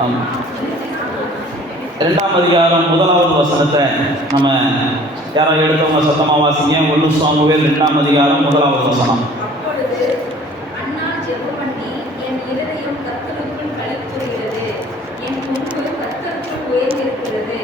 2ஆம் அதிகாரம் 1வது வசனத்தை நம்ம யாராவது எடுத்தவங்க சத்தமாக வாசிங்க. 1 சாமுவேல் 2ஆம் அதிகாரம் 1வது வசனம். அப்பொழுது அன்னாள் ஜெபம் பண்ணி, என் இருதயம் கர்த்தருக்குள் களிகூறுகிறது, என் கொம்பு கர்த்தருக்குள் உயர்ந்திருக்கிறது,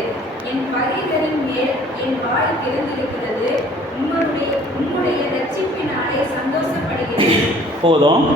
என் பகைவரின் மேல் என் வாய் திறந்திருக்கிறது, உம்முடைய ரட்சிப்பினாலே சந்தோஷப்படுகிறேன். போதும்.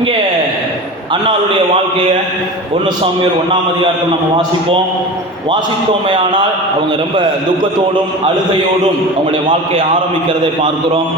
இங்கே அன்னாளுடைய வாழ்க்கையை 1 சாமுவேல் 1ஆம் அதிகாரத்தில் நம்ம வாசித்தோமே ஆனால் அவங்க ரொம்ப துக்கத்தோடும் அழுகையோடும் அவங்களுடைய வாழ்க்கையை ஆரம்பிக்கிறதை பார்க்கிறோம்.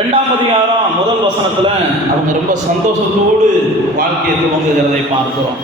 2ஆம் அதிகாரம் 1 வசனத்தில் அவங்க ரொம்ப சந்தோஷத்தோடு வாழ்க்கையை துவங்குகிறதை பார்க்கிறோம்.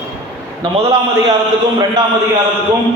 இந்த 1ஆம் அதிகாரத்துக்கும் 2ஆம் அதிகாரத்துக்கும்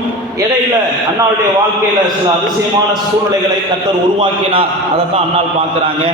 இடையில அன்னாளுடைய வாழ்க்கையில் சில அதிசயமான சூழ்நிலைகளை கர்த்தர் உருவாக்கினார். அதைத்தான் அன்னாள் பார்க்குறாங்க.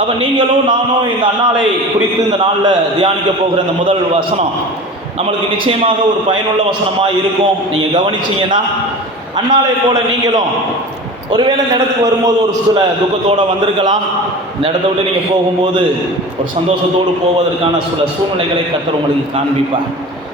அப்போ நீங்களும் நானும் இந்த அன்னாளை குறித்து இந்த நாளில் தியானிக்க போகிற இந்த முதல் வசனம் நம்மளுக்கு நிச்சயமாக ஒரு பயனுள்ள வசனமாக இருக்கும். நீங்கள் கவனிச்சிங்கன்னா அன்னாளை போல நீங்களும் ஒருவேளை இந்த இடத்துக்கு வரும்போது ஒரு சில துக்கத்தோடு வந்திருக்கலாம். இந்த இடத்த விட்டு நீங்கள் போகும்போது ஒரு சந்தோஷத்தோடு போவதற்கான சில சூழ்நிலைகளை கர்த்தர் உங்களுக்கு காண்பிப்பார்.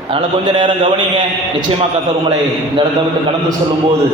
அதனால் கொஞ்சம் நேரம் கவனிங்க. நிச்சயமாக கர்த்தர் உங்களை இந்த இடத்த விட்டு கடந்து சொல்லும்போது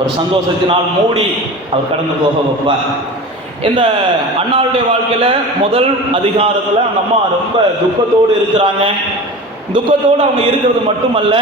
ஒரு சந்தோஷத்தினால் மூடி அவர் கடந்து போக வைப்பார். இந்த அன்னாளுடைய வாழ்க்கையில் முதல் அதிகாரத்தில் அந்த அம்மா ரொம்ப துக்கத்தோடு இருக்கிறாங்க. துக்கத்தோடு அவங்க இருக்கிறது மட்டுமல்ல,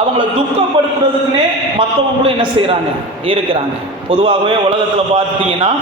அவங்கள துக்கப்படுத்துறதுக்குன்னே மற்றவங்களும் என்ன செய்கிறாங்க, இருக்கிறாங்க. பொதுவாகவே உலகத்தில் பார்த்துட்டிங்கன்னா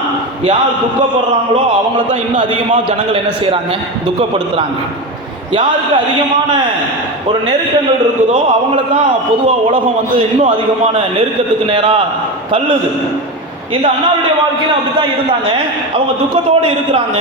யார் துக்கப்படுறாங்களோ அவங்கள தான் இன்னும் அதிகமாக ஜனங்கள் என்ன செய்கிறாங்க, துக்கப்படுத்துகிறாங்க. யாருக்கு அதிகமான ஒரு நெருக்கங்கள் இருக்குதோ அவங்கள தான் பொதுவாக உலகம் இன்னும் அதிகமான நெருக்கத்துக்கு நேராக தள்ளுது. இந்த அன்னாளுடைய வாழ்க்கையில் அப்படி தான் இருந்தாங்க. அவங்க துக்கத்தோடு இருக்கிறாங்க.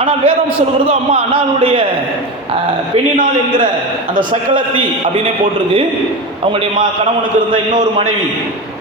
ஆனால் வேதம் சொல்கிறது, அம்மா அன்னாளுடைய பெண்ணினால் என்கிற அந்த சக்கலத்தி அப்படின்னே போட்டிருக்கு. அவங்களுடைய கணவனுக்கு இருந்த இன்னொரு மனைவி.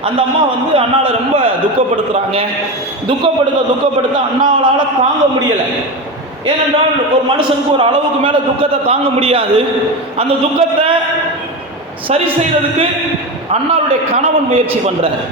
அந்த அம்மா அன்னாளை ரொம்ப துக்கப்படுத்துகிறாங்க. துக்கப்படுத்த அன்னாளால் தாங்க முடியலை. ஏனென்றால் ஒரு மனுஷனுக்கு ஒரு அளவுக்கு மேலே துக்கத்தை தாங்க முடியாது. அந்த துக்கத்தை சரி செய்வதற்கு அன்னாளுடைய கணவன் முயற்சி பண்ணுறாரு.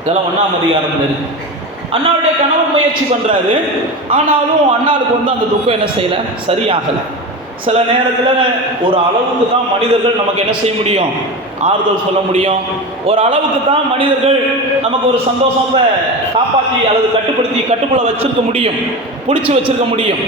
இதெல்லாம் 1ஆம் அதிகாரத்தில் இருக்கு. அன்னாளுடைய கணவன் முயற்சி பண்ணுறாரு. ஆனாலும் அன்னாளுக்கு அந்த துக்கம் என்ன செய்யலை, சரியாகலை. சில நேரத்தில் ஒரு அளவுக்கு தான் மனிதர்கள் நமக்கு என்ன செய்ய முடியும், ஆறுதல் சொல்ல முடியும். ஒரு அளவுக்கு தான் மனிதர்கள் நமக்கு ஒரு சந்தோஷத்தை காப்பாற்றி அல்லது கட்டுக்குள்ளே வச்சிருக்க முடியும், பிடிச்சி வச்சிருக்க முடியும்.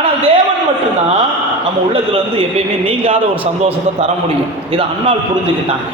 ஆனால் தேவன் மட்டும்தான் நம்ம உள்ளத்துல எப்பயுமே நீங்காத ஒரு சந்தோஷத்தை தர முடியும். இதை அன்னாள் புரிஞ்சுக்கிட்டாங்க.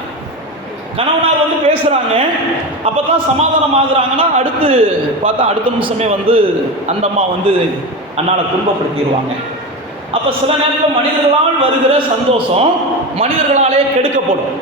கணவனார் பேசுகிறாங்க, அப்போ தான் சமாதானம் ஆகுறாங்கன்னா அடுத்து பார்த்தா அடுத்த நிமிஷமே அந்த அம்மா அன்னாளை துன்பப்படுத்திடுவாங்க. அப்போ சில நேரத்தில் மனிதர்களால் வருகிற சந்தோஷம் மனிதர்களாலே கெடுக்கப்படும்.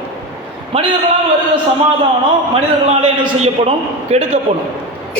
மனிதர்களால் வருகிற சமாதானம் மனிதர்களாலே என்ன செய்யப்படும், கெடுக்கப்படும்.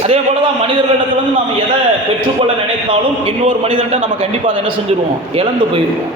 அதே போல தான் மனிதர்களிடத்துலேருந்து நாம் எதை பெற்றுக்கொள்ள நினைத்தாலும் இன்னொரு மனிதன்கிட்ட நம்ம கண்டிப்பாக அதை என்ன செஞ்சுருவோம், இழந்து போயிடுவோம்.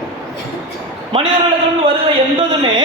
மனிதர்களிடத்திலிருந்து வருகிற எந்ததுமே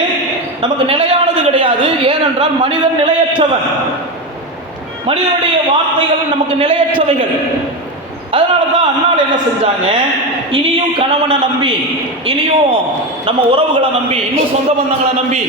நமக்கு நிலையானது கிடையாது. ஏனென்றால் மனிதன் நிலையற்றவன். மனிதனுடைய வார்த்தைகள் நமக்கு நிலையற்றவைகள். அதனால தான் அன்னாள் என்ன செஞ்சாங்க, இனியும் கணவனை நம்பி, இனியும் நம்ம உறவுகளை நம்பி, இன்னும் சொந்த பந்தங்களை நம்பி,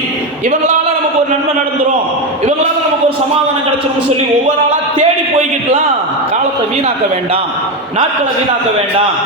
இவங்களால நமக்கு ஒரு நன்மை நடந்துரும், இவங்களால நமக்கு ஒரு சமாதானம் கிடைச்சிரும் சொல்லி ஒவ்வொரு ஆளாக தேடி போய்கிட்டுலாம் காலத்தை வீணாக்க வேண்டாம், நாட்களை வீணாக்க வேண்டாம்.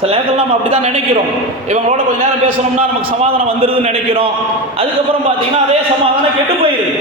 சில நேரத்தில் நம்ம அப்படி தான் நினைக்கிறோம். இவங்களோட கொஞ்சம் நேரம் பேசணும்னா நமக்கு சமாதானம் வந்துடுதுன்னு நினைக்கிறோம். அதுக்கப்புறம் பார்த்தீங்கன்னா அதே சமாதானம் கெட்டு போயிடுது.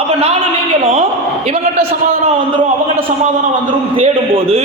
அப்போ நானும் நீங்களும் இவங்ககிட்ட சமாதானம் வந்துடும், அவங்ககிட்ட சமாதானம் வந்துடும் தேடும்போது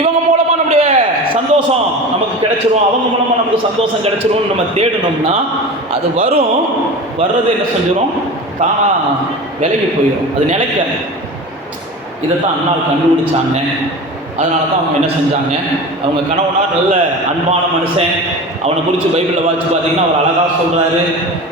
இவங்க மூலமாக நம்முடைய சந்தோஷம் நமக்கு கிடைச்சிரும், அவங்க மூலமாக நமக்கு சந்தோஷம் கிடைச்சிரும்னு நம்ம தேடணும்னா அது வர்றது என்ன செஞ்சிடும், தானாக விலகி போயிடும், அது நிலைக்காது. இதைத்தான் அன்னாள் கண்டுபிடிச்சாங்க. அதனால தான் அவங்க என்ன செஞ்சாங்க, அவங்க கணவனார் நல்ல அன்பான மனுஷன். அவனை குறித்து பைபிளில் வாசித்து பார்த்தீங்கன்னா அவர் அழகாக சொல்கிறாரு,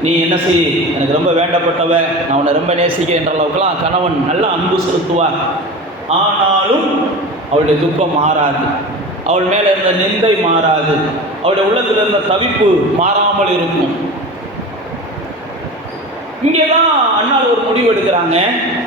நீ என்ன செய், எனக்கு ரொம்ப வேண்டப்பட்டவ, நான் அவனை ரொம்ப நேசிக்க என்ற அளவுக்குலாம் கணவன் நல்ல அன்பு செலுத்துவார். ஆனாலும் அவளுடைய துக்கம் மாறாது, அவள் மேலே இருந்த நிந்தை மாறாது, அவளுடைய உள்ளத்தில் இருந்த தவிப்பு மாறாமல் இருக்கும். இங்கே தான் அன்னாள் ஒரு முடிவு எடுக்கிறாங்க,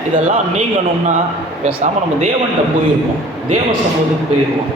இதெல்லாம் நீங்கணும்னா பேசாமல் நம்ம தேவன்கிட்ட போயிருக்கோம், தேவ சமூகத்துக்கு போயிருக்கோம்.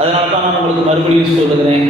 அதனால தான் நான் உங்களுக்கு மறுபடியும் சொல்லுகிறேன்,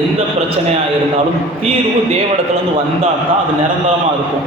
எந்த பிரச்சனையாக இருந்தாலும் தீர்வு தேவனிடத்துலேருந்து வந்தால் தான் அது நிரந்தரமாக இருக்கும்.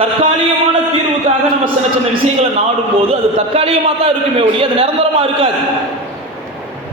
தற்காலிகமான தீர்வுக்காக நம்ம சின்ன சின்ன விஷயங்களை நாடும்போது அது தற்காலிகமாக தான் இருக்குமே ஒழிய அது நிரந்தரமாக இருக்காது.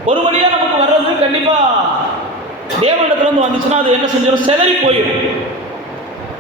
ஒரு வழியாக நமக்கு வர்றது கண்டிப்பாக தேவனிடத்துலேருந்து வந்துச்சுன்னா அது என்ன செஞ்சிடும்? சிதறி போயிடும்.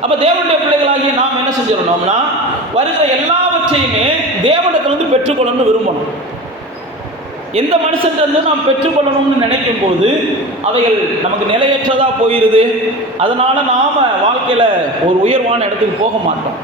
அப்போ தேவனுடைய பிள்ளைகளாகிய நாம் என்ன செஞ்சிடணும்னா, வருகிற எல்லாவற்றையுமே தேவனிடத்திலிருந்து பெற்றுக்கொள்ளணும்னு விரும்பணும். எந்த மனுஷன்றது நாம் பெற்றுக்கொள்ளணும்னு நினைக்கும் போது அவைகள் நமக்கு நிலையற்றதாக போயிடுது. அதனால் நாம் வாழ்க்கையில் ஒரு உயர்வான இடத்துக்கு போக மாட்டோம்.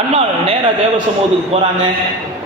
அண்ணாள் நேராக தேவ சமூகத்துக்கு போகிறாங்க.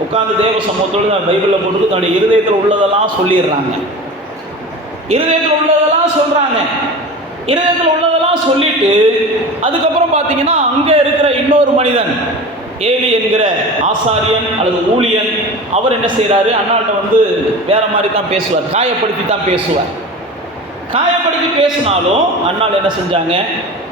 உட்காந்து தேவ சமூகத்தோடு தான் பைபிளில் போட்டு தன்னுடைய இருதயத்தில் உள்ளதெல்லாம் சொல்லிடுறாங்க. இருதயத்தில் உள்ளதெல்லாம் சொல்கிறாங்க. இருதயத்தில் உள்ளதெல்லாம் சொல்லிட்டு அதுக்கப்புறம் பார்த்தீங்கன்னா அங்கே இருக்கிற இன்னொரு மனிதன், ஏலி என்கிற ஆசாரியன் அல்லது ஊழியன், அவர் என்ன செய்கிறாரு? அண்ணாட்ட வந்து வேற மாதிரி தான் பேசுவார், காயப்படுத்தி தான் பேசுவார். காயப்படுத்தி பேசினாலும் அண்ணாள் என்ன செஞ்சாங்க?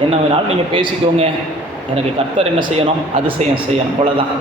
என்ன வேணாலும் நீங்கள் பேசிக்கோங்க, எனக்கு கர்த்தர் என்ன செய்யணும்? அதிசயம் செய்யணும், அவ்வளோதான்.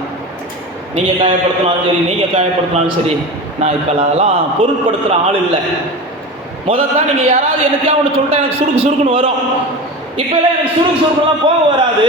நீங்கள் காயப்படுத்தினாலும் சரி, நீங்கள் காயப்படுத்தினாலும் சரி, நான் இப்போ அதெல்லாம் பொருட்படுத்துகிற ஆள் இல்லை. முதல்தான் நீங்கள் யாராவது எனக்கா ஒன்று சொல்லிட்டா எனக்கு சுருக்குன்னு வரும். இப்போல்லாம் எனக்கு சுருக்குலாம் போக வராது.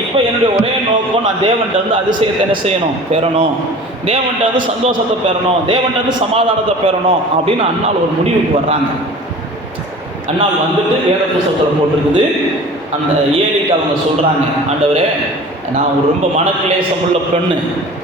இப்போ என்னுடைய ஒரே நோக்கம், நான் தேவன்கிட்ட இருந்து அதிசயத்தை என்ன செய்யணும்? பெறணும். தேவன்கிட்ட இருந்து சந்தோஷத்தை பெறணும், தேவன்கிட்ட இருந்து சமாதானத்தை பெறணும் அப்படின்னு அண்ணாள் ஒரு முடிவுக்கு வர்றாங்க. அண்ணாள் வந்துட்டு வேத புத்தகத்தில் போட்டிருக்குது. அந்த ஏலிக்கு அவங்க சொல்கிறாங்க, ஆண்டவரே, நான் ஒரு ரொம்ப மனக்கிலேசமுள்ள பெண்ணு,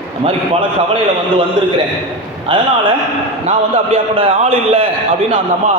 இந்த மாதிரி பல கவலையில் வந்திருக்கிறேன். அதனால் நான் அப்படியாப்பட்ட ஆள் இல்லை அப்படின்னு அந்த அம்மா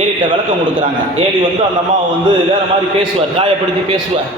ஏலிகிட்ட விளக்கம் கொடுக்குறாங்க. ஏலி அந்த அம்மாவை வேறு மாதிரி பேசுவார், காயப்படுத்தி பேசுவார்.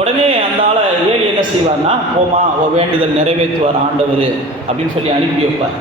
உடனே அந்த ஆளை ஏலி என்ன செய்வார்னா, போமா, ஒரு வேண்டுதல் நிறைவேற்றுவார் ஆண்டவர் அப்படின்னு சொல்லி அனுப்பி வைப்பார்.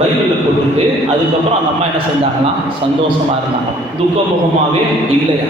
பைபிளில் போட்டுட்டு அதுக்கப்புறம் அந்த அம்மா என்ன செஞ்சாங்கன்னா சந்தோஷமாக இருந்தாங்க, துக்கமுகமாகவே இல்லையா.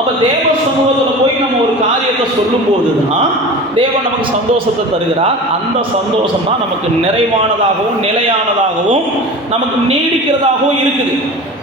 அப்போ தேவ சமூகத்தில் போய் நம்ம ஒரு காரியத்தை சொல்லும்போது தான் தேவன் நமக்கு சந்தோஷத்தை தருகிறார். அந்த சந்தோஷம் தான் நமக்கு நிறைவானதாகவும் நிலையானதாகவும் நமக்கு நீடிக்கிறதாகவும் இருக்குது.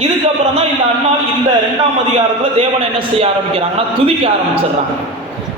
இதுக்கப்புறம் தான் இந்த அண்ணாள் இந்த 2ஆம் அதிகாரத்தில் தேவனை என்ன செய்ய ஆரம்பிக்கிறாங்கன்னா, துதிக்க ஆரம்பிச்சிடுறாங்க.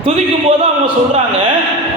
துதிக்கும் போது அவங்க சொல்கிறாங்க,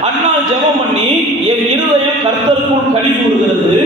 அண்ணாள் ஜெபம் பண்ணி என் இருதயம் கர்த்தருக்குள் களி கூறுகிறது,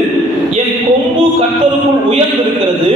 என் கொம்பு கர்த்தருக்குள் உயர்ந்திருக்கிறது,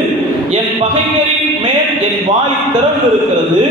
என் பகைஞரின் மேல் என் வாய் திறந்திருக்கிறது,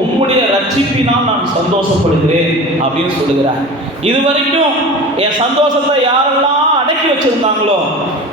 உம்முடைய ரட்சிப்பினால் நான் சந்தோஷப்படுகிறேன் அப்படின்னு சொல்லுகிறார். இதுவரைக்கும் என் சந்தோஷத்தை யாரெல்லாம் அடக்கி வச்சிருந்தாங்களோ,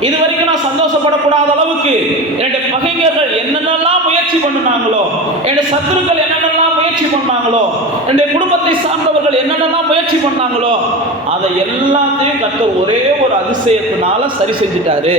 இதுவரைக்கும் நான் சந்தோஷப்படக்கூடாத அளவுக்கு என்னுடைய பகைஞர்கள் என்னென்னலாம் முயற்சி பண்ணினாங்களோ, என்னுடைய சத்துருக்கள் என்னென்னலாம் முயற்சி பண்ணாங்களோ, என்னுடைய குடும்பத்தை சார்ந்தவர்கள் என்னென்னலாம் முயற்சி பண்ணாங்களோ, அதை எல்லாத்தையும் கர்த்தர் ஒரே ஒரு அதிசயத்தினால சரி செஞ்சுட்டாரு.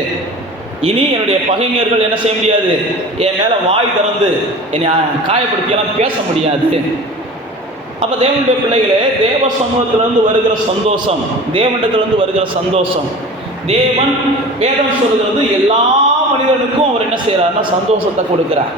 இனி என்னுடைய பகைஞர்கள் என்ன செய்ய முடியாது, என் மேலே வாய் திறந்து என்னை காயப்படுத்தியெல்லாம் பேச முடியாது. அப்போ தேவனுடைய பிள்ளைகளே, தேவ சமூகத்திலிருந்து வருகிற சந்தோஷம், தேவனிடத்திலிருந்து வருகிற சந்தோஷம், தேவன் வேதம் சொல்கிறது எல்லா மனிதனுக்கும் அவர் என்ன செய்கிறாருன்னா சந்தோஷத்தை கொடுக்குறார்.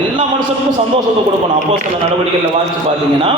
எல்லா மனுஷனுக்கும் சந்தோஷத்தை கொடுக்கணும். அப்போஸ்தலர் நடவடிக்கைகளில் வாசித்து பார்த்தீங்கன்னா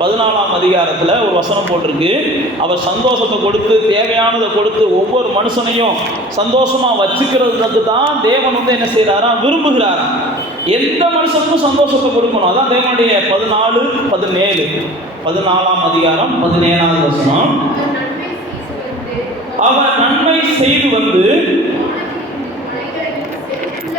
14ஆம் அதிகாரத்தில் ஒரு வசனம் போட்டிருக்கு, அவர் சந்தோஷத்தை கொடுத்து தேவையானதை கொடுத்து ஒவ்வொரு மனுஷனையும் சந்தோஷமாக வச்சுக்கிறதுக்கு தான் தேவன் என்ன செய்கிறாரா, விரும்புகிறாரா. எந்த மனுஷனுக்கும் சந்தோஷத்தை கொடுக்கணும். அதான் தேவனுடைய 14ஆம் அதிகாரம் 17ஆவது வசனம், அவர் நன்மை செய்து வந்து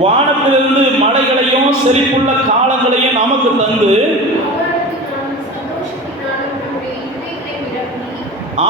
வானத்திலிருந்து மலைகளையும் செழிப்புள்ள காலங்களையும் நமக்கு தந்து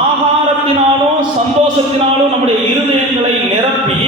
ஆகாரத்தினாலும் சந்தோஷத்தினாலும் நம்முடைய இருதயங்களை நிரப்பி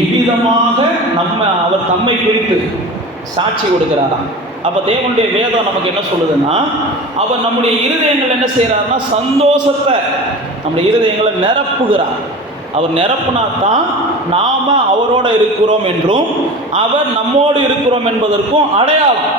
இவ்விதமாக அவர் தம்மை குறித்து சாட்சி கொடுக்கிறாராம். அப்போ தேவனுடைய வேதம் நமக்கு என்ன சொல்லுதுன்னா, அவர் நம்முடைய இருதயங்கள் என்ன செய்கிறாருன்னா சந்தோஷத்தை நம்முடைய இருதயங்களை நிரப்புகிறார். அவர் நிரப்புனா தான் நாம் அவரோடு இருக்கிறோம் என்றும் அவர் நம்மோடு இருக்கிறோம் என்பதற்கும் அடையாளம்.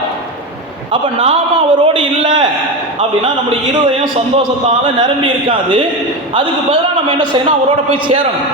அப்போ நாம் அவரோடு இல்லை அப்படின்னா நம்முடைய இருதயம் சந்தோஷத்தால் நிரம்பி இருக்காது. அதுக்கு பதிலாக நம்ம என்ன செய்யணும், அவரோட போய் சேரணும்.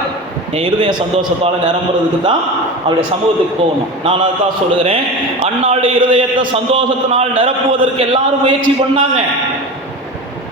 என் இருதயம் சந்தோஷத்தால் நிரம்புறதுக்கு தான் அவருடைய சமூகத்துக்கு போகணும். நான் அதை தான் சொல்லுகிறேன். அண்ணாளுடைய இருதயத்தை சந்தோஷத்தினால் நிரப்புவதற்கு எல்லாரும் முயற்சி பண்ணாங்க.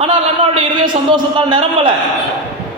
ஆனால் அண்ணாளுடைய இருதயம் சந்தோஷத்தால் நிரம்பலை.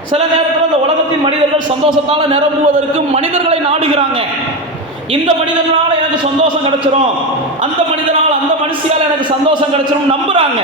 சில நேரத்தில் இந்த உலகத்தின் மனிதர்கள் சந்தோஷத்தால் நிரம்புவதற்கு மனிதர்களை நாடுகிறாங்க. இந்த மனிதனால் எனக்கு சந்தோஷம் கிடைச்சிரும், அந்த மனிதனால் அந்த மனுஷியால் எனக்கு சந்தோஷம் கிடைச்சிரும் நம்புகிறாங்க.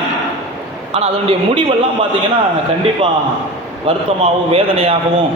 ஆனால் அதனுடைய முடிவெல்லாம் பார்த்தீங்கன்னா கண்டிப்பாக வருத்தமாகவும் வேதனையாகவும்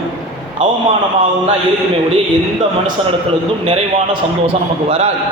அவமானமாகவும் தான் இருக்குமே ஒழிய எந்த மனுஷனிடத்திலிருந்தும் நிறைவான சந்தோஷம் நமக்கு வராது.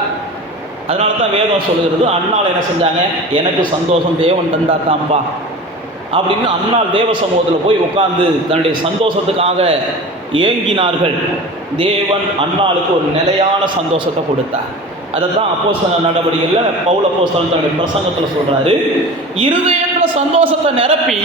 அதனால தான் வேதம் சொல்லுகிறது, அண்ணால் என்ன செஞ்சாங்க, எனக்கு சந்தோஷம் தேவன் தந்தாத்தான்ப்பா அப்படின்னு அன்னாள் தேவ சமூகத்தில் போய் உட்கார்ந்து தன்னுடைய சந்தோஷத்துக்காக ஏங்கினார்கள். தேவன் அன்னாளுக்கு ஒரு நிலையான சந்தோஷத்தை கொடுத்தார். அதை தான் அப்போஸ்தலர் நடவடிக்கையில் பவுல் அப்போஸ்தலன் தன்னுடைய பிரசங்கத்தில் சொல்கிறாரு, இருதயத்தில் சந்தோஷத்தை நிரப்பி,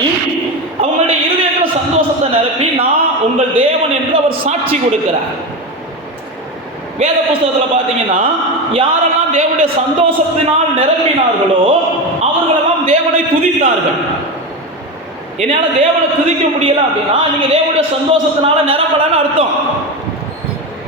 அவங்களுடைய இருதயத்தில் சந்தோஷத்தை நிரப்பி நான் உங்கள் தேவன் என்று அவர் சாட்சி கொடுக்கிறார். வேத புஸ்தகத்தில் பார்த்தீங்கன்னா யாரெல்லாம் தேவனுடைய சந்தோஷத்தினால் நிரம்பினார்களோ அவர்களெல்லாம் தேவனை துதித்தார்கள். என்னால் தேவனை துதிக்க முடியல அப்படின்னா நீங்கள் தேவனுடைய சந்தோஷத்தினால நிரம்பலன்னு அர்த்தம்.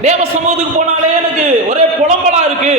தேவ சமூகத்துக்கு போனாலே எனக்கு ஒரே புலம்பலா இருக்கு,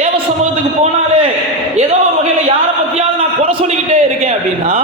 தேவ சமூகத்துக்கு போனாலே ஏதோ ஒரு வகையில் யாரை பற்றியாவது நான் குறை சொல்லிக்கிட்டே இருக்கேன் அப்படின்னா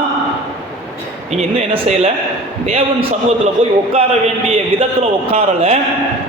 நீங்கள் இன்னும் என்ன செய்யலை, தேவன் சமூகத்தில் போய் உட்கார வேண்டிய விதத்தில் உட்காரலை.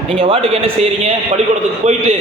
நீங்கள் வாட்டுக்கு என்ன செய்கிறீங்க, பள்ளிக்கூடத்துக்கு போயிட்டு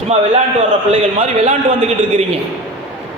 சும்மா விளையாண்டு வர்ற பிள்ளைகள் மாதிரி விளையாண்டு வந்துக்கிட்டு இருக்கிறீங்க.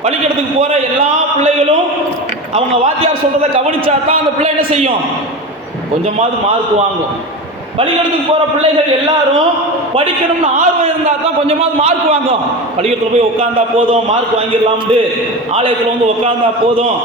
பள்ளிக்கூடத்துக்கு போகிற எல்லா பிள்ளைகளும் அவங்க வாத்தியார் சொல்கிறத கவனிச்சா தான் அந்த பிள்ளை என்ன செய்யும், கொஞ்சமாவது மார்க் வாங்கும். பள்ளிக்கூடத்துக்கு போகிற பிள்ளைகள் எல்லாரும் படிக்கணும்னு ஆர்வம் இருந்தால் தான் கொஞ்சமாவது மார்க் வாங்கும். பள்ளிக்கூடத்தில் போய் உட்காந்தா போதும், மார்க் வாங்கிடலாம்னு ஆலயத்தில் வந்து உட்காந்தா போதும்,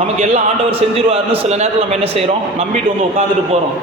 நமக்கு எல்லாம் ஆண்டவர் செஞ்சிருவாருன்னு சில நேரத்தில் நம்ம என்ன செய்கிறோம், நம்பிட்டு வந்து உட்காந்துட்டு போகிறோம்.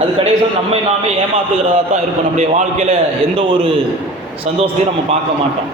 அது கடைசியில் நம்மை நாமே ஏமாத்துகிறதா தான் இருக்கும். நம்முடைய வாழ்க்கையில் எந்த ஒரு சந்தோஷத்தையும் நம்ம பார்க்க மாட்டோம்.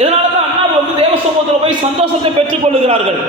இதனால தான் அன்னார் வந்து தேவ சமூகத்தில் போய் சந்தோஷத்தை பெற்றுக்கொள்ளுகிறார்கள்.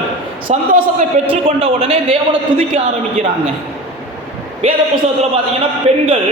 சந்தோஷத்தை பெற்றுக்கொண்ட உடனே தேவனை துதிக்க ஆரம்பிக்கிறாங்க. வேத புஸ்தகத்தில் பார்த்தீங்கன்னா பெண்கள்,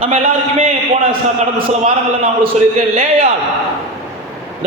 நம்ம எல்லாருக்குமே போன கடந்த சில வாரங்களில் நான் உங்களுக்கு சொல்லியிருக்கேன், லேயாள்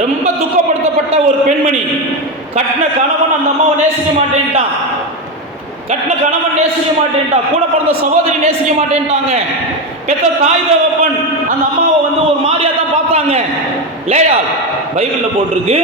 ரொம்ப துக்கப்படுத்தப்பட்ட ஒரு பெண்மணி. கட்டின கணவன் அந்த அம்மாவை நேசிக்க மாட்டேன்ட்டான், கட்டின கணவன் நேசிக்க மாட்டேன்ட்டான், கூட பிறந்த சகோதரி நேசிக்க மாட்டேன்ட்டாங்க, பெத்த தாய் தகப்பன் அந்த அம்மாவை வந்து ஒரு மாதிரியா தான் பார்த்தாங்க. லேயாள் பைபிளில் போட்டிருக்கு,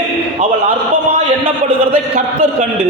அவள் அற்பமாக எண்ணப்படுகிறதை கர்த்தர் கண்டு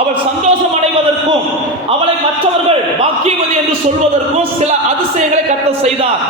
அவள் சந்தோஷம் அடைவதற்கும் அவளை மற்றவர்கள் பாக்கியவதி என்று சொல்வதற்கும் சில அதிசயங்களை கர்த்தர் செய்தார்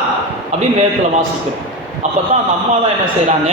அப்படின்னு வேதத்தில் வாசிக்கிறோம். அப்போ தான் அந்த அம்மா தான் என்ன செய்கிறாங்க,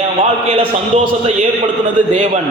என் வாழ்க்கையில் சந்தோஷத்தை ஏற்படுத்தினது தேவன்,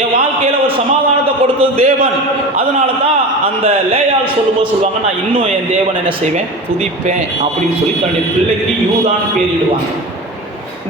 என் வாழ்க்கையில் ஒரு சமாதானத்தை கொடுத்தது தேவன். அதனால தான் அந்த லேயாள் சொல்லும்போது சொல்லுவாங்க, நான் இன்னும் என் தேவன் என்ன செய்வேன், துதிப்பேன் அப்படின்னு சொல்லி தன்னுடைய பிள்ளைக்கு யூதான் பேரிடுவாங்க.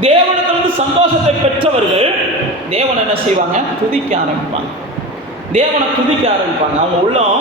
தேவனிடத்திலிருந்து சந்தோஷத்தை பெற்றவர்கள் தேவனை என்ன செய்வாங்க, துதிக்க ஆரம்பிப்பாங்க, தேவனை துதிக்க ஆரம்பிப்பாங்க. அவங்க உள்ளம்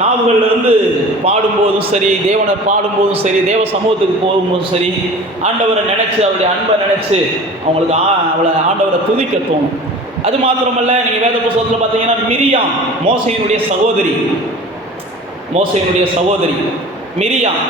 நாவுகள்லேருந்து பாடும்போதும் சரி, தேவனை பாடும்போதும் சரி, தேவ சமூகத்துக்கு போகும்போதும் சரி, ஆண்டவரை நினச்சி அவருடைய அன்பை நினச்சி அவங்களுக்கு அவளை ஆண்டவரை துதிக்க தோணும். அது மாத்திரமல்ல, நீங்கள் வேத புஸ்தகத்தில் பார்த்தீங்கன்னா மிரியாம் மோசையினுடைய சகோதரி மிரியாம்,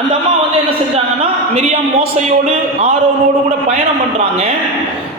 அந்த அம்மா வந்து என்ன செஞ்சாங்கன்னா, மிரியாம் மோசையோடு ஆரோனோடு கூட பயணம் பண்ணுறாங்க.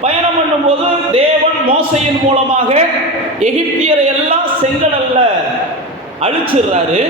பயணம் பண்ணும்போது தேவன் மோசையின் மூலமாக எகிப்தியரை எல்லாம் செங்கடல்ல அழிச்சிடுறாரு.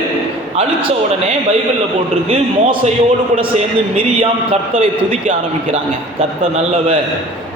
அழிச்ச உடனே பைபிளில் போட்டிருக்கு, மோசையோடு கூட சேர்ந்து மிரியாம் கர்த்தரை துதிக்க ஆரம்பிக்கிறாங்க. கர்த்தர் நல்லவர்,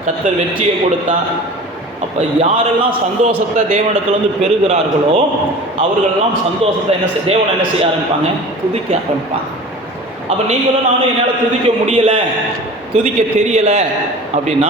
கர்த்தர் வெற்றியை கொடுத்தார். அப்போ யாரெல்லாம் சந்தோஷத்தை தேவனிடத்துலேருந்து பெறுகிறார்களோ அவர்களெல்லாம் சந்தோஷத்தை தேவனை என்ன செய்ய ஆரம்பிப்பாங்க, துதிக்க ஆரம்பிப்பாங்க. அப்போ நீங்களும் நானும் என்னால் துதிக்க முடியலை, துதிக்க தெரியலை அப்படின்னா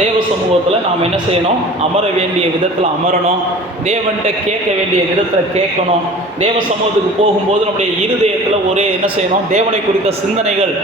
தேவ சமூகத்தில் நாம் என்ன செய்யணும், அமர வேண்டிய விதத்தில் அமரணும், தேவன்கிட்ட கேட்க வேண்டிய விதத்தில் கேட்கணும். தேவ சமூகத்துக்கு போகும்போது நம்முடைய இருதயத்தில் ஒரே என்ன செய்யணும், தேவனை குறித்த சிந்தனைகள்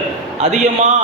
அதிகமாக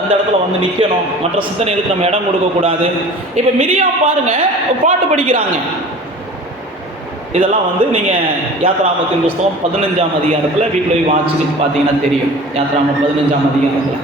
அந்த இடத்துல வந்து நிற்கணும். மற்ற சிந்தனைகளுக்கு நம்ம இடம் கொடுக்கக்கூடாது. இப்போ மிரியாம் பாருங்க, பாட்டு படிக்கிறாங்க. இதெல்லாம் வந்து நீங்கள் யாத்ராமத்தின் புஸ்தகம் 15ஆம் அதிகாரத்தில் வீட்டில் போய் வாசிச்சுட்டு பார்த்தீங்கன்னா தெரியும். யாத்ராமம் 15ஆம் அதிகாரத்தில்.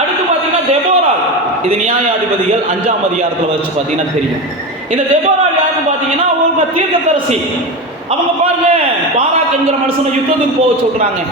அடுத்து பார்த்தீங்கன்னா தெபோராள், இது நியாயாதிபதிகள் 5ஆம் அதிகாரத்தில் வச்சு பார்த்தீங்கன்னா தெரியும். இந்த தெபோராள் யாருன்னு பார்த்தீங்கன்னா அவங்க தீர்க்கதரிசி. அவங்க பாருங்க, பாராக் என்கிற மனுஷனை யுத்தத்துக்கு போக சொல்கிறாங்க.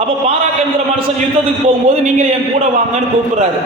அப்போ பாராக் என்கிற மனுஷன் யுத்தத்துக்கு போகும்போது நீங்கள் என் கூட வாங்கன்னு கூப்பிட்றாரு.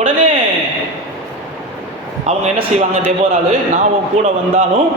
உடனே அவங்க என்ன செய்வாங்க, தெபோராள், நான் உன் கூட வந்தாலும்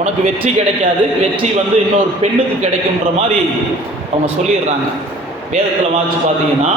உனக்கு வெற்றி கிடைக்காது, வெற்றி வந்து இன்னொரு பெண்ணுக்கு கிடைக்குன்ற மாதிரி அவங்க சொல்லிடுறாங்க. வேதத்தில் வாசித்து பார்த்தீங்கன்னா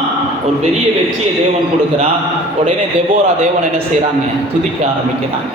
ஒரு பெரிய வெற்றியை தேவன் கொடுக்குறான். உடனே தெபோரா தேவன் என்ன செய்கிறாங்க, துதிக்க ஆரம்பிக்கிறாங்க.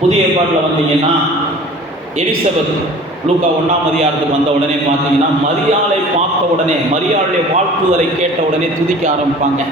புதிய ஏற்பாட்டில் வந்தீங்கன்னா எலிசபெத் லூக்கா 1ஆம் அதிகாரத்துக்கு வந்த உடனே பார்த்தீங்கன்னா மரியாளை பார்த்த உடனே, மரியாளுடைய வாழ்த்துதலை கேட்ட உடனே துதிக்க ஆரம்பிப்பாங்க.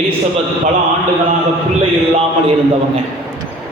எலிசபெத் பல ஆண்டுகளாக பிள்ளை இல்லாமல் இருந்தவங்க,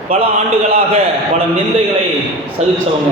பல ஆண்டுகளாக பல நிந்தைகளை சகிச்சவங்க.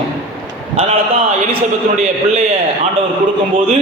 அதனால தான் எலிசபெத்தினுடைய பிள்ளைய ஆண்டவர் கொடுக்கும்போது,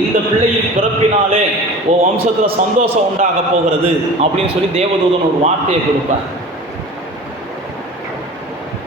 இந்த பிள்ளையின் பிறப்பினாலே ஓ வம்சத்தில் சந்தோஷம் உண்டாக போகிறது அப்படின்னு சொல்லி தேவதூதன் ஒரு வார்த்தையை கொடுப்பார்.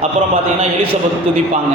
அப்புறம் பார்த்தீங்கன்னா எலிசபெத் துதிப்பாங்க,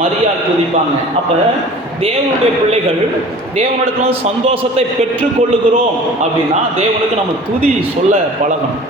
மரியாள் துதிப்பாங்க. அப்போ தேவனுடைய பிள்ளைகள் தேவனிடத்துல வந்து சந்தோஷத்தை பெற்றுக்கொள்ளுகிறோம் அப்படின்னா தேவனுக்கு நம்ம துதி சொல்ல பழகணும்.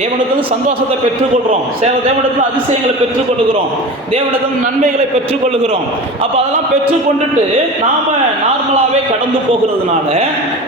தேவனுக்கு வந்து சந்தோஷத்தை பெற்றுக்கொள்கிறோம், தேவனிடத்தில் அதிசயங்களை பெற்றுக்கொள்ளுகிறோம், தேவனிடத்தில் நன்மைகளை பெற்றுக்கொள்ளுகிறோம். அப்போ அதெல்லாம் பெற்றுக்கொண்டுட்டு நாம் நார்மலாகவே கடந்து போகிறதுனால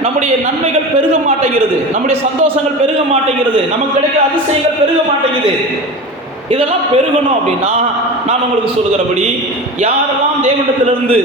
நம்முடைய நன்மைகள் பெருக மாட்டேங்கிறது, நம்முடைய சந்தோஷங்கள் பெருக மாட்டேங்கிறது, நமக்கு கிடைக்கிற அதிசயங்கள் பெருக மாட்டேங்குது. இதெல்லாம் பெருகணும் அப்படின்னா நான் உங்களுக்கு சொல்லுகிறபடி யாரெல்லாம் தேவனிடத்திலிருந்து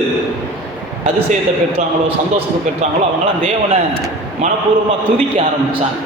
அதிசயத்தை பெற்றாங்களோ சந்தோஷத்தை பெற்றாங்களோ அவங்களாம் தேவனை மனப்பூர்வமாக துதிக்க ஆரம்பித்தாங்க.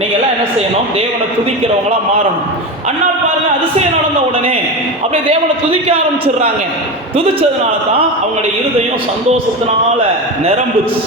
நீங்கள் எல்லாம் என்ன செய்யணும்? தேவனை துதிக்கிறவங்களா மாறணும். அண்ணால் பாருங்க, அதிசயம் நடந்த உடனே அப்படியே தேவனை துதிக்க ஆரம்பிச்சிடுறாங்க. துதிச்சதுனால தான் அவங்களுடைய இருதயம் சந்தோஷத்தினால நிரம்புச்சு.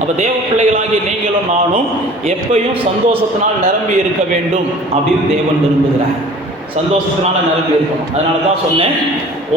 அப்போ தேவ பிள்ளைகளாகிய நீங்களும் நானும் எப்பையும் சந்தோஷத்தினால் நிரம்பி இருக்க வேண்டும் அப்படின்னு தேவன் விரும்புகிறார். சந்தோஷத்தினால நிரம்பி இருக்கணும். அதனால தான் சொன்னேன்,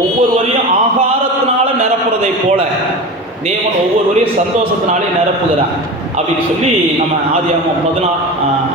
ஒவ்வொருவரையும் ஆகாரத்தினால நிரப்புறதை போல தேவன் ஒவ்வொருவரையும் சந்தோஷத்தினாலே நிரப்புகிறார் அப்படின்னு சொல்லி நம்ம ஆதியாகமம் 14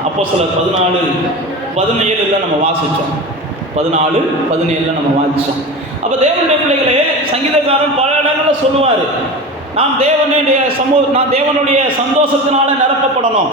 அப்போஸ்தலர் 14:17 நம்ம வாசித்தோம். 14:17 நம்ம வாசித்தோம். அப்போ தேவனுடைய பிள்ளைகளே, சங்கீதக்காரன் பல இடங்களில் சொல்லுவார், நான் தேவனுடைய சந்தோஷத்தினால நிரப்பப்படணும்.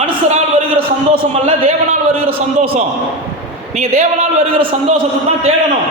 மனுஷரால் வருகிற சந்தோஷம் அல்ல, தேவனால் வருகிற சந்தோஷம். நீங்கள் தேவனால் வருகிற சந்தோஷத்தை தான் தேடணும்.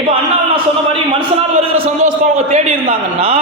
இப்போ அண்ணாவில் நான் சொன்ன மாதிரி மனுஷனால் வருகிற சந்தோஷத்தை அவங்க தேடி இருந்தாங்கன்னா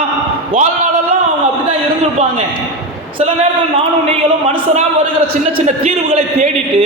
வாழ்நாளெல்லாம் அவங்க அப்படி தான் இருந்திருப்பாங்க. சில நேரத்தில் நானும் நீங்களும் மனுஷனால் வருகிற சின்ன சின்ன தீர்வுகளை தேடிட்டு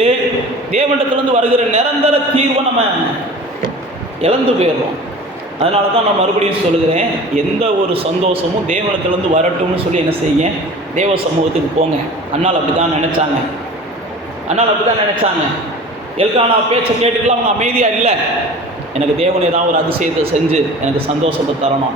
தேவனிடத்திலிருந்து வருகிற நிரந்தர தீர்வை நம்ம இழந்து போயிடுறோம். அதனால தான் நான் மறுபடியும் சொல்லுகிறேன், எந்த ஒரு சந்தோஷமும் தேவனிடத்திலிருந்து வரட்டும்னு சொல்லி என்ன செய்ய, தேவ சமூகத்துக்கு போங்க. அண்ணால் அப்படி தான் நினச்சாங்க. எல்கானா பேச்சை கேட்டுக்கலாம் அவங்க அமைதியாக இல்லை. எனக்கு தேவன் ஏதாவது ஒரு அதிசயத்தை செஞ்சு எனக்கு சந்தோஷத்தை தரணும்.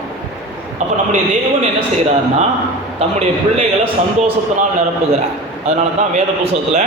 அப்போ நம்முடைய தேவன் என்ன செய்கிறாருன்னா தம்முடைய பிள்ளைகளை சந்தோஷத்தினால் நிரப்புகிறார். அதனால தான் வேத புத்தகத்தில்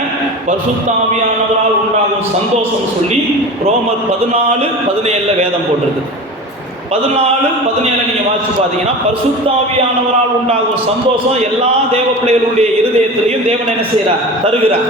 பரிசுத்த ஆவியானவரால் உண்டாகும் சந்தோஷம் சொல்லி ரோமர் 14:17 வேதம் போட்டிருக்கு. 14:17 நீங்கள் வாசித்து பார்த்தீங்கன்னா பரிசுத்த ஆவியானவரால் உண்டாகும் சந்தோஷம் எல்லா தேவ பிள்ளைகளுடைய இருதயத்திலையும் தேவன் என்ன செய்கிறார்? தருகிறார்.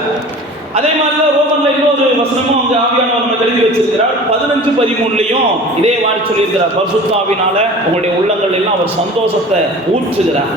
அதே மாதிரி தான் ரோமரில் இன்னொரு வசனமும் அவங்க ஆவியானவர் எழுதி வச்சிருக்கிறார். 15:13 இதே மாதிரி சொல்லியிருக்கிறார், பரிசுத்த ஆவியினால உங்களுடைய உள்ளங்கள் எல்லாம் அவர் சந்தோஷத்தை ஊற்றுகிறார்.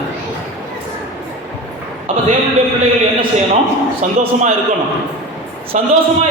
அப்போ தேவனுடைய பிள்ளைகள் என்ன செய்யணும்? சந்தோஷமாக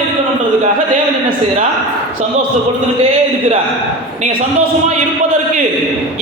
இருக்கணுன்றதுக்காக தேவன் என்ன செய்கிறார்? சந்தோஷத்தை கொடுத்துக்கிட்டே இருக்கிறார். நீங்கள் சந்தோஷமாக இருப்பதற்கு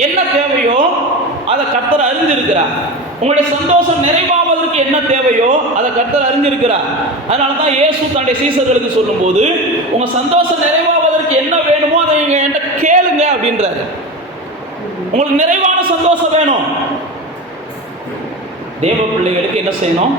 என்ன தேவையோ அதை கர்த்தர் அறிஞ்சிருக்கிறார். உங்களுடைய சந்தோஷம் நிறைவாவதற்கு என்ன தேவையோ அதை கர்த்தர் அறிஞ்சிருக்கிறார். அதனால தான் இயேசு தன்னுடைய சீசர்களுக்கு சொல்லும்போது உங்கள் சந்தோஷம் நிறைவாவதற்கு என்ன வேணுமோ அதை நீங்கள் என்கிட்ட கேளுங்க அப்படின்றாரு. உங்களுக்கு நிறைவான சந்தோஷம் வேணும். தேவ பிள்ளைகளுக்கு என்ன செய்யணும்?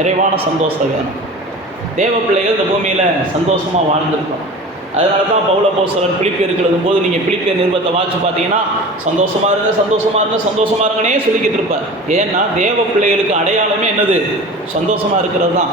நிறைவான சந்தோஷம் வேணும். தேவ பிள்ளைகள் இந்த பூமியில் சந்தோஷமாக வாழ்ந்துருக்கணும். அதனால தான் பவுல் அப்போஸ்தலன் பிலிப்பியருக்கு எழுதும்போது நீங்கள் பிலிப்பியர் நிருபத்தை வாசித்து பார்த்தீங்கன்னா சந்தோஷமாக இருங்கனே சொல்லிக்கிட்டு இருப்பார். ஏன்னா தேவ பிள்ளைகளுக்கு அடையாளமே என்னது? சந்தோஷமாக இருக்கிறது தான்.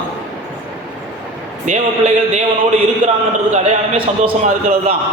தேவ பிள்ளைகள் தேவனோடு இருக்கிறாங்கன்றதுக்கு அடையாளமே சந்தோஷமாக இருக்கிறது தான்.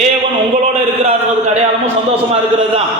தேவன் உங்களோட இருக்கிறாருன்றதுக்கு அடையாளமும் சந்தோஷமாக இருக்கிறது தான்.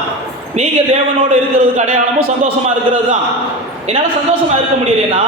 நீங்கள் தேவனோடு இருக்கிறதுக்கு அடையாளமும் சந்தோஷமாக இருக்கிறது தான். என்னால் சந்தோஷமாக இருக்க முடியலைன்னா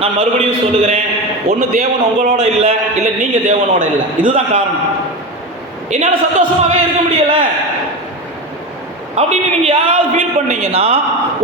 நான் மறுபடியும் சொல்லுகிறேன், ஒன்று தேவன் உங்களோட இல்லை, நீங்கள் தேவனோட இல்லை. இதுதான் காரணம். என்னால் சந்தோஷமாகவே இருக்க முடியலை அப்படின்னு நீங்கள் யாராவது ஃபீல் பண்ணீங்கன்னா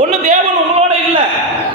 ஒன்று தேவன் உங்களோட இல்லை,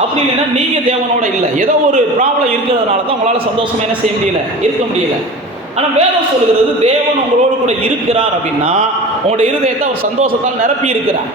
அப்படி இல்லைன்னா நீங்கள் தேவனோட இல்லை. ஏதோ ஒரு ப்ராப்ளம் இருக்கிறதுனால தான் உங்களால் சந்தோஷமாக என்ன செய்ய முடியல, இருக்க முடியல. ஆனால் வேதம் சொல்கிறது தேவன் உங்களோடு கூட இருக்கிறார் அப்படின்னா உங்களுடைய இருதயத்தை அவர் சந்தோஷத்தால் நிரப்பி இருக்கிறார்.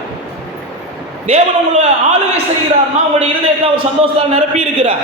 தேவன் உங்களை ஆளுகை செய்கிறார்னா உங்களுடைய இருதயத்தை அவர் சந்தோஷத்தால் நிரப்பி இருக்கிறார்.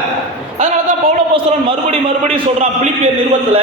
அதனால தான் பவுல் அப்போஸ்தலன் மறுபடியும் சொல்கிறான் பிலிப்பியர் நிருபத்தில்,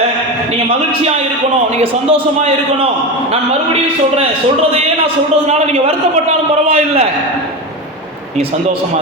நீங்கள் மகிழ்ச்சியாக இருக்கணும், நீங்கள் சந்தோஷமாக இருக்கணும். நான் மறுபடியும் சொல்கிறதையே நான் சொல்கிறதுனால நீங்கள் வருத்தப்பட்டாலும் பரவாயில்லை, நீங்கள் சந்தோஷமாக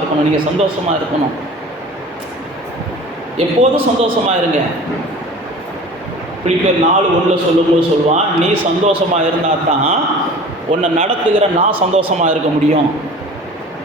இருக்கணும். எப்போதும் சந்தோஷமாக இருங்க. பிலிப்பியர் 4:1 சொல்லும்போது சொல்லுவான், நீ சந்தோஷமாக இருந்தால் தான் உன்னை நடத்துகிற நான் சந்தோஷமாக இருக்க முடியும்.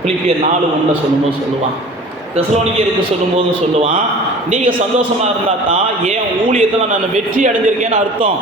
பிலிப்பியர் 4:1 சொல்லும்போது சொல்லுவான். தெசலோனிக்கேயருக்கு சொல்லும்போதும் சொல்லுவான், நீங்கள் சந்தோஷமாக இருந்தால் தான் ஏன் ஊழியத்தில் நான் வெற்றி அடைஞ்சிருக்கேன்னு அர்த்தம்.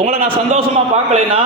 உங்களை நான் சந்தோஷமாக பார்க்கலைன்னா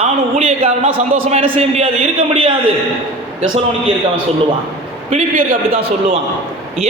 நானும் ஊழியக்காரனா சந்தோஷமாக என்ன செய்ய முடியாது, இருக்க முடியாது. தெசலோனிக்கேயருக்கு அவன் சொல்லுவான், பிலிப்பியருக்கு அப்படி தான் சொல்லுவான்.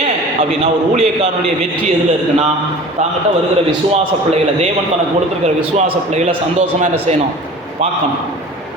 ஏன் அப்படின்னா ஒரு ஊழியக்காரனுடைய வெற்றி எதில் இருக்குன்னா, தாங்கிட்ட வருகிற விசுவாச பிள்ளைகளை, தேவன் தனக்கு கொடுத்துருக்கிற விசுவாச பிள்ளைகளை சந்தோஷமாக என்ன செய்யணும்? பார்க்கணும்.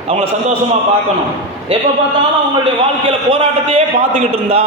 அவங்கள சந்தோஷமாக பார்க்கணும். எப்போ பார்த்தாலும் அவங்களுடைய வாழ்க்கையில் போராட்டத்தையே பார்த்துக்கிட்டு இருந்தா,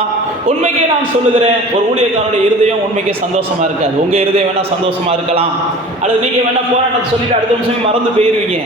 உண்மைக்கே நான் சொல்லுகிறேன், ஒரு ஊழியக்காரனுடைய இருதயம் உண்மைக்கே சந்தோஷமாக இருக்காது. உங்கள் இருதயம் வேணால் சந்தோஷமாக இருக்கலாம், அல்லது நீங்கள் வேணால் போராட்டத்தை சொல்லிவிட்டு அடுத்த நிமிஷமே மறந்து போயிடுவீங்க.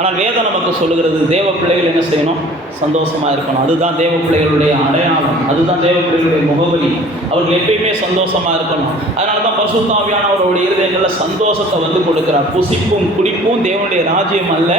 ஆனால் வேதம் நமக்கு சொல்லுகிறது, தேவ பிள்ளைகள் என்ன செய்யணும்? சந்தோஷமாக இருக்கணும். அதுதான் தேவ பிள்ளைகளுடைய அடையாளம், அதுதான் தேவ பிள்ளைகளுடைய முகவரி. அவர்கள் எப்பயுமே சந்தோஷமாக இருக்கணும். அதனால தான் பரிசுத்த ஆவியானவருடைய இருதயங்களில் சந்தோஷத்தை வந்து கொடுக்கிறார். புசிப்பும் குடிப்பும் தேவனுடைய ராஜ்யம் அல்ல,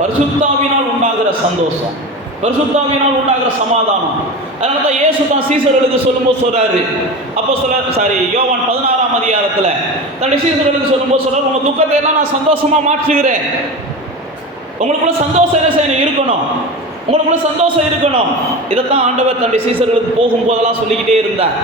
பரிசுத்த ஆவியினால் உண்டாகிற சந்தோஷம், பரிசுத்த ஆவியினால் உண்டாகிற சமாதானம். அதனால தான் இயேசு தான் சீசர்களுக்கு சொல்லும்போது சொல்கிறாரு, யோவான் 16ஆம் அதிகாரத்தில் தன்னுடைய சீசர்களுக்கு சொல்லும்போது சொல்கிறார், உங்கள் துக்கத்தை எல்லாம் நான் சந்தோஷமாக மாற்றுகிறேன். உங்களுக்குள்ள சந்தோஷம் என்ன செய்யணும்? இருக்கணும். உங்களுக்குள்ள சந்தோஷம் இருக்கணும். இதைத்தான் ஆண்டவர் தன்னுடைய சீசர்களுக்கு போகும்போதெல்லாம் சொல்லிக்கிட்டே இருந்தார்.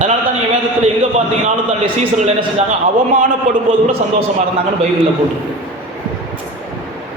அதனால தான் நீங்கள் வேதத்தில் எங்கே பார்த்தீங்கன்னாலும் தன்னுடைய சீசர்கள் என்ன செஞ்சாங்க? அவமானப்படும் போது கூட சந்தோஷமாக இருந்தாங்கன்னு பைபிளில் போட்டிருக்கு.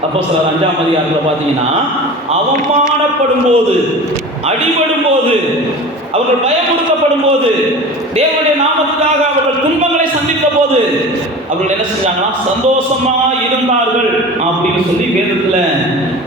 அப்போஸ்தலர் 5ஆம் அதிகாரத்தில் பார்த்தீங்கன்னா, அவமானப்படும் போது, அடிபடும் போது, அவர்கள் பயமுறுத்தப்படும் போது, தேவனுடைய நாமத்துக்காக அவர்கள் துன்பங்களை சந்தித்த போது அவர்கள் என்ன செஞ்சாங்கன்னா? சந்தோஷமாக இருந்தார்கள் அப்படின்னு சொல்லி வேதத்தில்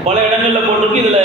பல இடங்களில் போட்டிருக்கு. இதில்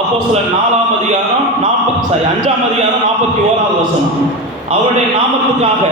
அப்போஸ்தலர் 4ஆம் அதிகாரம் 5ஆம் அதிகாரம் 41வது வசனம், அவருடைய நாமத்துக்காக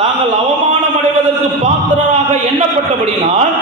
தாங்கள் அவமானம் அடைவதற்கு பாத்திரராக எண்ணப்பட்டபடினால்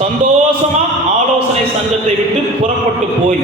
சந்தோஷமாக ஆலோசனை சங்கத்தை விட்டு புறப்பட்டு போய்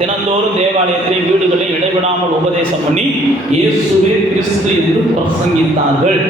தினந்தோறும் தேவாலயத்திலையும் வீடுகளையும் இடைவிடாமல் உபதேசம் பண்ணி இயேசுவே கிறிஸ்து என்று பிரசங்கித்தார்கள்.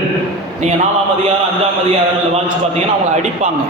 நீங்கள் 4ஆம் அதிகாரம் 5ஆம் அதிகாரங்களில் வாசித்து பார்த்தீங்கன்னா அவங்கள அடிப்பாங்க,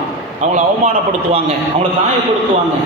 அவங்கள அவமானப்படுத்துவாங்க, அவங்கள காயப்படுத்துவாங்க.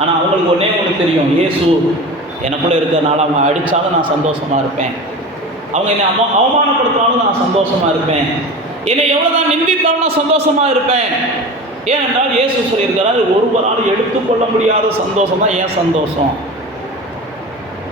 ஆனால் அவங்களுக்கு ஒன்றே ஒன்று தெரியும், இயேசு எனக்குள்ளே இருக்கிறதுனால அவங்க அடித்தாலும் நான் சந்தோஷமாக இருப்பேன், அவங்க என்னை அவமானப்படுத்தினாலும் நான் சந்தோஷமாக இருப்பேன், என்னை எவ்வளோதான் நிந்தித்தாலும் நான் சந்தோஷமாக இருப்பேன். ஏனென்றால் இயேசு சொல்லியிருக்கிறார், ஒருவரால் எடுத்துக்கொள்ள முடியாத சந்தோஷம் தான் ஏன் சந்தோஷம்.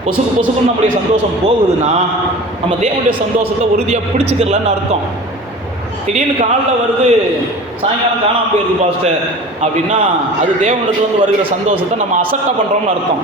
பொசுக்குன்னு நம்முடைய சந்தோஷம் போகுதுன்னா நம்ம தேவனுடைய சந்தோஷத்தை உறுதியாக பிடிச்சிக்கிறலன்னு அர்த்தம். திடீர்னு காலில் வருது, சாயங்காலம் காணாமல் போயிடுது பாஸ்டர் அப்படின்னா அது தேவனிடத்துலேருந்து வருகிற சந்தோஷத்தை நம்ம அசட்டை பண்ணுறோம்னு அர்த்தம்.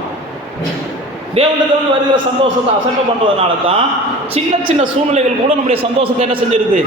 தேவனிடத்திலிருந்து வருகிற சந்தோஷத்தை அசட்டை பண்ணுறதுனால தான் சின்ன சின்ன சூழ்நிலைகள் கூட நம்முடைய சந்தோஷத்தை என்ன செஞ்சிருது?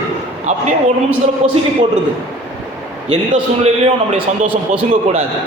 அப்படியே ஒரு நிமிஷத்தில் பொசுக்கி போட்டுருது. எந்த சூழ்நிலையிலையும் நம்முடைய சந்தோஷம் பொசுங்கக்கூடாது,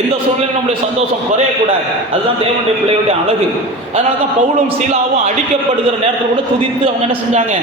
எந்த சூழ்நிலையும் நம்முடைய சந்தோஷம் குறையக்கூடாது. அதுதான் தேவனுடைய பிள்ளைகளுடைய அழகு. அதனால தான் பவுலும் சீலாவும் அடிக்கப்படுகிற நேரத்தில் கூட துதித்து அவங்க என்ன செஞ்சாங்க?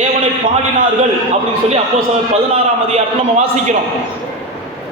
தேவனை பாடினார்கள் அப்படின்னு சொல்லி அப்போஸ்தலர் 16ஆம் அதிகாரத்தில் நம்ம வாசிக்கிறோம்.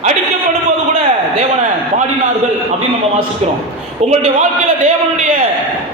அடிக்கப்படும் போது கூட தேவனை பாடினார்கள் அப்படின்னு நம்ம வாசிக்கிறோம். உங்களுடைய வாழ்க்கையில் தேவனுடைய,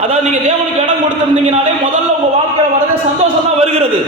அதாவது நீங்கள் தேவனுக்கு இடம் கொடுத்துருந்தீங்கனாலே முதல்ல உங்கள் வாழ்க்கையில் வரதே சந்தோஷம் தான் வருகிறது.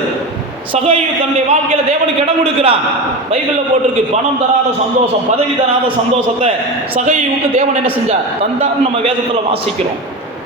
சகோயு தன்னுடைய வாழ்க்கையில் தேவனுக்கு இடம் கொடுக்கிறான். பைபிளில் போட்டிருக்கு, பணம் தராத சந்தோஷம், பதவி தராத சந்தோஷத்தை சகோயுவுக்கு தேவன் என்ன செஞ்சார்? தந்தார்னு நம்ம வேதத்தில் வாசிக்கிறோம்.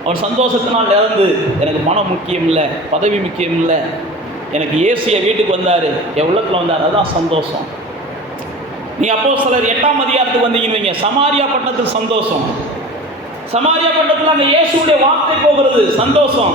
அவர் சந்தோஷத்தினால் இறந்து, எனக்கு பணம் முக்கியம் இல்லை, பதவி முக்கியம் இல்லை, எனக்கு இயேசுவை வீட்டுக்கு வந்தார், என் உள்ளத்தில் வந்தார், அதுதான் சந்தோஷம். நீங்கள் அப்போஸ்தலர் 8ஆம் அதிகாரத்துக்கு வந்தீங்கன்னு வைங்க, சமாரியா பட்டணத்தில் சந்தோஷம். சமாரியா பட்டணத்தில் அந்த இயேசுடைய வார்த்தை போகிறது, சந்தோஷம்.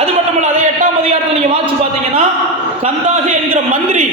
அது மட்டுமல்ல, அதே 8ஆம் அதிகாரத்தில் நீங்கள் வாசிச்சு பார்த்தீங்கன்னா, கந்தாகி என்கிற மந்திரி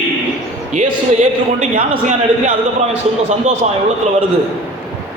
இயேசுவை ஏற்றுக்கொண்டு ஞானஸ்நானம் எடுக்கிறேன், அதுக்கப்புறம் அவன் சொந்த சந்தோஷம் அவன் உள்ளத்தில் வருது.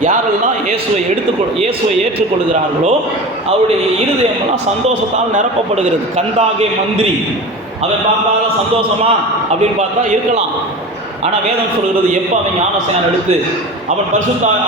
யாரெல்லாம் இயேசுவை ஏற்றுக்கொள்கிறார்களோ அவருடைய இருதயமெல்லாம் சந்தோஷத்தால் நிரப்பப்படுகிறது. கந்தாகே மந்திரி, அவன் பார்க்காத சந்தோஷமா அப்படின்னு பார்த்தா இருக்கலாம். ஆனால் வேதம் சொல்கிறது, எப்போ அவன் ஞானஸ்நானம் எடுத்து அவன்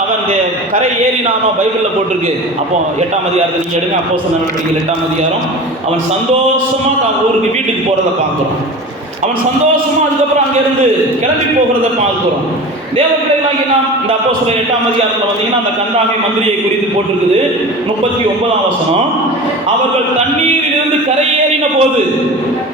அவன் கரை ஏறினானோ பைபிளில் போட்டிருக்கு. அப்போ 8ஆம் அதிகாரத்தில் நீங்கள் எடுங்க, அப்போஸ்தலர் நடவடிக்கைகள் 8ஆம் அதிகாரம், அவன் சந்தோஷமாக தான் ஊருக்கு வீட்டுக்கு போகிறத பார்க்குறோம். அவன் சந்தோஷமாக அதுக்கப்புறம் அங்கேருந்து கிளம்பி போகிறத பார்க்குறோம். தேவ பிள்ளைகளாகி நாம் இந்த அப்போஸ்தலர் 8ஆம் அதிகாரத்தில் வந்தீங்கன்னா அந்த கந்தாகை மந்திரியை குறித்து போட்டிருக்குது. 39ஆம் வசனம், அவர்கள் தண்ணீரிலிருந்து கரையேறின போது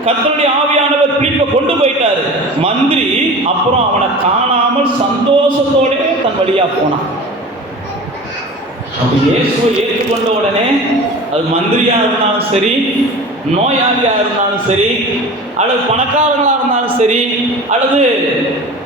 கர்த்தருடைய ஆவியானவர் பிலிப்பை கொண்டு போயிட்டார். மந்திரி அப்புறம் அவனை காணாமல் சந்தோஷத்தோட தன் வழியா போனான். அப்படி இயேசுவை ஏற்றுக்கொண்ட உடனே அது மந்திரியா இருந்தாலும் சரி, நோயாளியா இருந்தாலும் சரி, அல்லது பணக்காரங்களா இருந்தாலும் சரி, அல்லது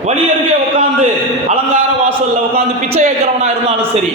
வழியருகே உட்காந்து அலங்கார வாசல்ல உட்காந்து பிச்சை ஏற்கிறவனா இருந்தாலும் சரி,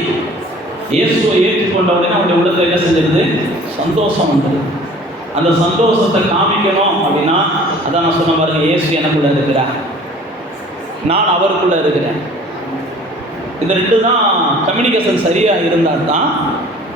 இயேசுவை ஏற்றுக்கொண்ட உடனே அவனுடைய உள்ளத்தில் என்ன செஞ்சிருது? சந்தோஷம் வந்தது. அந்த சந்தோஷத்தை காமிக்கணும் அப்படின்னா அதான் நான் சொன்ன பாருங்க, இயேசு எனக்குள்ள இருக்கிறார், நான் அவருக்குள்ள இருக்கிறேன். இந்த ரெண்டு தான் கம்யூனிகேஷன் சரியாக இருந்தால் தான்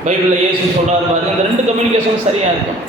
பைபிளில் இயேசு சொல்கிறார் பாருங்க, இந்த ரெண்டு கம்யூனிகேஷன் சரியாக இருக்கும்.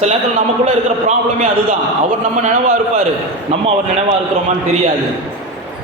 சில நேரத்தில் நமக்குள்ளே இருக்கிற ப்ராப்ளமே அதுதான். அவர் நம்ம நினைவாக இருப்பார், நம்ம அவர் நினைவாக இருக்கிறோமான்னு தெரியாது.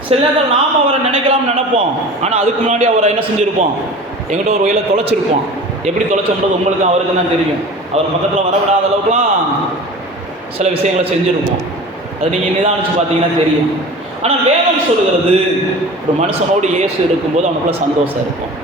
சில நேரத்தில் நாம் அவரை நினைக்கலாம்னு நினைப்போம், ஆனால் அதுக்கு முன்னாடி அவரை என்ன செஞ்சுருப்போம், எங்கிட்ட ஒரு வகையில் தொலைச்சிருப்போம். எப்படி தொலைச்சோன்றது உங்களுக்கு அவருக்கு தான் தெரியும். அவர் பக்கத்தில் வரவிடாத அளவுக்குலாம் சில விஷயங்களை செஞ்சுருப்போம். அது நீங்கள் நிதானித்து பார்த்தீங்கன்னா தெரியும். ஆனால் வேதம் சொல்லுகிறது, ஒரு மனுஷனோடு இயேசு இருக்கும்போது அவனுக்குள்ள சந்தோஷம் இருக்கும்.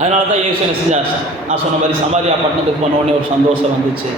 அதனால தான் இயேசு என்ன செஞ்சார், நான் சொன்ன மாதிரி சமாரியா பட்டணத்துக்கு போனோடனே ஒரு சந்தோஷம் வந்துச்சு.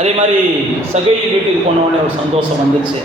அதே மாதிரி சகோயி வீட்டுக்கு போனோடனே ஒரு சந்தோஷம் வந்துச்சு.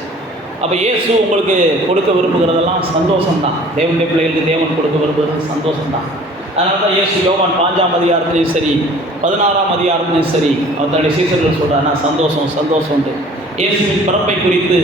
அப்போ இயேசு உங்களுக்கு கொடுக்க விரும்புகிறதெல்லாம் சந்தோஷம்தான். தேவனுடைய பிள்ளைகளுக்கு தேவன் கொடுக்க விரும்புகிறது சந்தோஷம்தான். அதனால தான் இயேசு யோவான் 5ஆம் அதிகாரத்துலையும் சரி 16ஆம் அதிகாரத்துலையும் சரி அவர் தன்னுடைய சீசர்கள் சொல்கிறார், நான் சந்தோஷம் சந்தோஷம்ட்டு. இயேசுவின் பிறப்பை குறித்து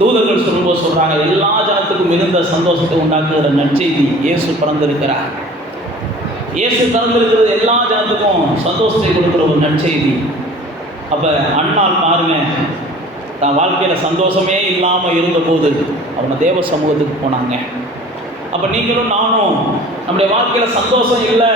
தூதர்கள் சொல்லும்போது சொல்கிறாங்க, எல்லா ஜனத்துக்கும் மிகுந்த சந்தோஷத்தை உண்டாக்குகிற நற்செய்தி இயேசு பிறந்திருக்கிறார். இயேசு பிறந்திருக்கிறது எல்லா ஜனத்துக்கும் சந்தோஷத்தை கொடுக்குற ஒரு நற்செய்தி. அப்போ அண்ணால் பாருங்க, தான் வாழ்க்கையில் சந்தோஷமே இல்லாமல் இருந்தபோது அவங்க தேவ சமூகத்துக்கு போனாங்க. அப்போ நீங்களும் நானும் நம்முடைய வாழ்க்கையில் சந்தோஷம் இல்லை,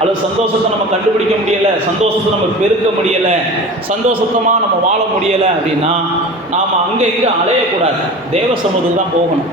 அல்லது சந்தோஷத்தை நம்ம கண்டுபிடிக்க முடியலை, சந்தோஷத்தை நம்ம பெருக்க முடியலை, சந்தோஷத்தமாக நம்ம வாழ முடியலை அப்படின்னா நாம் அங்கே இங்கே அலையக்கூடாது, தேவ சமூகத்துக்கு தான் போகணும்.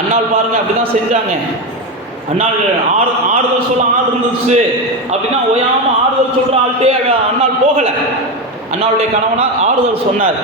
அண்ணால் பாருங்கள் அப்படி தான் செஞ்சாங்க. அண்ணால் ஆறுதல் சொல்ல ஆள் இருந்துச்சு அப்படின்னா ஓயாமல் ஆறுதல் சொல்கிற ஆள்கிட்டே அண்ணால் போகலை. அண்ணாளுடைய கணவனார் ஆறுதல் சொன்னார்.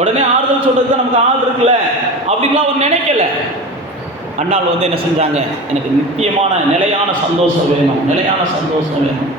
உடனே ஆறுதல் சொல்கிறதுக்கு நமக்கு ஆள் இருக்குல்ல அப்படின்லாம் அவர் நினைக்கல. அண்ணாள் என்ன செஞ்சாங்க, எனக்கு நித்தியமான நிலையான சந்தோஷம் வேணும், நிலையான சந்தோஷம் வேணும்.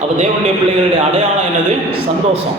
அப்போ தேவனுடைய பிள்ளைகளுடைய அடையாளம் என்னது, சந்தோஷம்.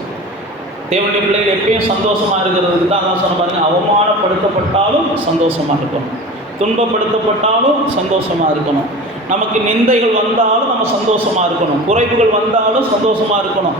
தேவனுடைய பிள்ளைகள் எப்பயும் சந்தோஷமாக இருக்கிறதுக்கு தான் அதான் சொன்ன பாருங்க, அவமானப்படுத்தப்பட்டாலும் சந்தோஷமாக இருக்கணும், துன்பப்படுத்தப்பட்டாலும் சந்தோஷமாக இருக்கணும், நமக்கு நிந்தைகள் வந்தாலும் நம்ம சந்தோஷமாக இருக்கணும், குறைவுகள் வந்தாலும் சந்தோஷமாக இருக்கணும்.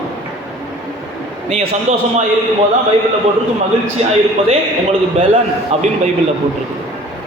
நீங்கள் சந்தோஷமாக இருக்கும்போது தான் பைபிளில் போட்டிருக்கு, மகிழ்ச்சியாக இருப்பதே உங்களுக்கு பலன் அப்படின்னு பைபிளில் போட்டிருக்கு.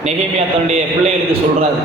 நெகேமியா தன்னுடைய பிள்ளைகளுக்கு சொல்கிறாரு,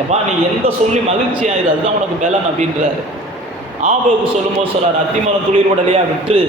எப்பா நீ எந்த சொல்லி மகிழ்ச்சி ஆயிரு, அதுதான் உனக்கு பலன் அப்படின்றாரு. ஆபோக்கு சொல்லும்போது சொல்கிறார், அத்திமரம் துளிர் உடலையா விற்று,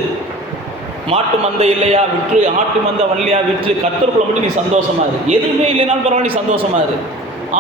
மாட்டு மந்தை இல்லையா விற்று, ஆட்டு மந்தை வல்லையா விற்று, கர்த்தருக்குள்ள மட்டும் நீ சந்தோஷமா இரு, எதுவுமே இல்லைனாலும் பரவாயில்ல நீ சந்தோஷமா இரு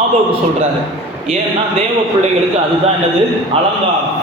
ஆபோக்கு சொல்கிறாரு. ஏன்னா தேவ பிள்ளைகளுக்கு அதுதான் என்னது, அலங்காரம்.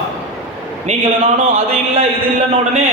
நீங்கள் நானும் அது இல்லை இது இல்லைன்னு உடனே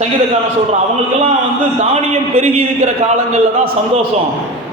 சங்கீதக்காரன் சொல்கிறான், அவங்களுக்கெல்லாம் தானியம் பெருகி இருக்கிற காலங்களில் தான் சந்தோஷம்.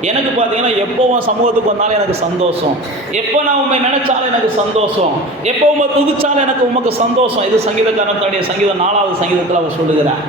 எனக்கு பார்த்தீங்கன்னா எப்போவும் சமூகத்துக்கு வந்தாலும் எனக்கு சந்தோஷம், எப்போ நான் உண்மை நினைச்சாலும் எனக்கு சந்தோஷம், எப்போ உண்மை துதிச்சாலும் எனக்கு உமக்கு சந்தோஷம். இது சங்கீதக்காரன் தன்னுடைய சங்கீதம் 4வது சங்கீதத்தில் அவர் சொல்லுகிறார்.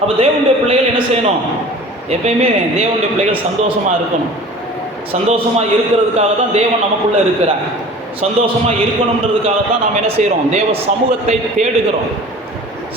அப்போ தேவனுடைய பிள்ளைகள் என்ன செய்யணும், எப்பயுமே தேவனுடைய பிள்ளைகள் சந்தோஷமாக இருக்கணும். சந்தோஷமாக இருக்கிறதுக்காக தான் தேவன் நமக்குள்ளே இருக்கிறார். சந்தோஷமாக இருக்கணுன்றதுக்காக தான் நாம் என்ன செய்கிறோம், தேவ சமூகத்தை தேடுகிறோம்.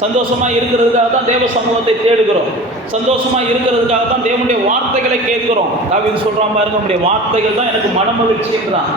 சந்தோஷமாக இருக்கிறதுக்காக தான் தேவ சமூகத்தை தேடுகிறோம். சந்தோஷமாக இருக்கிறதுக்காக தான் தேவனுடைய வார்த்தைகளை கேட்குறோம். தாவீது சொல்கிறான் பாருங்க, உங்களுடைய வார்த்தைகள் தான் எனக்கு மனமகிழ்ச்சின்றான்.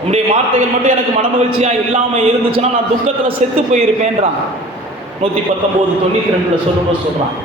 உங்களுடைய வார்த்தைகள் மட்டும் எனக்கு மனமகிழ்ச்சியாக இல்லாமல் இருந்துச்சுன்னா நான் துக்கத்தில் செத்து போயிருப்பேன்றான். 119:92 சொல்லும்போது சொல்கிறான்,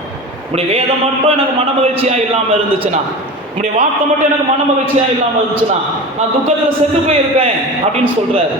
உங்களுடைய வேதம் மட்டும் எனக்கு மனமகிழ்ச்சியாக இல்லாமல் இருந்துச்சுன்னா, உங்களுடைய வார்த்தை மட்டும் எனக்கு மனமகிழ்ச்சியாக இல்லாமல் இருந்துச்சுன்னா நான் துக்கத்தில் செத்து போயிருப்பேன் அப்படின்னு சொல்கிறாரு.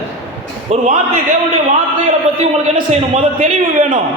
ஒரு வார்த்தை, தேவனுடைய வார்த்தைகளை பற்றி உங்களுக்கு என்ன செய்யணும், முதல் தெளிவு வேணும்.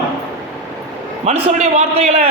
மனுஷனுடைய வார்த்தைகளை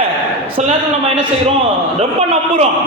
சில நேரத்தில் நம்ம என்ன செய்கிறோம், ரொம்ப நம்புகிறோம்.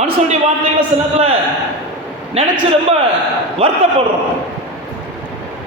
மனுஷனுடைய வார்த்தைகளை சில நேரத்தில் நினச்சி ரொம்ப வருத்தப்படுறோம்.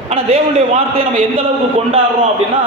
ஆனால் தேவனுடைய வார்த்தையை நம்ம எந்த அளவுக்கு கொண்டாடுறோம் அப்படின்னா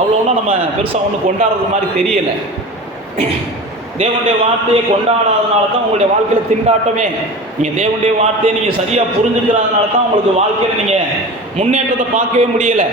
அவ்வளோனா நம்ம பெருசாக ஒன்று கொண்டாடுறது மாதிரி தெரியலை. தேவனுடைய வார்த்தையை கொண்டாடாதனால தான் உங்களுடைய வாழ்க்கையில் திண்டாட்டமே. நீங்கள் தேவனுடைய வார்த்தையை நீங்கள் சரியாக புரிஞ்சுக்கிறதுனால தான் உங்களுக்கு வாழ்க்கையில் நீங்கள் முன்னேற்றத்தை பார்க்கவே முடியலை.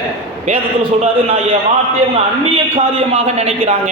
வேதத்தில் சொல்கிறாரு, நான் என் வார்த்தையை அவங்க அந்நிய காரியமாக நினைக்கிறாங்க,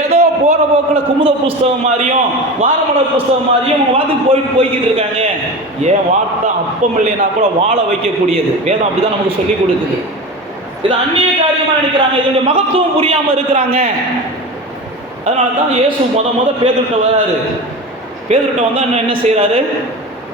ஏதோ போகிற போக்கில் குமுத புஸ்தகம் மாதிரியும் வாரமலர் புஸ்தகம் மாதிரியும் அவங்க வார்த்தைக்கு போய்கிட்டு இருக்காங்க. என் வார்த்தை அப்பம் இல்லைன்னா கூட வாழ வைக்கக்கூடியது. வேதம் அப்படி தான் நமக்கு சொல்லி கொடுக்குது. இது அந்நிய காரியமாக நினைக்கிறாங்க, இதனுடைய மகத்துவம் புரியாமல் இருக்கிறாங்க. அதனால தான் இயேசு முத பேதுருட்ட வராரு. பேதுருட்ட வந்தால் என்ன செய்கிறாரு,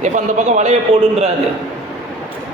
எப்போ அந்த பக்கம் வலைய போடுன்றாரு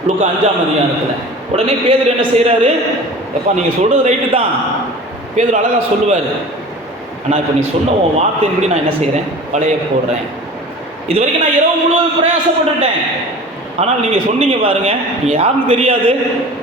லூக்கா 5ஆம் அதிகாரத்தில். உடனே பேதுரு என்ன செய்கிறாரு, எப்பா நீங்கள் சொல்கிறது ரைட்டு தான். பேதுரு அழகாக சொல்லுவார், ஆனால் இப்போ நீ சொன்ன உன் வார்த்தையின்படி நான் என்ன செய்கிறேன், வலைய போடுறேன். இது வரைக்கும் நான் இரவு முழுவதும் பிரயாசப்பட்டுட்டேன், ஆனால் நீங்கள் சொன்னீங்க பாருங்கள், நீங்கள் யாருன்னு தெரியாது,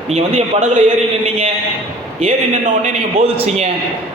நீங்கள் என் படகுல ஏறி நின்னீங்க, ஏறி நின்ன உடனே நீங்கள் போதிச்சிங்க,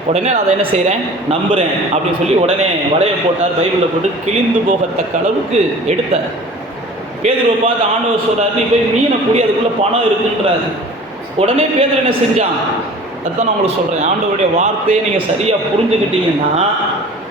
உடனே நான் அதை என்ன செய்கிறேன், நம்புகிறேன் அப்படின்னு சொல்லி உடனே வலையை போட்டார். பைபிளில் போட்டு கிழிந்து போகத்தக்க அளவுக்கு எடுத்தார். பேதுருவை பார்த்து ஆண்டவர் சொல்கிறார், நீ போய் மீனை கூடி அதுக்குள்ளே பணம் இருக்குன்றாரு. உடனே பேதுரு என்ன செஞ்சான்? அதுதான் நான் உங்களுக்கு சொல்கிறேன். ஆண்டவருடைய வார்த்தையை நீங்கள் சரியாக புரிஞ்சுக்கிட்டீங்கன்னா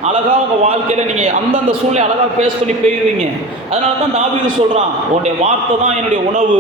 அழகாக உங்கள் வாழ்க்கையில் நீங்கள் அந்தந்த சூழ்நிலை அழகாக பேஸ் பண்ணி போயிடுவீங்க. அதனால தான் தாவீது சொல்கிறான், உன்னுடைய வார்த்தை தான் என்னுடைய உணவு.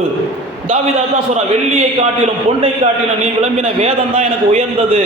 தாவீது தான் சொல்கிறான், வெள்ளியை காட்டிலும் பொன்னை காட்டிலும் நீ விளம்பின வேதம் தான் எனக்கு உயர்ந்தது.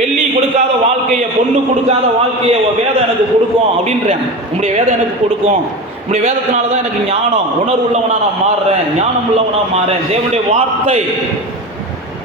வெள்ளி கொடுக்காத வாழ்க்கையை, பொண்ணு கொடுக்காத வாழ்க்கையை வேதம் எனக்கு கொடுக்கும் அப்படின்றேன். உங்களுடைய வேதம் எனக்கு கொடுக்கும். உங்களுடைய வேதத்தினால தான் எனக்கு ஞானம், உணர்வு உள்ளவனாக நான் மாறுறேன், ஞானம் உள்ளவனாக மாறுறேன். தேவனுடைய வார்த்தை.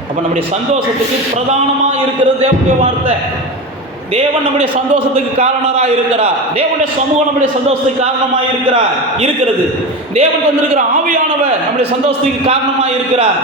அப்போ நம்முடைய சந்தோஷத்துக்கு பிரதானமாக இருக்கிறது தேவனுடைய வார்த்தை. தேவன் நம்முடைய சந்தோஷத்துக்கு காரணராக இருக்கிறார். தேவனுடைய சமூகம் நம்முடைய சந்தோஷத்துக்கு காரணமாக இருக்கிறது. தேவன் தந்திருக்கிற ஆவியானவர் நம்முடைய சந்தோஷத்துக்கு காரணமாக இருக்கிறார்.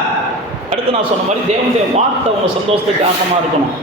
அடுத்து நான் சொன்ன மாதிரி தேவனுடைய வார்த்தை உங்கள் சந்தோஷத்துக்கு காரணமாக இருக்கணும்.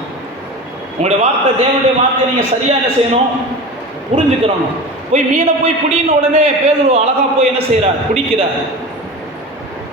உங்களுடைய வார்த்தை, தேவனுடைய வார்த்தையை நீங்கள் சரியாக என்ன செய்யணும்? புரிஞ்சுக்கிறோம். போய் மீனை போய் பிடின்னு உடனே பேதுரு அழகாக போய் என்ன செய்கிறார்? பிடிக்கிறார்.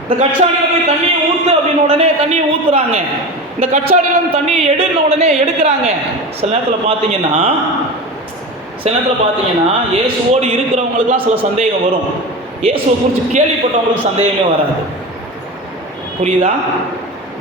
இந்த கச்சாடியில் போய் தண்ணியை ஊற்று அப்படின்னு உடனே தண்ணியை ஊற்றுறாங்க. இந்த கச்சாடியிலேருந்து தண்ணியை எடுன உடனே எடுக்கிறாங்க. சில நேரத்தில் பார்த்தீங்கன்னா இயேசுவோடு இருக்கிறவங்களுக்குலாம் சில சந்தேகம் வரும். இயேசுவை குறித்து கேள்விப்பட்டவங்களுக்கு சந்தேகமே வராது. புரியுதா?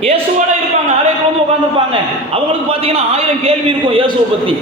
இயேசுவோட இருப்பாங்க, ஆலயத்தில் வந்து உட்காந்துருப்பாங்க. அவங்களுக்கு பார்த்தீங்கன்னா 1000 கேள்வி இருக்கும் இயேசுவை பற்றி.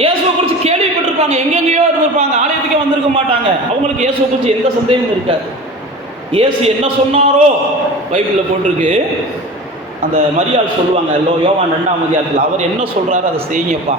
இயேசுவை குறித்து கேள்விப்பட்டிருப்பாங்க, எங்கெங்கேயோ இருந்திருப்பாங்க, ஆலயத்துக்கே வந்திருக்க மாட்டாங்க. அவங்களுக்கு இயேசுவை குறித்து எந்த சந்தேகமும் இருக்காது. இயேசு என்ன சொன்னாரோ பைபிளில் போட்டிருக்கு. அந்த மரியாள் சொல்லுவாங்க, யோவான் 2ஆம் அதிகாரத்தில், அவர் என்ன சொல்கிறாரோ அதை செய்யுங்கப்பா.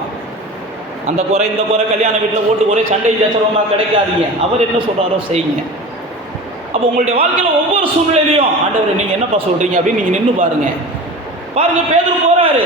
அந்த குறை இந்த குறை கல்யாண வீட்டில் போட்டு ஒரே சண்டை சச்சரவமாக கிடைக்காதீங்க. அவர் என்ன சொல்கிறாரோ செய்யுங்க. அப்போ உங்களுடைய வாழ்க்கையில் ஒவ்வொரு சூழ்நிலையிலையும் ஆண்டவர் நீங்கள் என்னப்பா சொல்கிறீங்க அப்படின்னு நீங்கள் நின்று பாருங்கள். பேதுரு போகிறாரு,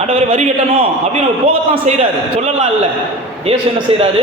ஆண்டவரை வரி கட்டணும் அப்படின்னு அவர் போகத்தான் செய்கிறாரு, சொல்லலாம் இல்லை. இயேசு என்ன செய்கிறாரு?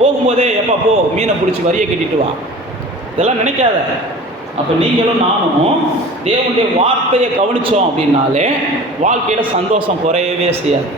போகும்போதே எப்பா போ, மீனை பிடிச்சி வரியை கட்டிட்டு வா, இதெல்லாம் நினைக்காத. அப்போ நீங்களும் நானும் தேவனுடைய வார்த்தையை கவனித்தோம் அப்படின்னாலே வாழ்க்கையில் சந்தோஷம் குறையவே செய்யாது.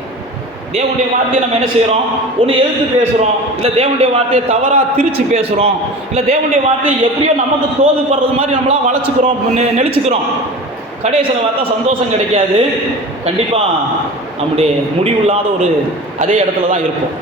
தேவனுடைய வார்த்தையை நம்ம என்ன செய்கிறோம்? ஒன்று எதிர்த்து பேசுகிறோம், இல்லை தேவனுடைய வார்த்தையை தவறாக திரித்து பேசுகிறோம், இல்லை தேவனுடைய வார்த்தையை எப்படியோ நமக்கு தோதுப்படுறது மாதிரி நம்மளாம் வளைச்சிக்கிறோம், நெளிச்சுக்கிறோம். கடைசியில் பார்த்தா சந்தோஷம் கிடைக்காது. கண்டிப்பாக நம்முடைய முடிவில்லாத ஒரு அதே இடத்துல தான் இருப்போம்.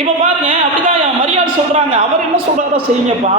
இப்போ பாருங்க, அப்படிதான் மரியாதை சொல்கிறாங்க. அவர் என்ன சொல்கிறாரோ செய்யுங்கப்பா.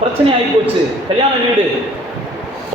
பிரச்சனை ஆகி போச்சு, கல்யாண வீடு.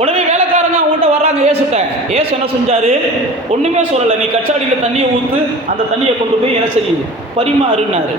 உடனே வேலைக்காரங்க அவங்கள்ட்ட வர்றாங்க இயேசுட்ட. இயேசு என்ன செஞ்சார்? ஒன்றுமே சொல்லலை. நீ கச்சாடியில் தண்ணியை ஊற்று, அந்த தண்ணியை கொண்டு போய் என்ன செய்யுது? பரிமாறுனாரு.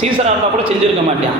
சீசராக இருந்தால் கூட செஞ்சுருக்க மாட்டான்.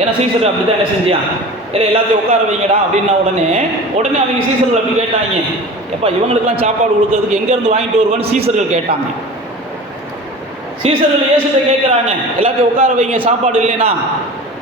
ஏன்னா சீசர் அப்படி தான் என்ன செஞ்சான்? இல்லை எல்லாத்தையும் உட்கார வைங்கடா அப்படின்னா உடனே அவங்க சீசர்கள் அப்படி கேட்டாங்க, எப்பா இவங்களுக்கெல்லாம் சாப்பாடு கொடுக்கறதுக்கு எங்கேருந்து வாங்கிட்டு வருவான்னு சீசர்கள் கேட்டாங்க. சீசர்கள் இயேசுட்ட கேட்குறாங்க, எல்லாத்தையும் உட்கார வைங்க சாப்பாடு இல்லைன்னா.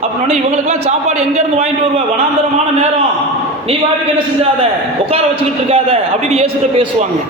அப்படின்னா இவங்களுக்கெல்லாம் சாப்பாடு எங்கேருந்து வாங்கிட்டு வருவா? வனாந்தரமான நேரம், நீ வாட்டுக்கு என்ன செஞ்சாத, உட்கார வச்சுக்கிட்டு இருக்காத அப்படின்னு இயேசுட்ட பேசுவாங்க.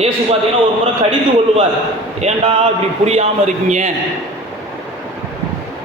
இயேசு பார்த்தீங்கன்னா ஒரு முறை கடிந்து கொள்ளுவார், ஏண்டா இப்படி புரியாமல் இருக்கீங்க,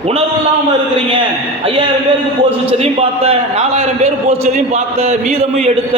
உணர்வு இல்லாமல் இருக்கிறீங்க. 5000 பேருக்கு போதிச்சதையும் பார்த்த, 4000 பேர் போதிச்சதையும் பார்த்த, மீதமும் எடுத்த,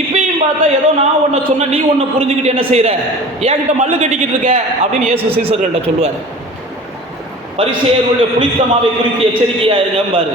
இப்பயும் பார்த்தா ஏதோ நான் ஒன்றை சொன்ன, நீ ஒன்றை புரிஞ்சுக்கிட்டு என்ன செய்கிற, என்கிட்ட மல்லு கட்டிக்கிட்டு இருக்க அப்படின்னு இயேசு சீசர்கள்ட்ட சொல்லுவார். பரிசேயர்களுடைய புளித்தமாவை குறித்து எச்சரிக்கையாக இருங்கம்பாரு.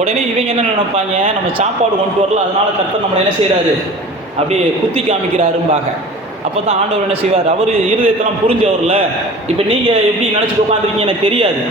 உடனே இவங்க என்ன நினைப்பாங்க, நம்ம சாப்பாடு கொண்டு வரல, அதனால கர்த்தர் நம்மளை என்ன செய்கிறாரு, அப்படியே குத்தி காமிக்கிறாரும்பாங்க. அப்போ தான் ஆண்டவர் என்ன செய்வார்? அவர் இருதயத்தெல்லாம் புரிஞ்சவரில். இப்போ நீங்கள் எப்படி நினச்சிட்டு உட்காந்துருக்கீங்க எனக்கு தெரியாது.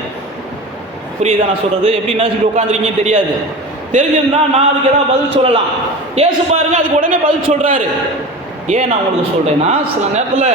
புரியுதா நான் சொல்கிறது? எப்படி நினச்சிட்டு உட்காந்துருக்கீங்கன்னு தெரியாது. தெரிஞ்சிருந்தா நான் அதுக்கு ஏதாவது பதில் சொல்லலாம். இயேசு பாருங்க அதுக்கு உடனே பதில் சொல்கிறாரு. ஏன் நான் உங்களுக்கு சொல்கிறேன்னா, சில நேரத்தில்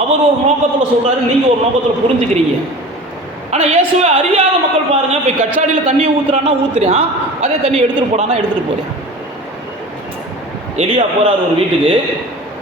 அவர் ஒரு நோக்கத்தில் சொல்கிறாரு, நீங்கள் ஒரு நோக்கத்தில் புரிஞ்சுக்கிறீங்க. ஆனால் இயேசுவை அறியாத மக்கள் பாருங்கள், இப்போ கச்சாடியில் தண்ணியை ஊற்றுறான்னா ஊற்றுறான், அதே தண்ணி எடுத்துகிட்டு போடான்னா எடுத்துகிட்டு போகிறேன். எலியா போகிறார் ஒரு வீட்டுக்கு,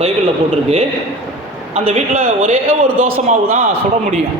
பைபிளில் போட்டிருக்கு. அந்த வீட்டில் ஒரே ஒரு தோசை மாவு தான் சுட முடியும்.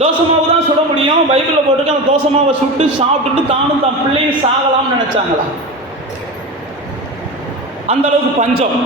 தோசை மாவு தான் சுட முடியும். பைபிளில் போட்டிருக்கு, அந்த தோசை மாவை சுட்டு சாப்பிட்டுட்டு தானும் தன் பிள்ளையும் சாகலாம்னு நினச்சாங்களாம். அந்த அளவுக்கு பஞ்சம்.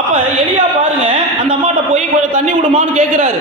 அப்போ எலியா பாருங்க, அந்த அம்மாட்ட போய் கொஞ்சம் தண்ணி விடுமான்னு கேட்குறாரு.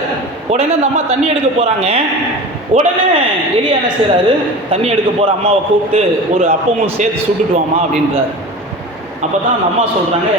உடனே அந்த அம்மா தண்ணி எடுக்க போகிறாங்க. உடனே எலியா என்ன செய்கிறாரு, தண்ணி எடுக்க போகிற அம்மாவை கூப்பிட்டு ஒரு அப்பமும் சேர்த்து சுட்டுட்டு வாமா அப்படின்றாரு. அப்போ தான் அந்த அம்மா சொல்கிறாங்க,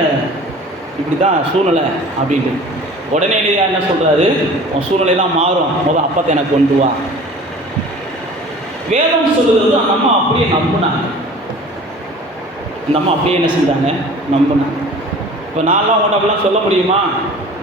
இப்படி தான் சூழ்நிலை அப்படின்ட்டு. உடனே எலியா என்ன சொல்கிறாரு, உன் சூழ்நிலையெல்லாம் மாறும், முதல் அப்பத்தை எனக்கு கொண்டு வா. வேதம் சொல்லுறது அந்த அம்மா அப்படியே நம்பினாங்க. இந்த அம்மா அப்படியே என்ன செஞ்சாங்க, நம்பினாங்க. இப்போ நான்லாம் உங்கள்கிட்ட அப்படிலாம் சொல்ல முடியுமா?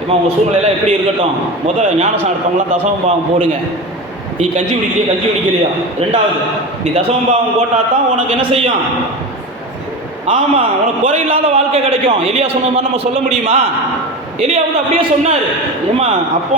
இப்போ உங்கள் சூழ்நிலையெல்லாம் எப்படி இருக்கட்டும், முதல்ல ஞானசானம் எடுத்தவங்களாம் தசம பாகம் போடுங்க, நீ கஞ்சி குடிக்கலையா? ரெண்டாவது, நீ தசமபாவம் போட்டால் தான் உனக்கு என்ன செய்யும்? ஆமாம், உனக்கு குறையில்லாத வாழ்க்கை கிடைக்கும். எலியா சொன்ன மாதிரி நம்ம சொல்ல முடியுமா? எலியா வந்து அப்படியே சொன்னார். ஏம்மா அப்போ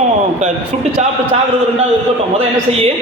சுட்டு சாப்பிட்டு சாகுறது ரெண்டாவது இருக்கட்டும், முதல் என்ன செய்ய,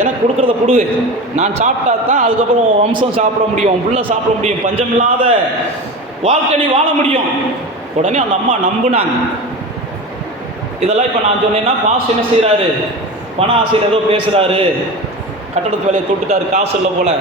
எனக்கு கொடுக்குறத கொடு, நான் சாப்பிட்டா தான் அதுக்கப்புறம் வம்சம் சாப்பிட முடியும், புள்ள சாப்பிட முடியும், பஞ்சம் இல்லாத வாழ்க்கை நீ வாழ முடியும். உடனே அந்த அம்மா நம்புனாங்க. இதெல்லாம் இப்போ நான் சொன்னேன்னா பாஸ் என்ன செய்கிறாரு, பண ஆசையில் ஏதோ பேசுகிறாரு, கட்டடத்து வேலையை தொட்டுட்டாரு, காசு இல்லை போல்,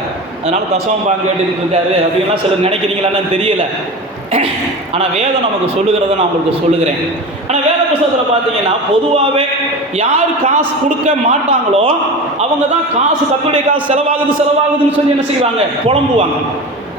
அதனால் தசமம் பாங்க வேண்டிட்டு இருக்காரு அப்படின்லாம் சிலர் நினைக்கிறீங்களான்னு தெரியல. ஆனால் வேதம் நமக்கு சொல்லுகிறத நான் உங்களுக்கு சொல்லுகிறேன். ஆனால் வேத புத்தகத்தில் பார்த்தீங்கன்னா பொதுவாகவே யார் காசு கொடுக்க மாட்டாங்களோ அவங்க தான் காசு, கத்துடைய காசு செலவாகுதுன்னு சொல்லி என்ன செய்வாங்க, புலம்புவாங்க.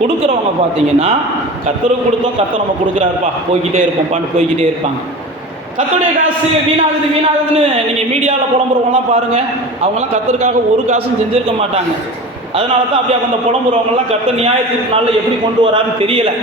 கொடுக்குறவங்க பார்த்தீங்கன்னா கத்தருக்கு கொடுத்தோம், கத்தர் நம்ம கொடுக்குறாருப்பா, போய்கிட்டே இருப்பாங்க. கத்தருடைய காசு வீணாகுதுன்னு நீங்கள் மீடியாவில் புலம்புறவங்களாம் பாருங்கள், அவங்களாம் கத்தருக்காக ஒரு காசும் செஞ்சுருக்க மாட்டாங்க. அதனால தான் அப்படியே அந்த புலம்புறவங்களாம் கத்தர் நியாய தீர்ப்பு நாளில் எப்படி கொண்டு வராருன்னு தெரியலை.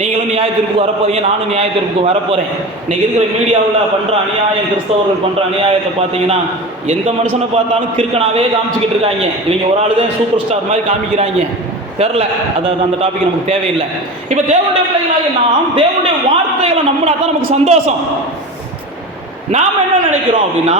நீங்களும் நியாய தீர்ப்புக்கு வரப்போறீங்க, நானும் நியாய தீர்ப்புக்கு வரப்போகிறேன். இன்றைக்கி இருக்கிற மீடியாவில் பண்ணுற அநியாயம், கிறிஸ்தவர்கள் பண்ணுற அநியாயத்தை பார்த்தீங்கன்னா எந்த மனுஷனை பார்த்தாலும் கிறுக்கனாவே காமிச்சிக்கிட்டு இருக்காங்க. இவங்க ஒரு ஆள் தான் சூப்பர் ஸ்டார் மாதிரி காமிக்கிறாங்க. தெரில, அதாவது அந்த டாபிக் நமக்கு தேவையில்லை. இப்போ தேவனுடைய பிள்ளைகளாக நாம் தேவனுடைய வார்த்தைகளை நம்பினா தான் நமக்கு சந்தோஷம். நாம் என்ன நினைக்கிறோம் அப்படின்னா,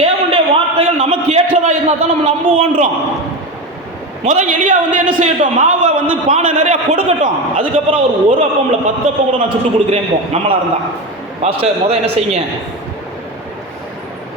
தேவனுடைய வார்த்தைகள் நமக்கு ஏற்றதாக இருந்தால் தான் நம்ம நம்புவோன்றோம். முதல் எலியா வந்து என்ன செய்யட்டும், மாவை வந்து பானை நிறையா கொடுக்கட்டும், அதுக்கப்புறம் ஒரு அப்பம் இல்லை 10 அப்பம் கூட நான் சுட்டு கொடுக்குறேன். நம்மளா இருந்தால் பாஸ்டர் முதல் என்ன செய்யுங்க,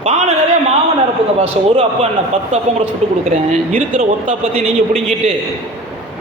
பானை நிறைய மாவை நிரப்புங்க பாஸ்டர், ஒரு அப்பம் என்ன 10 அப்பம் கூட சுட்டு கொடுக்குறேன், இருக்கிற ஒத்த அப்பத்தி நீங்கள் பிடிங்கிட்டு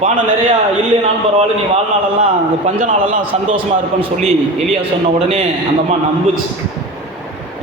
பானை நிறையா இல்லைனாலும் பரவாயில்ல, நீ வாழ்நாளெல்லாம் இந்த பஞ்ச நாளெல்லாம் சந்தோஷமாக இருப்பேன்னு சொல்லி எலியா சொன்ன உடனே அந்த அம்மா நம்புச்சு.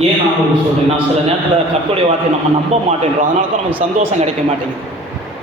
ஏன் நான் உங்களுக்கு சொல்கிறேன், நான் சில நேரத்தில் கர்த்தருடைய வார்த்தையை நம்ம நம்ப மாட்டேன்றோம், அதனால தான் நமக்கு சந்தோஷம் கிடைக்க மாட்டேங்குது.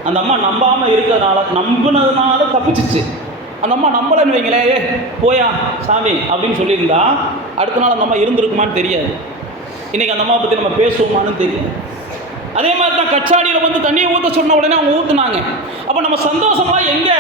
அந்த அம்மா நம்பாமல் இருக்கிறதுனால, நம்பினதுனால தப்பிச்சிச்சு. அந்த அம்மா நம்பலைன்னு வைங்களே, போயா சாமி அப்படின்னு சொல்லியிருந்தா அடுத்த நாள் அந்த அம்மா இருந்திருக்குமான்னு தெரியாது. இன்றைக்கி அந்த அம்மா பற்றி நம்ம பேசுவோமான்னு தெரியாது. அதே மாதிரி தான் கச்சாடியில் வந்து தண்ணியை ஊற்ற சொன்ன உடனே அவங்க ஊற்றுனாங்க. அப்போ நம்ம சந்தோஷமாக எங்கே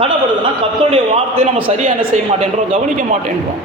தடைப்படுதுன்னா, கர்த்தருடைய வார்த்தையை நம்ம சரியாக என்ன செய்ய மாட்டேன்றோம், கவனிக்க மாட்டேன்றோம்.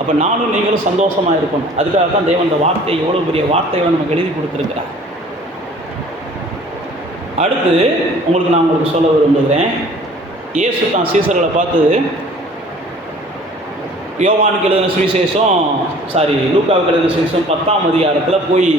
அப்போ நானும் நீங்களும் சந்தோஷமாக இருக்கணும். அதுக்காக தான் தேவன் இந்த வார்த்தை, எவ்வளோ பெரிய வார்த்தைகளை நமக்கு எழுதி கொடுத்துருக்கிறார். அடுத்து உங்களுக்கு சொல்ல விரும்புகிறேன், இயேசு தான் சீசர்களை பார்த்து, யோவானுக்கு எழுதின சுவிசேஷம் லூக்காவுக்கு எழுதின சுவிசேஷம் 10ஆம் அதிகாரத்தில் போய்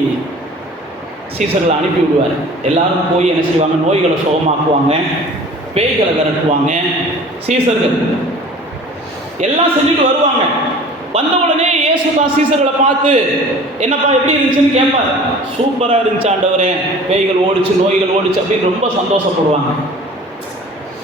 சீசர்களை அனுப்பி விடுவார். எல்லாரும் போய் என்ன செய்வாங்க, நோய்களை சுகமாக்குவாங்க, பேய்களை விரட்டுவாங்க. சீசர்கள் எல்லாம் செஞ்சுட்டு வருவாங்க. வந்த உடனே இயேசு தான் சீசர்களை பார்த்து, என்னப்பா எப்படி இருந்துச்சுன்னு கேட்பார். சூப்பராக இருந்துச்சு ஆண்டவரே, பேய்கள் ஓடிச்சு, நோய்கள் ஓடிச்சு அப்படின்னு ரொம்ப சந்தோஷப்படுவாங்க.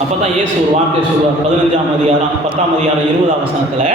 அப்போ தான் இயேசு ஒரு வார்த்தை சொல்லுவார், 15ஆம் அதிகாரம் 10ஆம் அதிகாரம் 20ஆம் வசனத்தில்,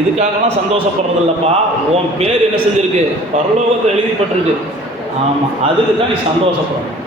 இதுக்காகலாம் சந்தோஷப்படுறது இல்லைப்பா, உன் பேர் என்ன செஞ்சுருக்கு, பரலோகத்தில் எழுதிப்பட்டிருக்கு. ஆமாம், அதுக்கு தான் நீ சந்தோஷப்படணும்.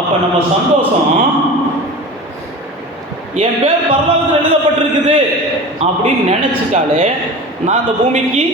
அப்போ நம்ம சந்தோஷம், என் பேர் பரலோகத்தில் எழுதப்பட்டிருக்குது அப்படின்னு நினச்சிட்டாலே, நான் இந்த பூமிக்கு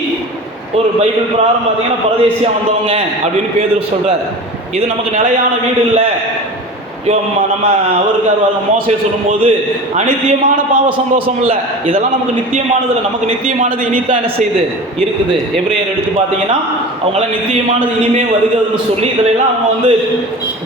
ஒரு பைபிள் பிரகாரம் பார்த்தீங்கன்னா பரதேசியாக வந்தவங்க அப்படின்னு பேதுரு சொல்கிறார். இது நமக்கு நிலையான வீடு இல்லை. நம்ம அவருக்கு மோசே சொல்லும்போது அநித்தியமான பாவ சந்தோஷம் இல்லை, இதெல்லாம் நமக்கு நித்தியமானது இல்லை, நமக்கு நித்தியமானது இனித்தான் என்ன செய்யுது இருக்குது. எபிரேயர் எடுத்து பார்த்தீங்கன்னா அவங்களாம் நித்தியமானது இனிமே வருகிறதுன்னு சொல்லி இதிலெல்லாம் அவங்க வந்து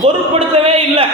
பொருட்படுத்தவே இல்லை.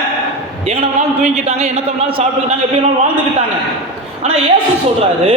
எங்கே வேணாலும் தூங்கிக்கிட்டாங்க, என்னத்தை வேணாலும் சாப்பிட்டுக்கிட்டாங்க, எப்படி வேணாலும் வாழ்ந்துக்கிட்டாங்க. ஆனால் இயேசு சொல்கிறாரு,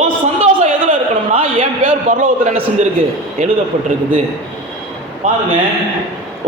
உன் சந்தோஷம் எதில் இருக்கணும்னா, என் பேர் பரலோகத்தில் என்ன செஞ்சுருக்கு, எழுதப்பட்டிருக்குது. பாருங்க,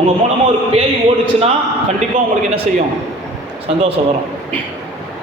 உங்கள் மூலமாக ஒரு பேய் ஓடிச்சுன்னா கண்டிப்பாக உங்களுக்கு என்ன செய்யும், சந்தோஷம் வரும்.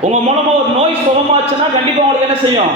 உங்கள் மூலமாக ஒரு நோய் சுகமாச்சுன்னா கண்டிப்பாக உங்களுக்கு என்ன செய்யும்,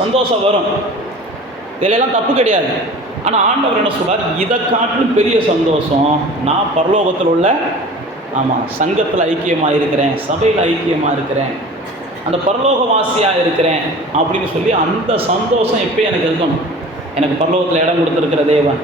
சந்தோஷம் வரும். இதிலெல்லாம் தப்பு கிடையாது. ஆனால் ஆண்டவர் என்ன சொல்றார், இதை காட்டிலும் பெரிய சந்தோஷம் நான் பரலோகத்தில் உள்ள சங்கத்தில் ஐக்கியமாக இருக்கிறேன், சபையில் ஐக்கியமாக இருக்கிறேன், அந்த பரலோகவாசியாக இருக்கிறேன் அப்படின்னு சொல்லி அந்த சந்தோஷம் எப்போ எனக்கு இருக்கணும். எனக்கு பரலோகத்தில் இடம் கொடுத்துருக்கிற தேவன்,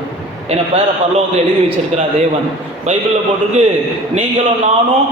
என்னை பேரை பரலோகத்தில் எழுதி வச்சிருக்கிறா தேவன். பைபிளில் போட்டிருக்கு, நீங்களும் நானும்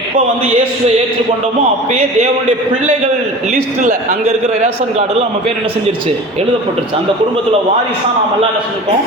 எப்போ வந்து இயேசுவை ஏற்றுக்கொண்டோமோ அப்பயே தேவனுடைய பிள்ளைகள் லிஸ்ட்டில் அங்கே இருக்கிற ரேஷன் கார்டில் நம்ம பேர் என்ன செஞ்சிருச்சு, எழுதப்பட்டுருச்சு. அந்த குடும்பத்தில் வாரிசாக நாம் எல்லாம் என்ன செஞ்சுட்டோம்,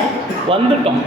வந்துட்டோம்.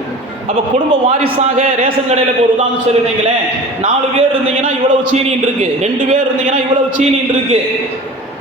அப்போ குடும்ப வாரிசாக ரேஷன் கடையில் ஒரு உதாரணம் சொல்லிடுவீங்களேன், 4 பேர் இருந்தீங்கன்னா இவ்வளவு சீனின்னு இருக்குது, 2 பேர் இருந்தீங்கன்னா இவ்வளவு சீனின்னு இருக்குது,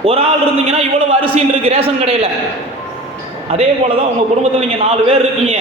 ஒரு ஆள் இருந்தீங்கன்னா இவ்வளவு அரிசின்னு இருக்குது ரேஷன் கடையில். அதே போல தான் உங்கள் குடும்பத்தில் நீங்கள் 4 பேர் இருக்கீங்க.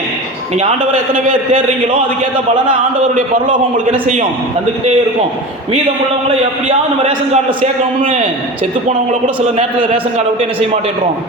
நீங்கள் ஆண்டவரை எத்தனை பேர் தேடுறீங்களோ அதுக்கேற்ற பலனை ஆண்டவருடைய பரலோகம் உங்களுக்கு என்ன செய்யும்? தந்துக்கிட்டே இருக்கும். மீதமுள்ளவங்கள எப்படியாவது நம்ம ரேஷன் கார்டில் சேர்க்கணும்னு செத்து போனவங்கள கூட சில நேரத்தில் ரேஷன் கார்டை விட்டு என்ன செய்ய மாட்டேன்றோம்?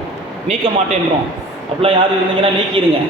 நீக்க மாட்டேன்றோம். அப்படிலாம் யார் இருந்தீங்கன்னா நீக்கிடுங்க.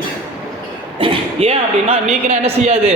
ஏன் அப்படின்னா நீக்கினா என்ன செய்யாது?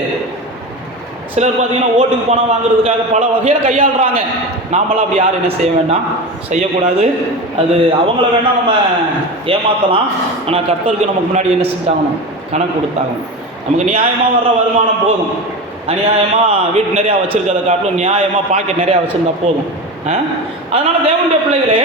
சிலர் பார்த்தீங்கன்னா ஓட்டுக்கு பணம் வாங்குறதுக்காக பல வகையில் கையாளுறாங்க. நாமளாம் அப்படி யாரும் என்ன செய்ய வேண்டாம், செய்யக்கூடாது. அது அவங்கள வேணால் நம்ம ஏமாற்றலாம். ஆனால் கர்த்தருக்கு நமக்கு முன்னாடி என்ன செஞ்சாகணும்? கணக்கு கொடுத்தாகணும். நமக்கு நியாயமாக வர்ற வருமானம் போதும். அநியாயமாக வீட்டு நிறையா வச்சுருக்கிறத காட்டிலும் நியாயமாக பாக்கெட் நிறையா வச்சுருந்தா போதும். அதனால் தேவனுடைய பிள்ளைகளே,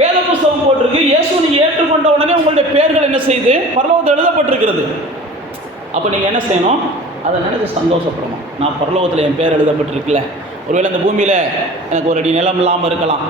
வேத புஸ்தகம் போட்டிருக்கு, இயேசு நீங்கள் ஏற்றுக்கொண்ட உடனே உங்களுடைய பேர்கள் என்ன செய்து பரலோகத்தில் எழுதப்பட்டிருக்கிறது. அப்போ நீங்கள் என்ன செய்யணும்? அதை நினைச்சு சந்தோஷப்படணும். நான் பரலோகத்தில் என் பேர் எழுதப்பட்டிருக்குல்ல. ஒருவேளை இந்த பூமியில் எனக்கு ஒரு அடி நிலம் இல்லாமல் இருக்கலாம்,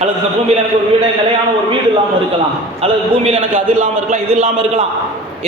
அல்லது இந்த பூமியில் எனக்கு ஒரு வீடு, நிலையான ஒரு வீடு இல்லாமல் இருக்கலாம், அல்லது பூமியில் எனக்கு அது இல்லாமல் இருக்கலாம், இது இல்லாமல் இருக்கலாம்,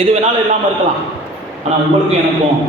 எது வேணாலும் இல்லாமல் இருக்கலாம். ஆனால் உங்களுக்கும்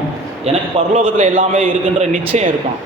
எனக்கு பரலோகத்தில் எல்லாமே இருக்குன்ற நிச்சயம் இருக்கும்.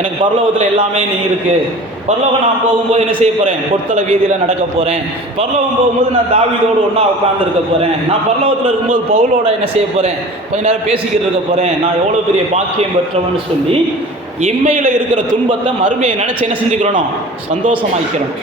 எனக்கு பரலோகத்தில் எல்லாமே நீ இருக்குது. பரலோகம் நான் போகும்போது என்ன செய்ய போகிறேன்? பொற்தலை வீதியில் நடக்க போகிறேன். பரலோகம் போகும்போது நான் தாவீதோடு ஒன்றா உட்காந்துருக்க போகிறேன். நான் பரலோகத்தில் இருக்கும்போது பவுலோட என்ன செய்ய போகிறேன்? கொஞ்ச நேரம் பேசிக்கிட்டு இருக்க போகிறேன். நான் எவ்வளோ பெரிய பாக்கியம் பெற்றவன்னு சொல்லி இம்மையில் இருக்கிற துன்பத்தை மறுமையை நினச்சி என்ன செஞ்சுக்கிறணும்? சந்தோஷமாக்கிக்கிறோம்.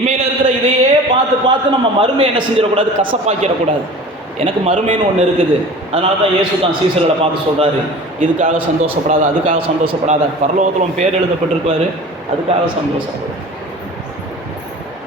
இம்மையில் இருக்கிற இதையே பார்த்து நம்ம மறுமையை என்ன செஞ்சிடக்கூடாது? கசப்பாக்கிடக்கூடாது. எனக்கு மறுமைன்னு ஒன்று இருக்குது. அதனால தான் இயேசு தான் சீசர்களை பார்த்து சொல்கிறாரு, இதுக்காக சந்தோஷப்படாத, அதுக்காக சந்தோஷப்படாத, பரலோகத்தில் பேர் எழுதப்பட்டிருப்பார், அதுக்காக சந்தோஷப்படாது.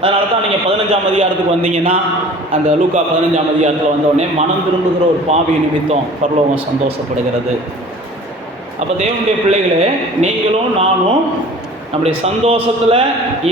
அதனால தான் நீங்கள் 15ஆம் அதிகாரத்துக்கு வந்தீங்கன்னா, அந்த லூக்கா 15ஆம் அதிகாரத்தில் வந்தோடனே மனம் திரும்புகிற ஒரு பாவி நிமித்தம் பரலோகம் சந்தோஷப்படுகிறது. அப்போ தேவனுடைய பிள்ளைகளே, நீங்களும் நானும் நம்முடைய சந்தோஷத்தில்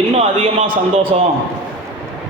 இன்னும் அதிகமாக சந்தோஷம்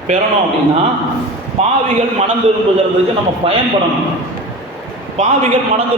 பெறணும் அப்படின்னா பாவிகள் மனம் திரும்புகிறதுக்கு நம்ம பயன்படணும். பாவிகள் மனம்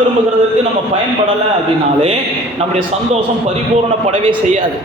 திரும்புகிறதுக்கு நம்ம பயன்படலை அப்படின்னாலே நம்முடைய சந்தோஷம் பரிபூர்ணப்படவே செய்யாது.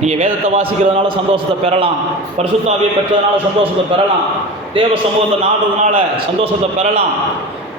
நீங்கள் வேதத்தை வாசிக்கிறதுனால சந்தோஷத்தை பெறலாம், பரிசுத்த ஆவியை பெற்றதுனால சந்தோஷத்தை பெறலாம், தேவ சமூகத்தை நாடுறதுனால சந்தோஷத்தை பெறலாம்.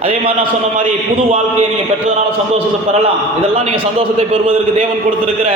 அதே மாதிரி நான் சொன்ன மாதிரி புது வாழ்க்கையை நீங்கள் பெற்றதுனால சந்தோஷத்தை பெறலாம். இதெல்லாம் நீங்கள் சந்தோஷத்தை பெறுவதற்கு தேவன் கொடுத்திருக்கிற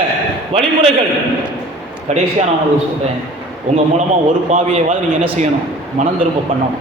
வழிமுறைகள். கடைசியாக நான் உங்களுக்கு சொல்கிறேன், உங்கள் மூலமாக ஒரு பாவியைவாது நீங்கள் என்ன செய்யணும்? மனம் திரும்ப பண்ணணும்.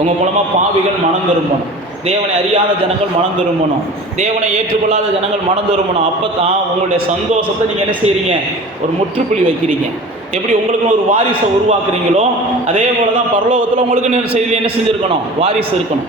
உங்கள் மூலமாக பாவிகள் மனம் திரும்பணும். தேவனை அறியாத ஜனங்கள் மனம் திரும்பணும். தேவனை ஏற்றுக்கொள்ளாத ஜனங்கள் மனம் திரும்பணும். அப்போ தான் உங்களுடைய சந்தோஷத்தை நீங்கள் என்ன செய்கிறீங்க? ஒரு முற்றுப்புள்ளி வைக்கிறீங்க. எப்படி உங்களுக்குன்னு ஒரு வாரிசை உருவாக்குறீங்களோ அதே போல தான் பரலோகத்தில் உங்களுக்கு என்ன செஞ்சுருக்கணும்? வாரிசு இருக்கணும்.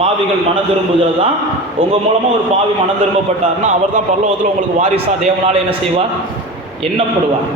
பாவிகள் மனம் திரும்புகிறது தான். உங்கள் மூலமாக ஒரு பாவி மனம் திரும்பப்பட்டார்னா அவர் தான் பரலோகத்தில் உங்களுக்கு வாரிசாக தேவனால் என்ன செய்வார்? எண்ணப்படுவார்.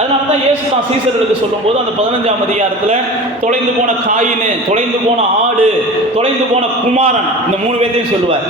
அதனால தான் இயேசு தான் சீசர்களுக்கு சொல்லும்போது அந்த 15ஆம் அதிகாரத்தில் தொலைந்து போன காயினு, தொலைந்து போன ஆடு, தொலைந்து போன குமாரன், இந்த 3 பேர்த்தையும் சொல்லுவார்.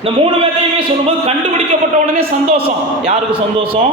இந்த 3 பேர்த்தையுமே சொல்லும்போது கண்டுபிடிக்கப்பட்ட உடனே சந்தோஷம். யாருக்கு சந்தோஷம்?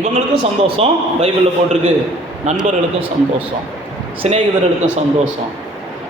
இவங்களுக்கும் சந்தோஷம், பைபிளில் போட்டிருக்கு. நண்பர்களுக்கும் சந்தோஷம், சிநேகிதர்களுக்கும் சந்தோஷம்.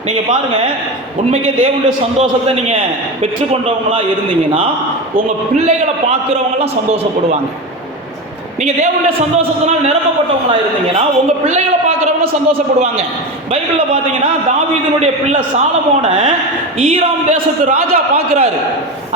நீங்கள் பாருங்கள், உண்மைக்கே தேவனுடைய சந்தோஷத்தை நீங்கள் பெற்றுக்கொண்டவங்களா இருந்தீங்கன்னா உங்கள் பிள்ளைகளை பார்க்குறவங்களாம் சந்தோஷப்படுவாங்க. நீங்கள் தேவனுடைய சந்தோஷத்தினால் நிரப்பப்பட்டவங்களாக இருந்தீங்கன்னா உங்கள் பிள்ளைகளை பார்க்குறவங்க சந்தோஷப்படுவாங்க. பைபிளில் பார்த்தீங்கன்னா தாவீதினுடைய பிள்ளை சாலமோனை ஈராம் தேசத்து ராஜா பார்க்குறாரு.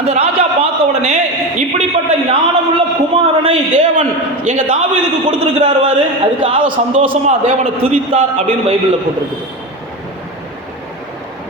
அந்த ராஜா பார்த்த உடனே இப்படிப்பட்ட ஞானமுள்ள குமாரனை தேவன் எங்கள் தாவீதுக்கு கொடுத்துருக்கிறாரு, அதுக்காக சந்தோஷமாக தேவனை துதித்தார் அப்படின்னு பைபிளில் போட்டிருக்குது.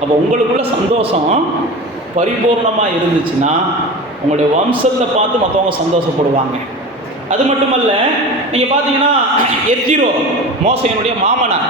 அப்போ உங்களுக்குள்ள சந்தோஷம் பரிபூர்ணமாக இருந்துச்சுன்னா உங்களுடைய வம்சத்தை பார்த்து மற்றவங்க சந்தோஷப்படுவாங்க. அது மட்டுமல்ல, நீங்கள் பார்த்தீங்கன்னா எத்திரோ மோசையினுடைய மாமனார்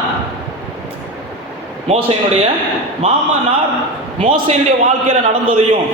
மோசையினுடைய வாழ்க்கையில் நடந்ததையும்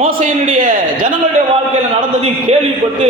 மோசையினுடைய ஜனங்களுடைய வாழ்க்கையில் நடந்ததையும் கேள்விப்பட்டு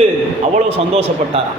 அவ்வளோ சந்தோஷப்பட்டார்.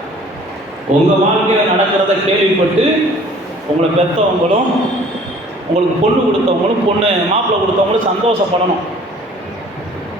உங்கள் வாழ்க்கையில் நடக்கிறத கேள்விப்பட்டு உங்களை பெற்றவங்களும் உங்களுக்கு பொண்ணு கொடுத்தவங்களும் மாப்பிள்ளை கொடுத்தவங்களும் சந்தோஷப்படணும்.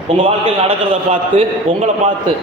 உங்கள் வாழ்க்கையில் நடக்கிறத பார்த்து உங்களை பார்த்து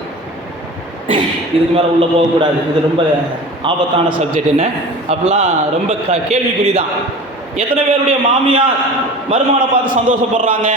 இதுக்கு மேலே உள்ளே போகக்கூடாது, இது ரொம்ப ஆபத்தான சப்ஜெக்ட், என்ன அப்படிலாம் ரொம்ப கேள்விக்குறி தான். எத்தனை பேருடைய மாமியார் மருமகனை பார்த்து சந்தோஷப்படுறாங்க,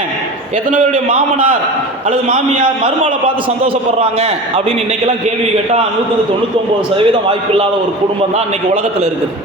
எத்தனை பேருடைய மாமனார் அல்லது மாமியார் மருமகளை பார்த்து சந்தோஷப்படுறாங்க அப்படின்னு இன்றைக்கெல்லாம் கேள்வி கேட்டால் 99% வாய்ப்பு இல்லாத ஒரு குடும்பம் தான் இன்றைக்கி உலகத்தில் இருக்குது.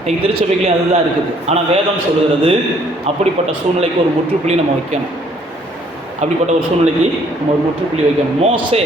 இன்றைக்கி திருச்சபைகளையும் அதுதான் இருக்குது. ஆனால் வேதம் சொல்கிறது அப்படிப்பட்ட சூழ்நிலைக்கு ஒரு முற்றுப்புள்ளி நம்ம வைக்கணும். அப்படிப்பட்ட ஒரு சூழ்நிலைக்கு நம்ம ஒரு முற்றுப்புள்ளி வைக்கணும். மோசே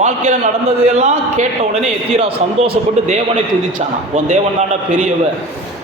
வாழ்க்கையில் நடந்ததையெல்லாம் கேட்ட உடனே எத்திரா சந்தோஷப்பட்டு தேவனை துதிச்சானா. உன் தேவன் தாண்டா பெரியவர்,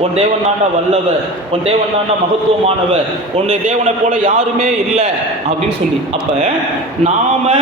உன் தேவன் தாண்டா வல்லவர், உன் தேவன் தாண்டா மகத்துவமானவர், உன்னுடைய தேவனை போல யாருமே இல்லை அப்படின்னு சொல்லி. அப்போ நாம்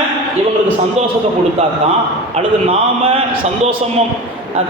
இவங்களுக்கு சந்தோஷத்தை கொடுத்தாதான், அல்லது நாம் சந்தோஷமும்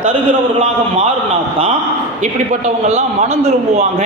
தருகிறவர்களாக மாறினாதான் இப்படிப்பட்டவங்கெல்லாம் மனம் திரும்புவாங்க.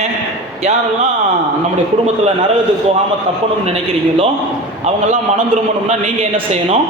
யாரெல்லாம் நம்முடைய குடும்பத்தில் நரகத்துக்கு போகாமல் தப்பணும்னு நினைக்கிறீங்களோ அவங்கெல்லாம் மனம் திரும்பணும்னா நீங்கள் என்ன செய்யணும்?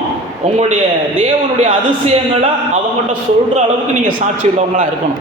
உங்களுடைய தேவனுடைய அதிசயங்களை அவங்கள்ட்ட சொல்கிற அளவுக்கு நீங்கள் சாட்சி உள்ளவங்களாக இருக்கணும்.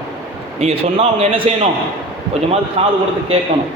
நீங்கள் சொன்னால் அவங்க என்ன செய்யணும்? கொஞ்சமாவது காது கொடுத்து கேட்கணும்.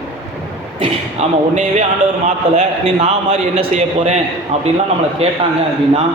ஆமாம், உன்னையவே ஆண்டவர் மாற்றலை, நீ நான் மாதிரி என்ன செய்ய போகிறேன் அப்படின்லாம் நம்மளை கேட்டாங்க அப்படின்னா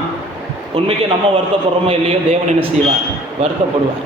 உண்மைக்கு நம்ம வருத்தப்படுறோமோ இல்லையோ தேவன் என்ன செய்வார்? வருத்தப்படுவார்.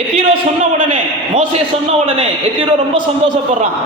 எத்திரோ சொன்ன உடனே, மோசே சொன்ன உடனே எத்திரோ ரொம்ப சந்தோஷப்படுறான்.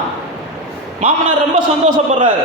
மாமனார் ரொம்ப சந்தோஷப்படுறாரு,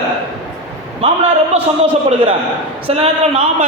மாமனார் ரொம்ப சந்தோஷப்படுகிறார். சில நேரத்தில் நாம்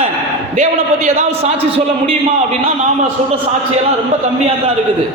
தேவனை பற்றி ஏதாவது சாட்சி சொல்ல முடியுமா அப்படின்னா நாம் சொல்கிற சாட்சியெல்லாம் ரொம்ப கம்மியாக தான் இருக்குது.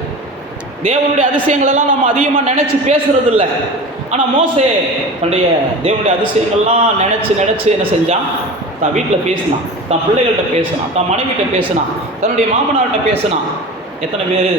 தேவனுடைய அதிசயங்களெல்லாம் நம்ம அதிகமாக நினச்சி பேசுகிறது இல்லை. ஆனால் மோசே தன்னுடைய தேவனுடைய அதிசயங்கள்லாம் நினச்சி என்ன செஞ்சான்? தான் வீட்டில் பேசினான், தான் பிள்ளைகள்கிட்ட பேசினான், தான் மனைவிட்ட பேசினான், தன்னுடைய மாமனார்கிட்ட பேசினான். எத்தனை பேர்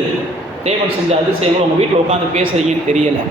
தேவன் செஞ்ச அதிசயங்கள் உங்கள் வீட்டில் உட்காந்து பேசுகிறீங்கன்னு தெரியலை,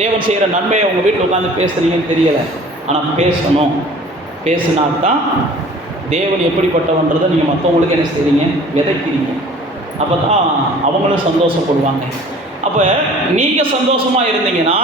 தேவன் செய்கிற நன்மையை உங்கள் வீட்டில் உட்காந்து பேசுகிறீங்கன்னு தெரியலை. ஆனால் பேசணும். பேசினால்தான் தேவன் எப்படிப்பட்டவன்றதை நீங்கள் மற்றவங்களுக்கு என்ன செய்கிறீங்க? விதைக்கிறீங்க. அப்போ தான் அவங்களும் சந்தோஷப்படுவாங்க. அப்போ நீங்கள் சந்தோஷமாக இருந்தீங்கன்னா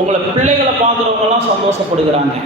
உங்களை பிள்ளைகளை பார்க்குறவங்கெல்லாம் சந்தோஷப்படுகிறாங்க.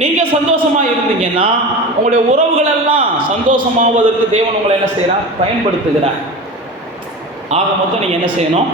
நீங்கள் சந்தோஷமாக இருந்தீங்கன்னா உங்களுடைய உறவுகளெல்லாம் சந்தோஷமாவதற்கு தேவன் உங்களை என்ன செய்கிறார்? பயன்படுத்துகிறார். ஆக மொத்தம் நீங்கள் என்ன செய்யணும்?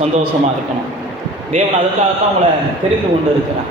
சந்தோஷமாக இருக்கணும். தேவன் அதுக்காகத்தான் உங்களை தெரிந்து கொண்டு இருக்கிறார்.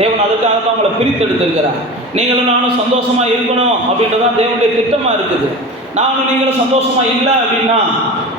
தேவன் அதுக்காகத்தான் உங்களை பிரித்தெடுத்திருக்கிறார். நீங்களும் நானும் சந்தோஷமாக இருக்கணும் அப்படின்றதான் தேவனுடைய திட்டமாக இருக்குது. நானும் நீங்களும் சந்தோஷமாக இல்லை அப்படின்னா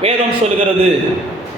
வேதம் சொல்கிறது,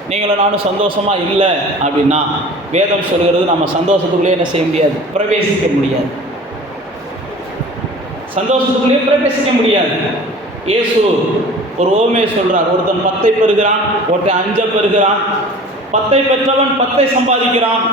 நீங்களும் நானும் சந்தோஷமாக இல்லை அப்படின்னா வேதம் சொல்கிறது நம்ம சந்தோஷத்துக்குள்ளே என்ன செய்ய முடியாது? பிரவேசிக்க முடியாது. சந்தோஷத்துக்குள்ளே பிரவேசிக்க முடியாது. இயேசு ஒரு ஓமையை சொல்கிறார். ஒருத்தன் 10 பெறுகிறான், ஒருத்தன் 5 பெறுகிறான். 10 பெற்றவன் 10 சம்பாதிக்கிறான்,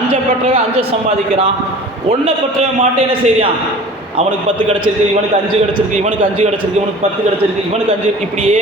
5 பெற்றவன் 5 சம்பாதிக்கிறான். 1 பெற்றவன் மாட்டே என்ன செய்கிறான்? அவனுக்கு 10 கிடச்சிருக்கு, இவனுக்கு 5 கிடச்சிருக்கு, இவனுக்கு 5 கிடச்சிருக்கு, இவனுக்கு 10 கிடச்சிருக்கு, இவனுக்கு 5, இப்படியே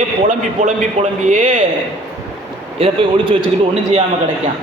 புலம்பியே இதை போய் ஒழிச்சு வச்சுக்கிட்டு ஒன்றும் செய்யாமல் கிடைக்கான்.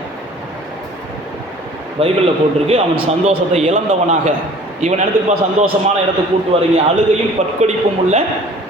பைபிளில் போட்டிருக்கு, அவன் சந்தோஷத்தை இழந்தவனாக. இவன் இடத்துக்குப்பா சந்தோஷமான இடத்துக்கு கூட்டு வரீங்க, அழுகையும் பற்கடிப்பும் உள்ள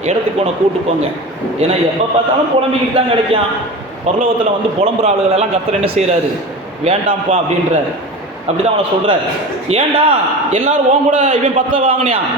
இடத்துக்கு உன கூட்டு போங்க. ஏன்னா எப்போ பார்த்தாலும் புலம்பிக்கிட்டு தான் கிடைக்கான். பரலோகத்தில் வந்து புலம்புற ஆளுகளெல்லாம் கர்த்தர் என்ன செய்கிறாரு? வேண்டாம்ப்பா அப்படின்றாரு. அப்படி தான் அவனை சொல்கிறார். ஏண்டா எல்லாரும் ஓன் கூட இவன் 10 வாங்கினியான்,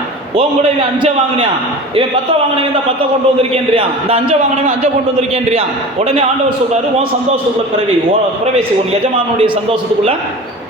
ஓன் கூட இவன் 5 வாங்கினியான், இவன் 10 வாங்கினவன் தான் 10 கொண்டு வந்திருக்கேன்றியான், இந்த 5 வாங்கினவன் 5 கொண்டு வந்திருக்கேன்றியான். உடனே ஆண்டவர் சொல்கிறாரு, உன் சந்தோஷத்துக்குள்ளே பிரவேசி, உன் எஜமானுடைய சந்தோஷத்துக்குள்ளே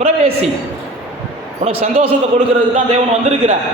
பிரவேசி. உனக்கு சந்தோஷத்தை கொடுக்கறதுக்கு தான் தேவன் வந்திருக்கிறார்.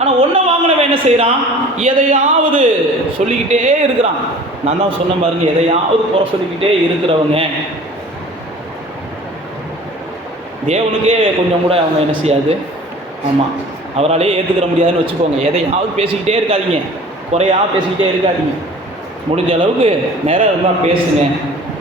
ஆனால் ஒன்றை வாங்கினவன் என்ன செய்கிறான்? எதையாவது சொல்லிக்கிட்டே இருக்கிறான். நான் தான் சொன்ன பாருங்க, எதையாவது குறை சொல்லிக்கிட்டே இருக்கிறவங்க தேவனுக்கே கொஞ்சம் கூட அவங்க என்ன செய்யாது? ஆமாம், அவராலே ஏற்றுக்கிற முடியாதுன்னு வச்சுக்கோங்க. எதையாவது பேசிக்கிட்டே இருக்காதீங்க, குறையா பேசிக்கிட்டே இருக்காதீங்க. முடிஞ்ச அளவுக்கு நேரம் இருந்தால் பேசுங்க.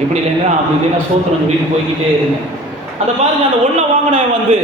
இப்படி இல்லைன்னா அப்படி இல்லைன்னா சோத்திரம் சொல்லிட்டு போய்கிட்டே இருங்க. அந்த பாருங்க, அந்த ஒன்றை வாங்கினவன் வந்து,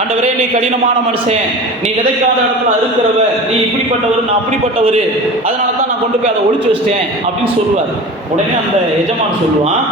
ஆண்டவரே நீ கடினமான மனுஷன், நீ விதைக்காத இடத்துல அறுக்கிறவர், நீ இப்படிப்பட்டவர், நான் அப்படிப்பட்டவர், அதனால தான் நான் கொண்டு போய் அதை ஒழிச்சு வச்சிட்டேன் அப்படின்னு சொல்லுவார். உடனே அந்த எஜமான் சொல்லுவான்,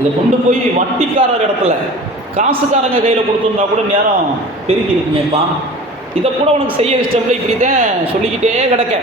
இதை கொண்டு போய் வட்டிக்காரர் இடத்துல காசுக்காரங்க கையில் கொடுத்துருந்தா கூட நேரம் பெருகி இருக்குமேப்பா, இதை கூட உனக்கு செய்ய இஷ்டம் இல்லை, இப்படி தான் சொல்லிக்கிட்டே கிடக்க.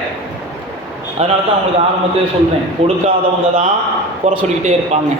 அதனால தான் அவங்களுக்கு ஆரம்பத்திலே சொல்கிறேன், கொடுக்காதவங்க தான் குறை சொல்லிக்கிட்டே இருப்பாங்க,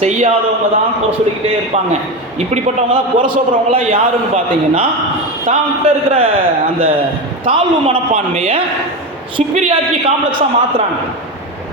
செய்யாதவங்க தான் குறை சொல்லிக்கிட்டே இருப்பாங்க. இப்படிப்பட்டவங்க தான் குறை சொல்கிறவங்களாம் யாருன்னு பார்த்தீங்கன்னா, தாங்கிட்ட இருக்கிற அந்த தாழ்வு மனப்பான்மையை சுப்பீரியாரிட்டி காம்ப்ளெக்ஸாக மாற்றுறாங்க.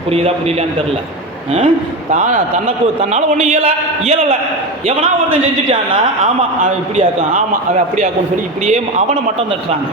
புரியலான்னு தெரில. தன்னால் ஒன்றும் இயலலை. எவனா ஒருத்தன் செஞ்சுட்டான்னா, ஆமாம் அவன் இப்படி ஆக்கும், ஆமாம் அவன் அப்படி ஆக்கும்னு சொல்லி இப்படியே அவனை மட்டும் தட்டுறாங்க.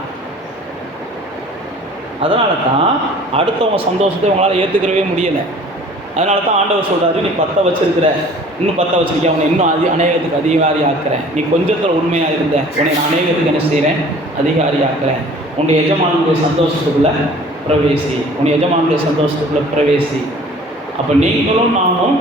அதனால தான் அடுத்தவங்க சந்தோஷத்தை உங்களால் ஏற்றுக்கிறவே முடியலை. அதனால தான் ஆண்டவர் சொல்கிறாரு, நீ 10 வச்சிருக்கிற, இன்னும் 10 வச்சிருக்கிய, உன்னை இன்னும் அநேகத்துக்கு அதிகாரி ஆக்குறேன். நீ கொஞ்சத்தில் உண்மையாக இருந்த உன்னை நான் அநேகத்துக்கு என்ன செய்கிறேன்? அதிகாரி ஆக்குறேன். உன்னுடைய எஜமானுடைய சந்தோஷத்துக்குள்ளே பிரவேசி, உன்னுடைய எஜமானுடைய சந்தோஷத்துக்குள்ளே பிரவேசி. அப்போ நீங்களும் நானும்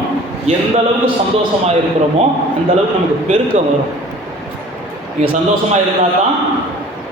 எந்த அளவுக்கு சந்தோஷமாக இருக்கிறோமோ அந்த அளவுக்கு நமக்கு பெருக்கம் வரும். நீங்கள் சந்தோஷமாக இருந்தால் தான்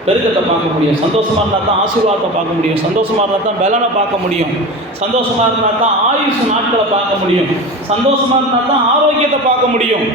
பெருக்கத்தை பார்க்க முடியும். சந்தோஷமாக இருந்தால் தான் ஆசீர்வாதத்தை பார்க்க முடியும். சந்தோஷமாக இருந்தால் தான் பலனை பார்க்க முடியும். சந்தோஷமாக இருந்தால் தான் ஆயுஷ் நாட்களை பார்க்க முடியும். சந்தோஷமாக இருந்தால் தான் ஆரோக்கியத்தை பார்க்க முடியும்.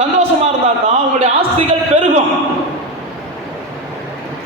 சந்தோஷமாக இருந்தால் தான் உங்களுடைய ஆஸ்திகள் பெருகும்.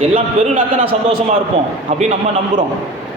எல்லாம் பெருனா தான் நான் சந்தோஷமாக இருப்போம் அப்படின்னு நம்ம நம்புகிறோம்.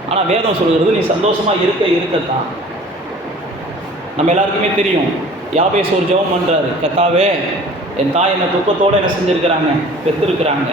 ஆனால் வேதம் சொல்கிறது நீ சந்தோஷமாக இருக்கத்தான். நம்ம எல்லாருக்குமே தெரியும், யாபேஸ் ஒரு ஜெபம் பண்ணுறாரு, கர்த்தாவே என் தாய் என்னை துக்கத்தோடு என்ன செஞ்சுருக்கிறாங்க, பெற்றிருக்கிறாங்க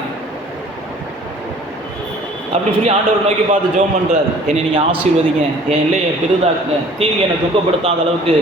அப்படின்னு சொல்லி ஆண்டவர் நோக்கி பார்த்து ஜெபம் பண்ணுறாரு. என்னை நீங்கள் ஆசீர்வதிங்க, என் எல்லையை பெரிதாக்குங்க, தீங்கு என்னை துக்கப்படுத்தாத அளவுக்கு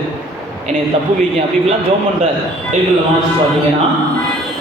என்னை தப்பு வைங்க அப்படிலாம் ஜெபம் பண்ணுறாரு. பைபிளில் வாசிச்சு பார்த்தீங்கன்னா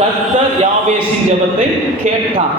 கர்த்தர் யாபேசின் ஜெபத்தை கேட்டான்.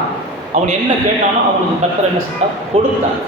அவன் என்ன கேட்டானோ அவனுக்கு கர்த்தர் என்ன செய்தார், கொடுத்தார்.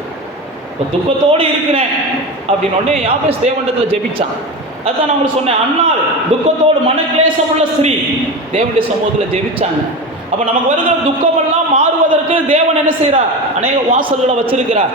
இப்போ துக்கத்தோடு இருக்கிறேன் அப்படின்னு உடனே யாபேஸ் தேவனிடத்தில் ஜெபிச்சான். அதுதான் நான் உங்களுக்கு சொன்னேன், அன்னாள் துக்கத்தோடு மனக்லேசமுள்ள ஸ்திரீ தேவனுடைய சமூகத்தில் ஜெபிச்சாங்க. அப்போ நமக்கு வருகிற துக்கமெல்லாம் மாறுவதற்கு தேவன் என்ன செய்கிறார், அநேக வாசல்களை வச்சிருக்கிறார்.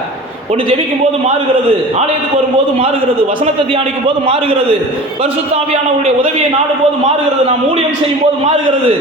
ஒன்று ஜெபிக்கும் போது மாறுகிறது, ஆலயத்துக்கு வரும்போது மாறுகிறது, வசனத்தை தியானிக்கும் போது மாறுகிறது, பரிசுத்த ஆவியானவருடைய உதவியை நாடும் போது மாறுகிறது, நாம் ஊழியம் செய்யும் போது மாறுகிறது.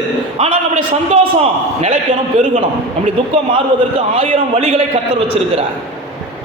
ஆனால் நம்முடைய சந்தோஷம் நிலைக்கணும், பெருகணும். நம்முடைய துக்கம் மாறுவதற்கு 1000 வழிகளை கர்த்தர் வச்சிருக்கிறார்.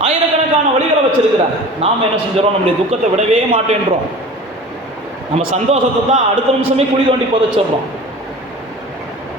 ஆயிரக்கணக்கான வழிகளை வச்சிருக்கிறார். நாம் என்ன செஞ்சிடறோம், நம்முடைய துக்கத்தை விடவே மாட்டேன்றோம். நம்ம சந்தோஷத்தை தான் அடுத்த நிமிஷமே குழி தோண்டி புதைச்சிடுறோம்.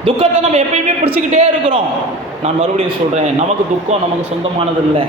துக்கத்தை நம்ம எப்பயுமே பிடிச்சிக்கிட்டே இருக்கிறோம். நான் மறுபடியும் சொல்கிறேன், நமக்கு துக்கம் நமக்கு சொந்தமானது இல்லை,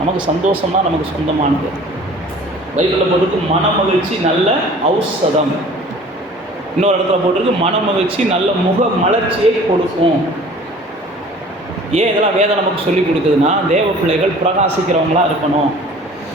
நமக்கு சந்தோஷம் தான் நமக்கு சொந்தமானது. பைபிளில் போட்டிருக்கு மன மகிழ்ச்சி நல்ல ஔஷதம். இன்னொரு இடத்துல போட்டிருக்கு மன மகிழ்ச்சி நல்ல முக மலர்ச்சியை கொடுக்கும். ஏன் இதெல்லாம் வேதம் நமக்கு சொல்லி கொடுக்குதுன்னா, தேவ பிள்ளைகள் பிரகாசிக்கிறவங்களா இருக்கணும்.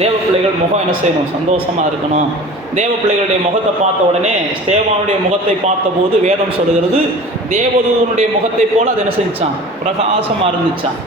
தேவ பிள்ளைகள் முகம் என்ன செய்யணும், சந்தோஷமாக இருக்கணும். தேவ பிள்ளைகளுடைய முகத்தை பார்த்த உடனே ஸ்தேவானுடைய முகத்தை பார்த்தபோது வேதம் சொல்லுகிறது, தேவதூதனுடைய முகத்தை போல் அது என்ன செஞ்சான், பிரகாசமாக இருந்துச்சான்.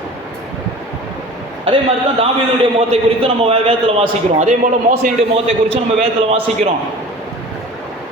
அதே மாதிரி தான் தாவீதுடைய முகத்தை குறித்து நம்ம வேதத்தில் வாசிக்கிறோம். அதே போல் மோசேயுடைய முகத்தை குறித்து நம்ம வேதத்தில் வாசிக்கிறோம்.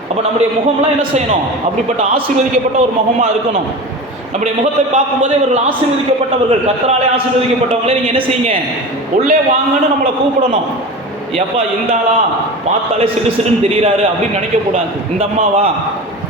அப்போ நம்முடைய முகம்லாம் என்ன செய்யணும், அப்படிப்பட்ட ஆசீர்வதிக்கப்பட்ட ஒரு முகமாக இருக்கணும். நம்முடைய முகத்தை பார்க்கும்போதே இவர்கள் ஆசீர்வதிக்கப்பட்டவர்கள், கர்த்தராலே ஆசீர்வதிக்கப்பட்டவங்களே நீங்கள் என்ன செய்யுங்க, உள்ளே வாங்கன்னு நம்மளை கூப்பிடணும். எப்பா இந்த ஆளா பார்த்தாலே சிறு சிறுன்னு தெரிகிறாரு அப்படின்னு நினைக்கக்கூடாது. இந்த அம்மாவா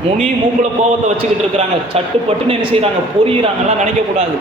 முனி மூக்கில் கோவத்தை வச்சுக்கிட்டு இருக்கிறாங்க, சட்டுப்பட்டுன்னு என்ன செய்கிறாங்க, பொரியிறாங்கலாம் நினைக்கக்கூடாது.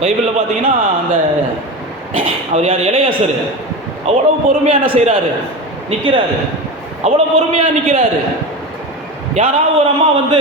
பைபிளில் பார்த்தீங்கன்னா அந்த அவர் யார், எலையாசர், அவ்வளோ பொறுமையாக என்ன செய்கிறாரு, நிற்கிறாரு. அவ்வளோ பொறுமையாக நிற்கிறாரு. யாராவது ஒரு அம்மா வந்து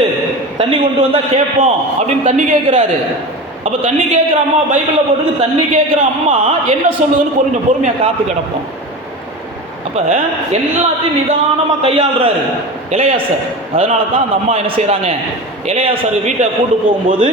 தண்ணி கொண்டு வந்தால் கேட்போம் அப்படின்னு தண்ணி கேட்குறாரு. அப்போ தண்ணி கேட்குற அம்மா பைபிளில் போட்டுருக்கு, தண்ணி கேட்குற அம்மா என்ன சொல்லுதுன்னு கொஞ்சம் பொறுமையாக காத்து கிடப்போம். அப்போ எல்லாத்தையும் நிதானமாக கையாளுறாரு எலையாசர். அதனால தான் அந்த அம்மா என்ன செய்கிறாங்க, எலையாசர் வீட்டை கூட்டு போகும்போது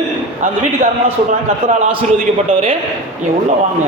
அந்த வீட்டுக்காரங்களாம் சொல்கிறாங்க, கர்த்தரால் ஆசீர்வதிக்கப்பட்டவரே நீங்கள் உள்ளே வாங்க.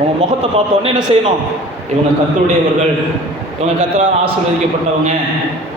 உங்கள் முகத்தை பார்த்த உடனே என்ன செய்யணும், இவங்க கர்த்தருடையவர்கள், இவங்க கர்த்தரால் ஆசீர்வதிக்கப்பட்டவங்க,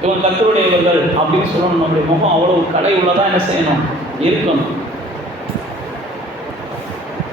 இவங்க கர்த்தருடையவர்கள் அப்படின்னு சொல்லணும். நம்முடைய முகம் அவ்வளோ கடை உள்ளதாக என்ன செய்யணும், இருக்கணும்.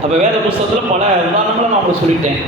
அப்போ வேத புஸ்தகத்தில் பல உதாரணங்களை நான் உங்களுக்கு சொல்லிட்டேன்.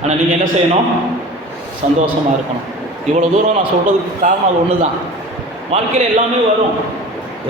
ஆனால் நீங்கள் என்ன செய்யணும், சந்தோஷமாக இருக்கணும். இவ்வளோ தூரம் நான் சொல்கிறதுக்கு காரணம் அது ஒன்று தான். வாழ்க்கையில் எல்லாமே வரும்,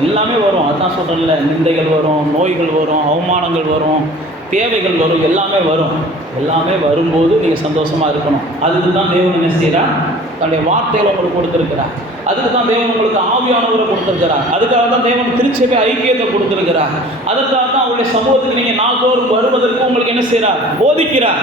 எல்லாமே வரும். அதுதான் சொல்கிறேன்ல, நிந்தைகள் வரும், நோய்கள் வரும், அவமானங்கள் வரும், தேவைகள் வரும், எல்லாமே வரும். எல்லாமே வரும்போது நீங்கள் சந்தோஷமாக இருக்கணும். அதுக்கு தான் தேவன் என்ன செய்கிறார், தன்னுடைய வார்த்தைகளை உங்களுக்கு கொடுத்துருக்கிறார். அதுக்கு தான் தேவன் உங்களுக்கு ஆவியானவரை கொடுத்துருக்கிறார். அதுக்காக தான் தேவன் திருச்சபை ஐக்கியத்தை கொடுத்துருக்கிறார். அதற்காக தான் அவருடைய சமூகத்துக்கு நீங்கள் நாள்தோறும் வருவதற்கு உங்களுக்கு என்ன செய்கிறார், போதிக்கிறார்.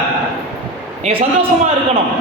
நீங்கள் சந்தோஷமாக இருக்கணும்.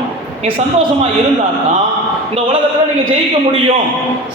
நீங்கள் சந்தோஷமாக இருந்தால் தான் இந்த உலகத்தில் நீங்கள் ஜெயிக்க முடியும்.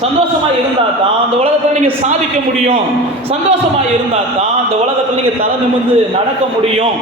சந்தோஷமாக இருந்தால் தான் இந்த உலகத்தில் நீங்கள் சாதிக்க முடியும். சந்தோஷமாக இருந்தால் தான் இந்த உலகத்தில் நீங்கள் தலை நிமிர்ந்து நடக்க முடியும்.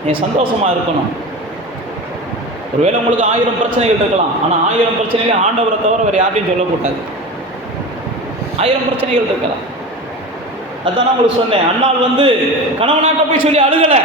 நீங்கள் சந்தோஷமாக இருக்கணும். ஒருவேளை உங்களுக்கு 1000 பிரச்சனைகள் இருக்கலாம், ஆனால் 1000 பிரச்சனைகள் ஆண்டவரை தவிர வேறு யார்ட்டையும் சொல்லக்கூடாது. 1000 பிரச்சனைகள் இருக்கலாம். அதுதான் நான் உங்களுக்கு சொன்னேன், அன்னாள் வந்து கணவனாட்ட போய் சொல்லி அழுகலை.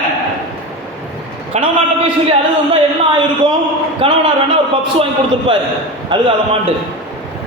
கணவனாட்ட போய் சொல்லி அழுதுதான் என்ன ஆகிருக்கும், கணவனார் வேணால் ஒரு பப்ஸ் வாங்கி கொடுத்துருப்பாரு, அழுகாதமாண்டு.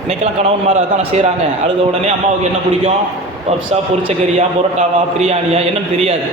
இன்றைக்கெல்லாம் கணவன் மாதிரி அதான செய்கிறாங்க. அழுத உடனே அம்மாவுக்கு என்ன பிடிக்கும், பப்ஸா, பொரிச்சக்கறியா, புரோட்டாவா, பிரியாணியா என்னன்னு தெரியாது.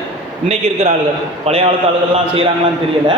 இன்றைக்கி இருக்கிற ஆளுகள், பழைய காலத்து ஆளுகள்லாம் செய்கிறாங்களான்னு தெரியலை.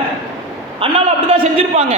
அண்ணாலும் அப்படி தான் செஞ்சுருப்பாங்க.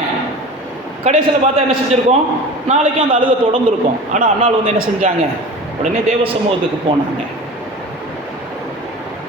கடைசியில் பார்த்தா என்ன செஞ்சுருக்கோம், நாளைக்கும் அந்த அழுகை தொடர்ந்து இருக்கும். ஆனால் அண்ணாள் வந்து என்ன செஞ்சாங்க, உடனே தேவ சமூகத்துக்கு போனாங்க.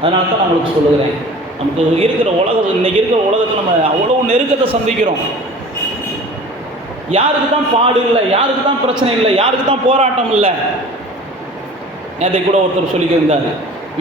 அதனால தான் நான் உங்களுக்கு சொல்லுகிறேன், நமக்கு இருக்கிற உலகம், இன்றைக்கி இருக்கிற உலகத்தில் நம்ம அவ்வளோ நெருக்கத்தை சந்திக்கிறோம். யாருக்கு தான் பாடு இல்லை, யாருக்கு தான் பிரச்சனை இல்லை, யாருக்கு தான் போராட்டம் இல்லை. நேற்றை கூட ஒருத்தர் சொல்லிக்கிருந்தார்,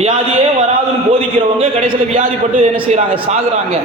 வியாதியே வராதுன்னு போதிக்கிறவங்க கடைசியில் வியாதிப்பட்டு என்ன செய்கிறாங்க? சாகுறாங்க.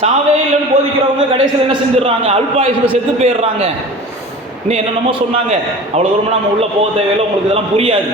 சாவே இல்லைன்னு போதிக்கிறவங்க கடைசியில் என்ன செஞ்சிடறாங்க? அல்பாயுசில் செத்து போயிடுறாங்க. இன்னும் என்னென்னமோ சொன்னாங்க. அவ்வளோ தூரமாக நம்ம உள்ளே போக தேவையில்லை. உங்களுக்கு இதெல்லாம் புரியாது.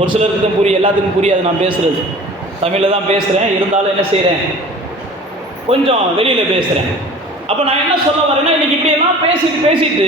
ஒரு சிலருக்கு தான் புரியும், எல்லாத்துக்கும் புரியாது. நான் பேசுகிறது தமிழில் தான் பேசுகிறேன், இருந்தாலும் என்ன செய்கிறேன், கொஞ்சம் வெளியில் பேசுகிறேன். அப்போ நான் என்ன சொல்ல வரேன்னா, இன்றைக்கி இப்படியெல்லாம் பேசிட்டு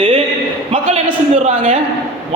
மக்கள் என்ன செஞ்சிடுறாங்க?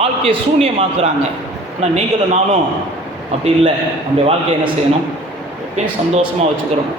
வாழ்க்கையை சூனியமாக்குறாங்க. ஆனால் நீங்களும் நானும் அப்படி இல்லை. நம்முடைய வாழ்க்கையை என்ன செய்யணும்? எப்பயும் சந்தோஷமாக வச்சுக்கிறோம்.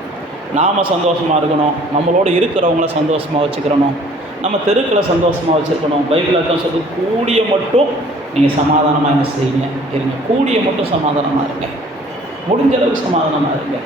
நாம் சந்தோஷமாக இருக்கணும், நம்மளோடு இருக்கிறவங்கள சந்தோஷமாக வச்சுக்கிறணும், நம்ம தெருக்களை சந்தோஷமாக வச்சுருக்கணும். பைபிளில் தான் சொல்லி கூடிய மட்டும் நீங்கள் சமாதானமாக என்ன செய்யுங்க? இருங்க. கூடிய மட்டும் சமாதானமாக இருங்க. முடிஞ்ச அளவுக்கு சமாதானமாக இருங்க.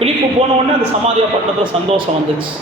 பிலிப்பு போனவுடனே அந்த சமாதியா பட்டணத்தில் சந்தோஷம் வந்துச்சு.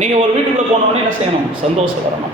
நீங்கள் ஒரு வீட்டுக்குள்ளே போனவுடனே என்ன செய்யணும்? சந்தோஷம் வரணும்.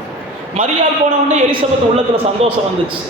மரியாள் போனவுடனே எலிசபெத் உள்ளத்தில் சந்தோஷம் வந்துச்சு.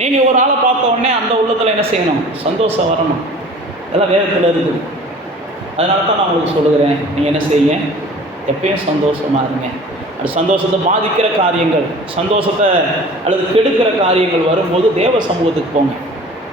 நீங்கள் ஒரு ஆளை பார்த்த உடனே அந்த உள்ளத்தில் என்ன செய்யணும்? சந்தோஷம் வரணும். இதெல்லாம் வேதத்தில் இருக்குது. அதனால தான் நான் உங்களுக்கு சொல்லுகிறேன், நீங்கள் என்ன செய்யுங்க? எப்பயும் சந்தோஷமாக இருங்க. அது சந்தோஷத்தை பாதிக்கிற காரியங்கள், சந்தோஷத்தை அல்லது கெடுக்கிற காரியங்கள் வரும்போது தேவ சமூகத்துக்கு போங்க.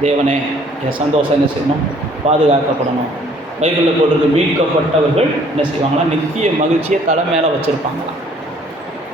தேவனே, என் சந்தோஷம் என்ன செய்யணும்? பாதுகாக்கப்படணும். பைபிளில் போட்டிருக்கு, மீட்கப்பட்டவர்கள் என்ன செய்வாங்களா? நித்திய மகிழ்ச்சியை தலை மேலே வச்சுருப்பாங்களாம்.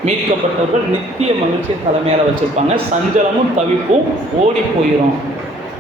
மீட்கப்பட்டவர்கள் நித்திய மகிழ்ச்சியை தலை மேலே வச்சுருப்பாங்க. சஞ்சலமும் தவிப்பும் ஓடி போயிடும்.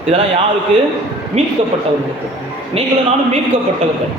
இதெல்லாம் யாருக்கு? மீட்கப்பட்டவர்களுக்கு. நீங்களும் நானும் மீட்கப்பட்டவர்கள்.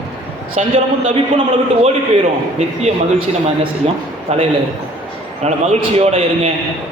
சஞ்சலமும் தவிப்பும் நம்மளை விட்டு ஓடி போயிடும். நித்திய மகிழ்ச்சி நம்ம என்ன செய்யும்? தலையில் இருக்கும். அதனால் மகிழ்ச்சியோடு இருங்க.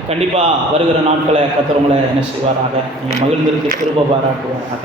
கண்டிப்பாக வருகிற நாட்களை கர்த்தர் என்ன செய்வாராக? நீங்கள் மகிழ்ந்திருக்கு திரும்ப பாராட்டுவாராக.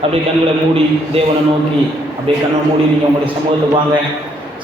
அப்படியே கண்களை மூடி தேவனை நோக்கி அப்படியே கண்ணை மூடி நீங்கள் உங்களுடைய சமூகத்துக்கு வாங்க.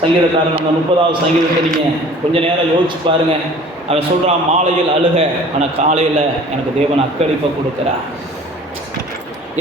சங்கீதக்காரன் அந்த 30வது சங்கீதத்தை நீங்கள் கொஞ்சம் நேரம் யோசிச்சு பாருங்கள். அவன் சொல்கிறான், மாலையில் அழுக, ஆனால் காலையில் எனக்கு தேவன் அக்களிப்பை கொடுக்குறார்.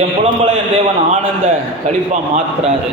என் புலம்பலை என் தேவன் ஆனந்த கழிப்பாக மாற்றுறாரு.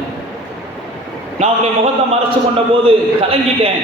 நான் உங்களுடைய முகத்தை மறைச்சு கொண்ட போது கலங்கிட்டேன்,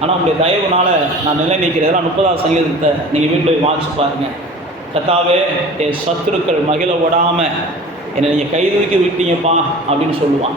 ஆனால் உங்களுடைய தயவுனால் நான் நிலை நிற்கிறேன். இதெல்லாம் 30வது சங்கீதத்தை நீங்கள் வீட்டில் வாசிச்சு பாருங்கள். கர்த்தாவே, என் சத்துருக்கள் மகிழ விடாமல் என்னை நீங்கள் கைதூக்கி விட்டீங்கப்பா அப்படின்னு சொல்லுவான்.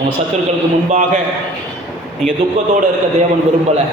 உங்கள் சத்துருக்களுக்கு முன்பாக நீங்கள் துக்கத்தோடு இருக்க தேவன் விரும்பலை.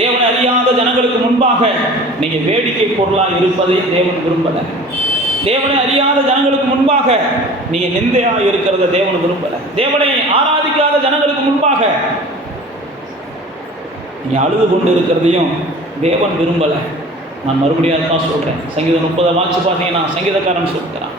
தேவனை அறியாத ஜனங்களுக்கு முன்பாக நீங்கள் வேடிக்கை பொருளாக இருப்பதை தேவன் விரும்பலை. தேவனை அறியாத ஜனங்களுக்கு முன்பாக நீங்கள் நிந்தையாக இருக்கிறத தேவன் விரும்பலை. தேவனை ஆராதிக்காத ஜனங்களுக்கு முன்பாக நீங்கள் அழுது கொண்டு இருக்கிறதையும் தேவன் விரும்பலை. நான் மறுபடியும் தான் சொல்கிறேன். சங்கீதம் 30 வாட்சி பார்த்தீங்கன்னா சங்கீதக்காரன் சொல்கிறான்,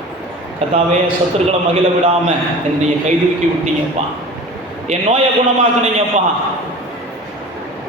கர்த்தாவே, சத்துருக்களை மகிழ விடாமல் என்னைய கைதூக்கி விட்டீங்கப்பா. என் நோயை குணமாக்குனீங்கப்பா.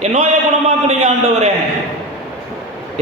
என் நோயை குணமாக்குனீங்க ஆண்டவரே.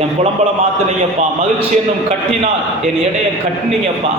என் புலம்பலை மாற்றினீங்கப்பா. மகிழ்ச்சி என்னும் கட்டினால் என் எடையை கட்டினீங்கப்பா.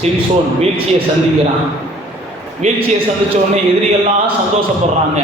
சிம்சோன் வீழ்ச்சியை சந்திக்கிறான். வீழ்ச்சியை சந்தித்த உடனே எதிரிகள்லாம் சந்தோஷப்படுறாங்க.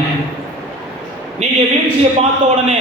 நீங்கள் வீழ்ச்சியை பார்த்த உடனே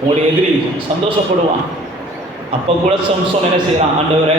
உங்களுடைய எதிரி சந்தோஷப்படுவான். அப்போ கூட சிம்சோன் என்ன செய்கிறான்? ஆண்டவரே,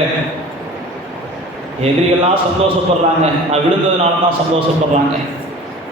எதிரிகள்லாம் சந்தோஷப்படுறாங்க, நான் விழுந்ததுனால தான் சந்தோஷப்படுறாங்க.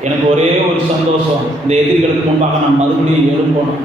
எனக்கு ஒரே ஒரு சந்தோஷம், இந்த எதிரிகளுக்கு முன்பாக நான் மறுபடியும் எழும்பணும்.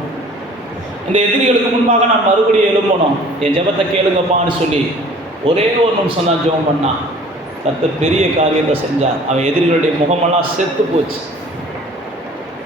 இந்த எதிரிகளுக்கு முன்பாக நான் மறுபடியும் எழும்பணும். என் ஜெபத்தை கேளுங்கப்பான்னு சொல்லி ஒரே ஒரு நிமிஷம் தான் ஜெபம் பண்ணான். கர்த்தர் பெரிய காரியத்தை செஞ்சார். அவன் எதிரிகளுடைய முகமெல்லாம் செத்து போச்சு.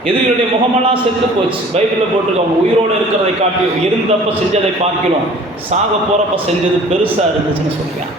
எதிரிகளுடைய முகமெல்லாம் செத்து போச்சு. பைபிளில் போட்டிருக்க, அவங்க உயிரோடு இருக்கிறதை காட்டி இருந்தப்போ செஞ்சதை பார்க்கிறோம், சாக போகிறப்ப செஞ்சது பெருசாக இருந்துச்சுன்னு சொல்லியான்.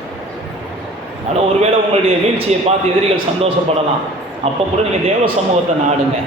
அதனால் ஒருவேளை உங்களுடைய வீழ்ச்சியை பார்த்து எதிரிகள் சந்தோஷப்படலாம். அப்போ கூட நீங்கள் தேவ சமூகத்தை நாடுங்க.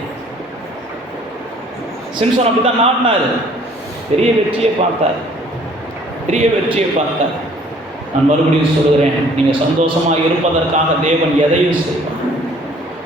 சிம்சன் அப்படி தான் நாடினார். பெரிய வெற்றியை பார்த்தார். பெரிய வெற்றியை பார்த்தார். நான் மறுபடியும் சொல்கிறேன், நீங்கள் சந்தோஷமாக இருப்பதற்காக தேவன் எதையும் செய்வார்.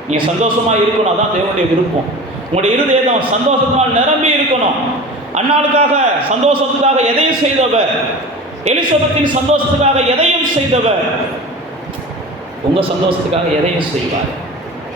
நீங்கள் சந்தோஷமாக இருக்கணும், அதான் தேவனுடைய விருப்பம். உங்களுடைய இருதயம் சந்தோஷத்தினால் நிரம்பி இருக்கணும். அன்னாளுக்காக சந்தோஷத்துக்காக எதையும் செய்தவர், எலிசபெத்தின் சந்தோஷத்துக்காக எதையும் செய்தவர் உங்கள் சந்தோஷத்துக்காக எதையும் செய்வார்.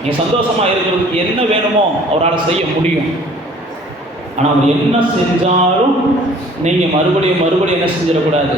நீங்கள் சந்தோஷமாக இருக்கிறதுக்கு என்ன வேணுமோ அவரால் செய்ய முடியும். ஆனால் அவர் என்ன செஞ்சாலும் நீங்கள் மறுபடியும் என்ன செஞ்சிடக்கூடாது.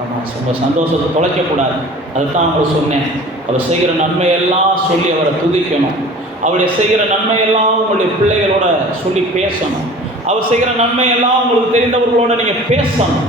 ஆமாம், உங்கள் சந்தோஷத்தை தொலைக்கக்கூடாது. அதுதான் அவர் சொன்னேன். அவர் செய்கிற நன்மையெல்லாம் சொல்லி அவரை துதிக்கணும். அவருடைய செய்கிற நன்மையெல்லாம் உங்களுடைய பிள்ளைகளோட சொல்லி பேசணும். அவர் செய்கிற நன்மையெல்லாம் உங்களுக்கு தெரிந்தவர்களோட நீங்கள் பேசணும்.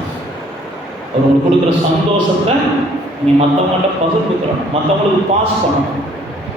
அவர் உங்களுக்கு கொடுக்குற சந்தோஷத்தை நீங்கள் மற்றவங்கள்ட்ட பகிர்ந்துக்கிறணும், மற்றவங்களுக்கு பாஸ் பண்ணணும்.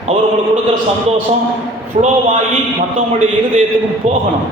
அவர் உங்களுக்கு கொடுக்குற சந்தோஷம் ஃப்ளோவாகி மற்றவங்களுடைய இருதயத்துக்கும் போகணும்.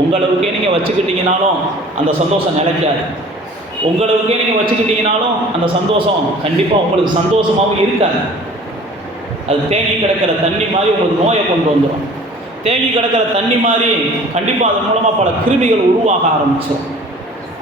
உங்களவுக்கே நீங்கள் வச்சுக்கிட்டீங்கனாலும் அந்த சந்தோஷம் நிலைக்காது. உங்களுக்கே நீங்கள் வச்சுக்கிட்டீங்கனாலும் அந்த சந்தோஷம் கண்டிப்பாக உங்களுக்கு சந்தோஷமாகவும் இருக்காது. அது தேங்கி கிடக்கிற தண்ணி மாதிரி உங்களுக்கு நோயை கொண்டு வந்துடும். தேங்கி கிடக்கிற தண்ணி மாதிரி கண்டிப்பாக அதன் மூலமாக பல கிருமிகள் உருவாக ஆரம்பிச்சிடும்.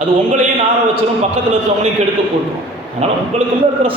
அது உங்களையும் நார வச்சிடும், பக்கத்தில் இருக்கிறவங்களையும் கெடுத்து போட்டுரும். அதனால் உங்களுக்குள்ளே இருக்கிற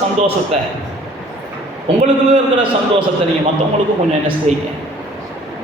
சந்தோஷத்தை நீங்கள் மற்றவங்களுக்கும் கொஞ்சம் என்ன செய்யுங்க.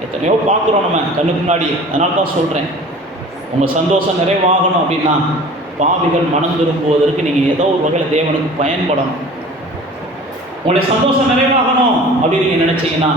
எத்தனையோ பார்க்குறோம் நம்ம கண்ணுக்கு முன்னாடி. அதனால தான் சொல்கிறேன், உங்கள் சந்தோஷம் நிறைவாகணும் அப்படின்னா பாவிகள் மனம் திரும்புவதற்கு நீங்கள் ஏதோ ஒரு வகையில் தேவனுக்கு பயன்படணும். உங்களுடைய சந்தோஷம் நிறைவாகணும் அப்படின்னு நீங்கள் நினச்சிங்கன்னா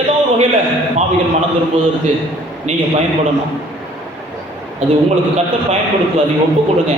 ஏதோ ஒரு வகையில் பாவிகள் மனம் திரும்புவதற்கு நீங்கள் பயன்படணும். அது உங்களுக்கு கர்த்தர் பயன்படுத்துவார். நீங்கள் ஒப்பு கொடுங்க,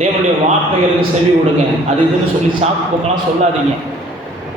தேவனுடைய வார்த்தைகளுக்கு செவி விடுங்க. அது இதுன்னு சொல்லி சாக்கு போக்கெல்லாம் சொல்லாதீங்க.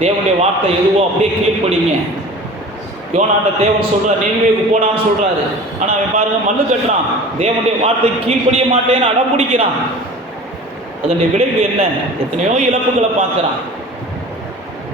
தேவனுடைய வார்த்தை எதுவோ அப்படியே கீழ்ப்படிங்க. யோனாட்ட தேவன் சொல்கிறார், நினிவேக்கு போனான்னு சொல்கிறாரு. ஆனால் அவன் பாருங்கள் மல்லு கட்டுறான், தேவனுடைய வார்த்தை கீழ்ப்படிய மாட்டேன்னு அடம் பிடிக்கிறான். அதனுடைய விளைவு என்ன? எத்தனையோ இழப்புகளை பார்க்குறான்.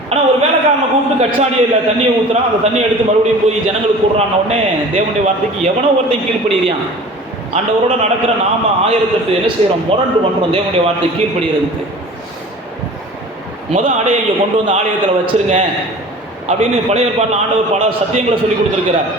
ஆனால் ஒரு வேலைக்காரனை கூப்பிட்டு கச்சாடியில் தண்ணியை ஊற்றுறான். அந்த தண்ணியை எடுத்து மறுபடியும் போய் ஜனங்களுக்கு கூடுறான். உடனே தேவனுடைய வார்த்தைக்கு எவனோ ஒருத்தன் கீழ்ப்படுகிறான். ஆண்டவரோட நடக்கிற நாம 1008 என்ன செய்கிறோம், முரண்டு பண்ணுறோம் தேவனுடைய வார்த்தை கீழ்ப்படுகிறதுக்கு. ஆடையை இங்கே கொண்டு வந்து ஆலயத்தில் வச்சுருங்க அப்படின்னு பழைய ஏற்பாட்டில் ஆண்டவர் பல சத்தியங்களை சொல்லி கொடுத்துருக்கிறார்.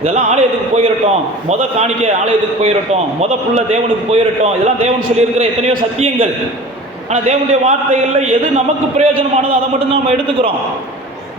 இதெல்லாம் ஆலயத்துக்கு போயிடட்டும், காணிக்க ஆலயத்துக்கு போயிடட்டும், புள்ள தேவனுக்கு போயிடட்டும், இதெல்லாம் தேவன் சொல்லியிருக்கிற எத்தனையோ சத்தியங்கள். ஆனால் தேவனுடைய வார்த்தைகளில் எது நமக்கு பிரயோஜனமானதோ அதை மட்டும் நம்ம எடுத்துக்கிறோம்.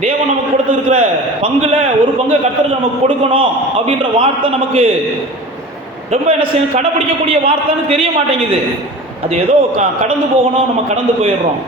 தேவன் நமக்கு கொடுத்துருக்கிற பங்குல ஒரு பங்கை கர்த்தருக்கு நமக்கு கொடுக்கணும் அப்படின்ற வார்த்தை நமக்கு ரொம்ப என்ன செய்யணும், கடைப்பிடிக்கக்கூடிய வார்த்தைன்னு தெரிய மாட்டேங்குது. அது ஏதோ கடந்து போகணும், நம்ம கடந்து போயிடுறோம்.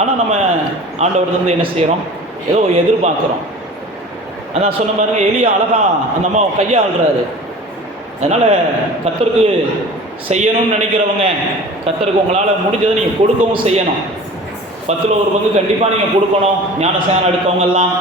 ஆனால் நம்ம ஆண்டவர்லேருந்து என்ன செய்கிறோம், ஏதோ எதிர்பார்க்குறோம். அதான் சொன்ன பாருங்க, எலியா அழகா அந்த அம்மா கையாளுறாரு. அதனால் கர்த்தருக்கு செய்யணும்னு நினைக்கிறவங்க, கர்த்தருக்கு உங்களால் முடிஞ்சதை நீங்கள் கொடுக்கவும் செய்யணும். 10ல் 1 பங்கு கண்டிப்பாக நீங்கள் கொடுக்கணும், ஞானஸ்நானம் எடுத்தவங்கெல்லாம்.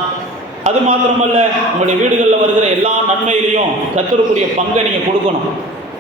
அது மாத்திரமல்ல, உங்களுடைய வீடுகளில் வருகிற எல்லா நன்மையிலையும் கர்த்தருக்குரிய பங்கை நீங்கள் கொடுக்கணும்.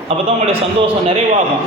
அப்போ தான் உங்களுடைய சந்தோஷம் நிறைவாகும்.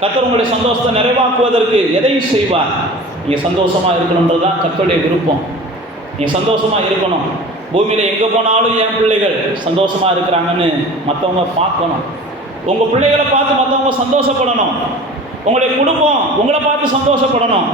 கர்த்தர் உங்களுடைய சந்தோஷத்தை நிறைவாக்குவதற்கு எதையும் செய்வார். நீங்கள் சந்தோஷமாக இருக்கணுன்றது தான் கர்த்தருடைய விருப்பம். நீங்கள் சந்தோஷமாக இருக்கணும். பூமியில் எங்கே போனாலும் என் பிள்ளைகள் சந்தோஷமாக இருக்கிறாங்கன்னு மற்றவங்க பார்க்கணும். உங்கள் பிள்ளைகளை பார்த்து மற்றவங்க சந்தோஷப்படணும். உங்களுடைய குடும்பம் உங்களை பார்த்து சந்தோஷப்படணும்.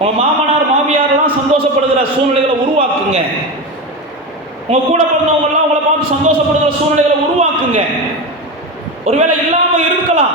உங்கள் மாமனார் மாமியாரெல்லாம் சந்தோஷப்படுகிற சூழ்நிலைகளை உருவாக்குங்க. உங்கள் கூட பிறந்தவங்கெல்லாம் உங்களை பார்த்து சந்தோஷப்படுகிற சூழ்நிலைகளை உருவாக்குங்க. ஒருவேளை இல்லாமல் இருக்கலாம்,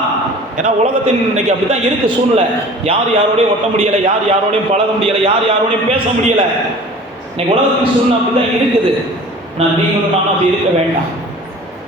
ஏன்னா உலகத்தின் இன்னைக்கு அப்படி தான் இருக்குது சூழ்நிலை. யார் யாரோடையும் ஒட்ட முடியலை, யார் யாரோடையும் பழக முடியலை, யார் யாரோடையும் பேச முடியலை. இன்னைக்கு உலகத்தின் சூழ்நிலை அப்படி தான் இருக்குது. நான் நீங்களும் நானும் அப்படி இருக்க வேண்டாம்.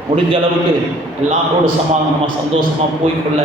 முடிஞ்ச அளவுக்கு எல்லாரோட சமாதானமாக சந்தோஷமாக போய்கொள்ள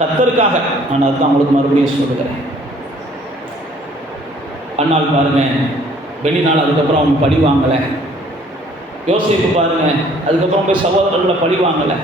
கர்த்தருக்காக நான் அதுதான் உங்களுக்கு மறுபடியும் சொல்லுகிறேன். அண்ணாள் பாருங்கள், வெளிநாள் அதுக்கப்புறம் அவங்க பழி வாங்கலை. யோசேப்பு பாருங்கள், அதுக்கப்புறம் போய் சகோதரர்களை பழி வாங்கலை.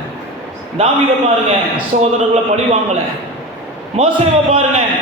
தாவீதை பாருங்கள், சகோதரர்களை பழி வாங்கலை. மோசேவை பாருங்கள்,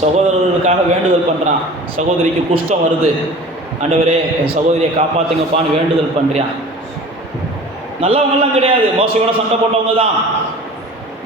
சகோதரர்களுக்காக வேண்டுதல் பண்ணுறான். சகோதரிக்கு குஷ்டம் வருது, ஆண்டவரே என் சகோதரியை காப்பாற்றுங்கப்பான்னு வேண்டுதல் பண்ணுறான். நல்லவங்கெல்லாம் கிடையாது, மோசையோட சண்டை போட்டவங்க தான்,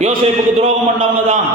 யோசேப்புக்கு துரோகம் பண்ணவங்க தான்,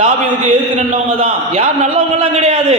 தாவீதுக்கு எதிர்த்து நின்றவங்க தான். யார் நல்லவங்கெல்லாம் கிடையாது.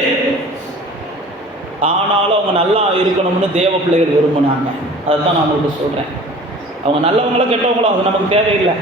ஆனாலும் அவங்க நல்லா இருக்கணும்னு தேவ பிள்ளைகள் விரும்பினாங்க. அதை தான் நான் உங்களுக்கு சொல்கிறேன். அவங்க நல்லவங்களோ கெட்டவங்களோ அது நமக்கு தேவையில்லை.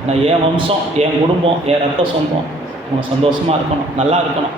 ஆனால் என் வம்சம், என் குடும்பம், என் ரத்த சொந்தம் அவங்க சந்தோஷமாக இருக்கணும், நல்லா இருக்கணும்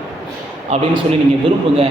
அப்படின்னு சொல்லி நீங்கள் விரும்புங்க.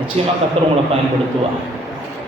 நிச்சயமாக கர்த்தர் உங்களை பயன்படுத்துவார்.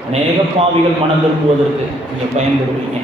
அநேக பாவிகள் மனம் திரும்புவதற்கு நீங்கள் பயன்படுவீங்க.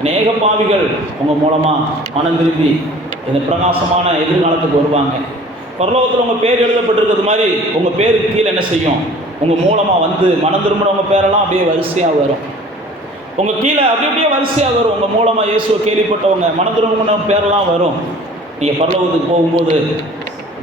அநேக பாவிகள் உங்கள் மூலமாக மனம் திரும்பி இந்த பிரகாசமான எதிர்காலத்துக்கு வருவாங்க. பரலோகத்தில் உங்கள் பேர் எழுதப்பட்டிருக்கிறது மாதிரி உங்கள் பேருக்கு கீழே என்ன செய்யும், உங்கள் மூலமாக வந்து மனம் திரும்பினவங்க பேரெல்லாம் அப்படியே வரிசையாக வரும். உங்கள் கீழே அப்படியே வரிசையாக வரும். உங்கள் மூலமாக இயேசுவை கேள்விப்பட்டவங்க மனம் திரும்பினவங்க பேரெல்லாம் வரும். நீங்கள் பரலோகத்துக்கு போகும்போது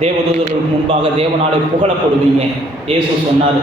தேவதூதர்களுக்கு முன்பாக தேவனாலே புகழப்படுவீங்க. இயேசு சொன்னார்,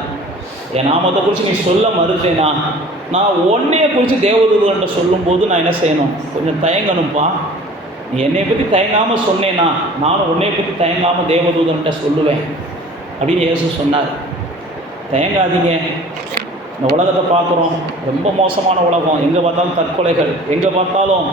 என் நாமத்தை குறித்து நீ சொல்ல மறுத்தேனா, நான் உன்னையை குறித்து தேவதூதர்கிட்ட சொல்லும்போது நான் என்ன செய்யணும், கொஞ்சம் தயங்கணும்ப்பா. நீ என்னை பற்றி தயங்காமல் சொன்னேன்னா நானும் உன்னையை பற்றி தயங்காமல் தேவதூதர்கிட்ட சொல்லுவேன் அப்படின்னு இயேசு சொன்னார். தயங்காதீங்க. இந்த உலகத்தை பார்க்குறோம், ரொம்ப மோசமான உலகம். எங்கே பார்த்தாலும் தற்கொலைகள், எங்கே பார்த்தாலும்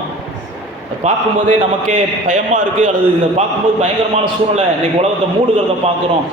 பார்க்கும்போதே நமக்கே பயமாக இருக்குது. அல்லது இந்த பார்க்கும்போது பயங்கரமான சூழ்நிலை இன்றைக்கி உலகத்தை மூடுகிறத பார்க்குறோம்.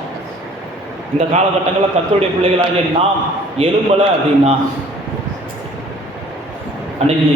இந்த காலகட்டங்களில் கர்த்தருடைய பிள்ளைகளாகிய நாம் எழும்பலை அப்படின்னா அன்னைக்கு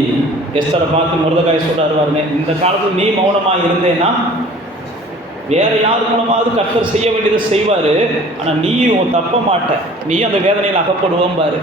எஸ்தரை பார்த்து மொர்தெகாய் சொல்றாரு பாருங்க, இந்த காலத்தில் நீ மௌனமாக இருந்தேன்னா வேற யார் மூலமாவது கர்த்தர் செய்ய வேண்டியதை செய்வார், ஆனால் நீயும் தப்ப மாட்ட, நீயும் அந்த வேதனையில் அகப்படுவோம் பாரு.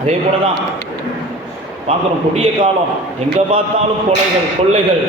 அதே போல தான் பார்க்குறோம். கொடிய காலம், எங்கே பார்த்தாலும் கொலைகள், கொள்ளைகள்,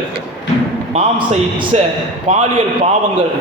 மாம்ச இச்சை, பாலியல் பாவங்கள்.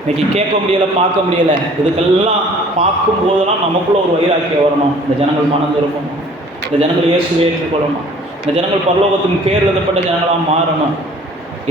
இன்னைக்கு கேட்க முடியலை, பார்க்க முடியலை. இதுக்கெல்லாம் பார்க்கும்போதெல்லாம் நமக்குள்ள ஒரு வைராக்கியம் வரணும். இந்த ஜனங்கள் மனம் திரும்பணும், இந்த ஜனங்கள் இயேசுவை ஏற்றுக்கொள்ளணும், இந்த ஜனங்கள் பரலோகத்தின் பேர் எழுதப்பட்ட ஜனங்களாக மாறணும்.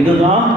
இதுதான்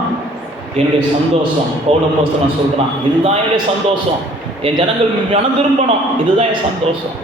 என்னுடைய சந்தோஷம். பவுலப்போஸ்தலன் சொல்கிறான், இதுதான் என்னுடைய சந்தோஷம். என் ஜனங்கள் மனம் திரும்பணும், இதுதான் என் சந்தோஷம்.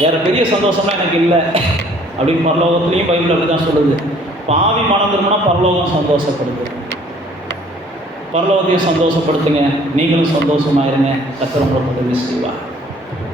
வேறு பெரிய சந்தோஷம்லாம் எனக்கு இல்லை அப்படின்னு பரலோகத்துலேயும் பைபிள் அப்படி தான் சொல்லுது. பாவி மனம் திரும்பினா பரலோகம் சந்தோஷப்படுது. பரலோகத்தையும் சந்தோஷப்படுத்துங்க, நீங்களும் சந்தோஷமாயிருங்க. கர்த்தர் உங்களுக்கு உதவி செய்வார்.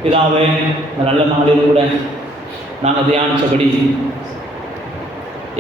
பிதாவே, இந்த நல்ல நாளில் கூட நாங்கள் தியானித்தபடி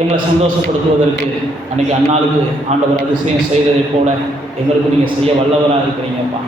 எங்களை சந்தோஷப்படுத்துவதற்கு அன்றைக்கி அண்ணாளுக்கு ஆண்டவர் அதிசயம் செய்ததைப் போல எங்களுக்கு நீங்கள் செய்ய வல்லவராக இருக்கிறீங்கப்பா.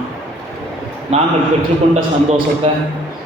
நாங்கள் பெற்றுக்கொண்ட சந்தோஷத்தை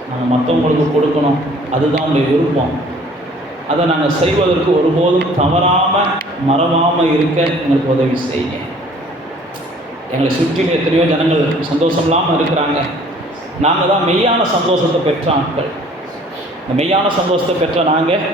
நாங்கள் மற்றவங்களுக்கு கொடுக்கணும், அதுதான் உங்களுடைய விருப்பம். அதை நாங்கள் செய்வதற்கு ஒருபோதும் தவறாமல் மறவாமல் இருக்க எங்களுக்கு உதவி செய்யுங்க. எங்களை சுற்றிலும் எத்தனையோ ஜனங்கள் சந்தோஷம் இல்லாமல் இருக்கிறாங்க. நாங்கள் தான் மெய்யான சந்தோஷத்தை பெற்ற ஆட்கள். இந்த மெய்யான சந்தோஷத்தை பெற்ற நாங்கள்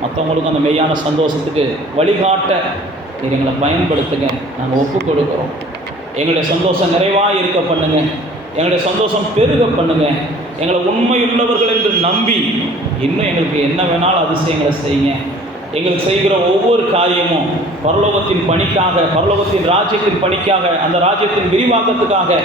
மற்றவங்களுக்கும் அந்த மெய்யான சந்தோஷத்துக்கு வழிகாட்ட எங்களை பயன்படுத்துங்க. நாங்கள் ஒப்பு கொடுக்குறோம். எங்களுடைய சந்தோஷம் நிறைவாக இருக்க பண்ணுங்க, எங்களுடைய சந்தோஷம் பெருக பண்ணுங்க. எங்களை உண்மையுள்ளவர்கள் என்று நம்பி இன்னும் எங்களுக்கு என்ன வேணாலும் அதிசயங்களை செய்யுங்க. எங்களுக்கு செய்கிற ஒவ்வொரு காரியமும் பரலோகத்தின் பணிக்காக, பரலோகத்தின் ராஜ்யத்தின் பணிக்காக, அந்த ராஜ்யத்தின் விரிவாக்கத்துக்காக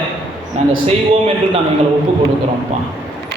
நாங்கள் செய்வோம் என்று நாங்கள் எங்களை ஒப்பு கொடுக்குறோம்ப்பா.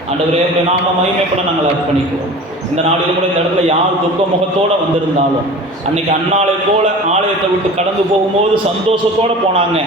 ஆண்டவரே, உங்களுடைய நாம மகிமைப்பட நாங்கள் அர்ப்பணிக்கிறோம். இந்த நாளிலும் கூட இந்த இடத்துல யார் துக்க முகத்தோடு வந்திருந்தாலும், அன்றைக்கி அன்னாளை போல ஆலயத்தை விட்டு கடந்து போகும்போது சந்தோஷத்தோடு போனாங்க,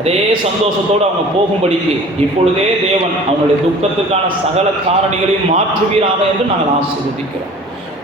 அதே சந்தோஷத்தோடு அவங்க போகும்படிக்கு இப்பொழுதே தேவன் அவங்களுடைய துக்கத்துக்கான சகல காரணிகளையும் மாற்றுவீராக என்று நாங்கள் ஆசீர்வதிக்கிறோம்.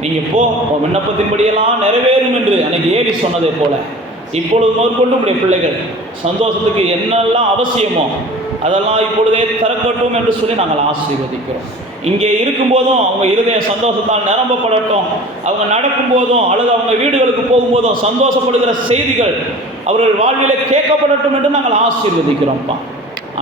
நீங்கள் போ, விண்ணப்பத்தின்படியெல்லாம் நிறைவேறும் என்று அன்றைக்கி ஏறி சொன்னதை போல இப்பொழுது மேற்கொண்டு உடைய பிள்ளைகள் சந்தோஷத்துக்கு என்னெல்லாம் அவசியமோ அதெல்லாம் இப்பொழுதே திறக்கட்டும் என்று சொல்லி நாங்கள் ஆசீர்வதிக்கிறோம். இங்கே இருக்கும்போதும் அவங்க இருதய சந்தோஷத்தால் நிரம்பப்படட்டும். அவங்க நடக்கும்போதும் அல்லது அவங்க வீடுகளுக்கு போகும்போதும் சந்தோஷப்படுகிற செய்திகள் அவர்கள் வாழ்விலே கேட்கப்படட்டும் என்று நாங்கள் ஆசீர்வதிக்கிறோம்ப்பா.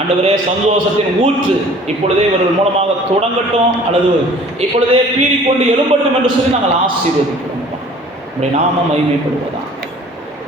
ஆண்டவரே, சந்தோஷத்தின் ஊற்று இப்பொழுதே இவர்கள் மூலமாக தொடங்கட்டும் அல்லது இப்பொழுதே பீறிக்கொண்டு எழும்பட்டும் என்று சொல்லி நாங்கள் ஆசீர்வதிக்கிறோம்ப்பா. உங்களுடைய நாமம் மகிமைப்படுவதாக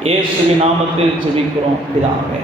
இயேசுவின் நாமத்தில் ஜெபிக்கிறோம் பிதாவே.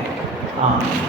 ஆமென்.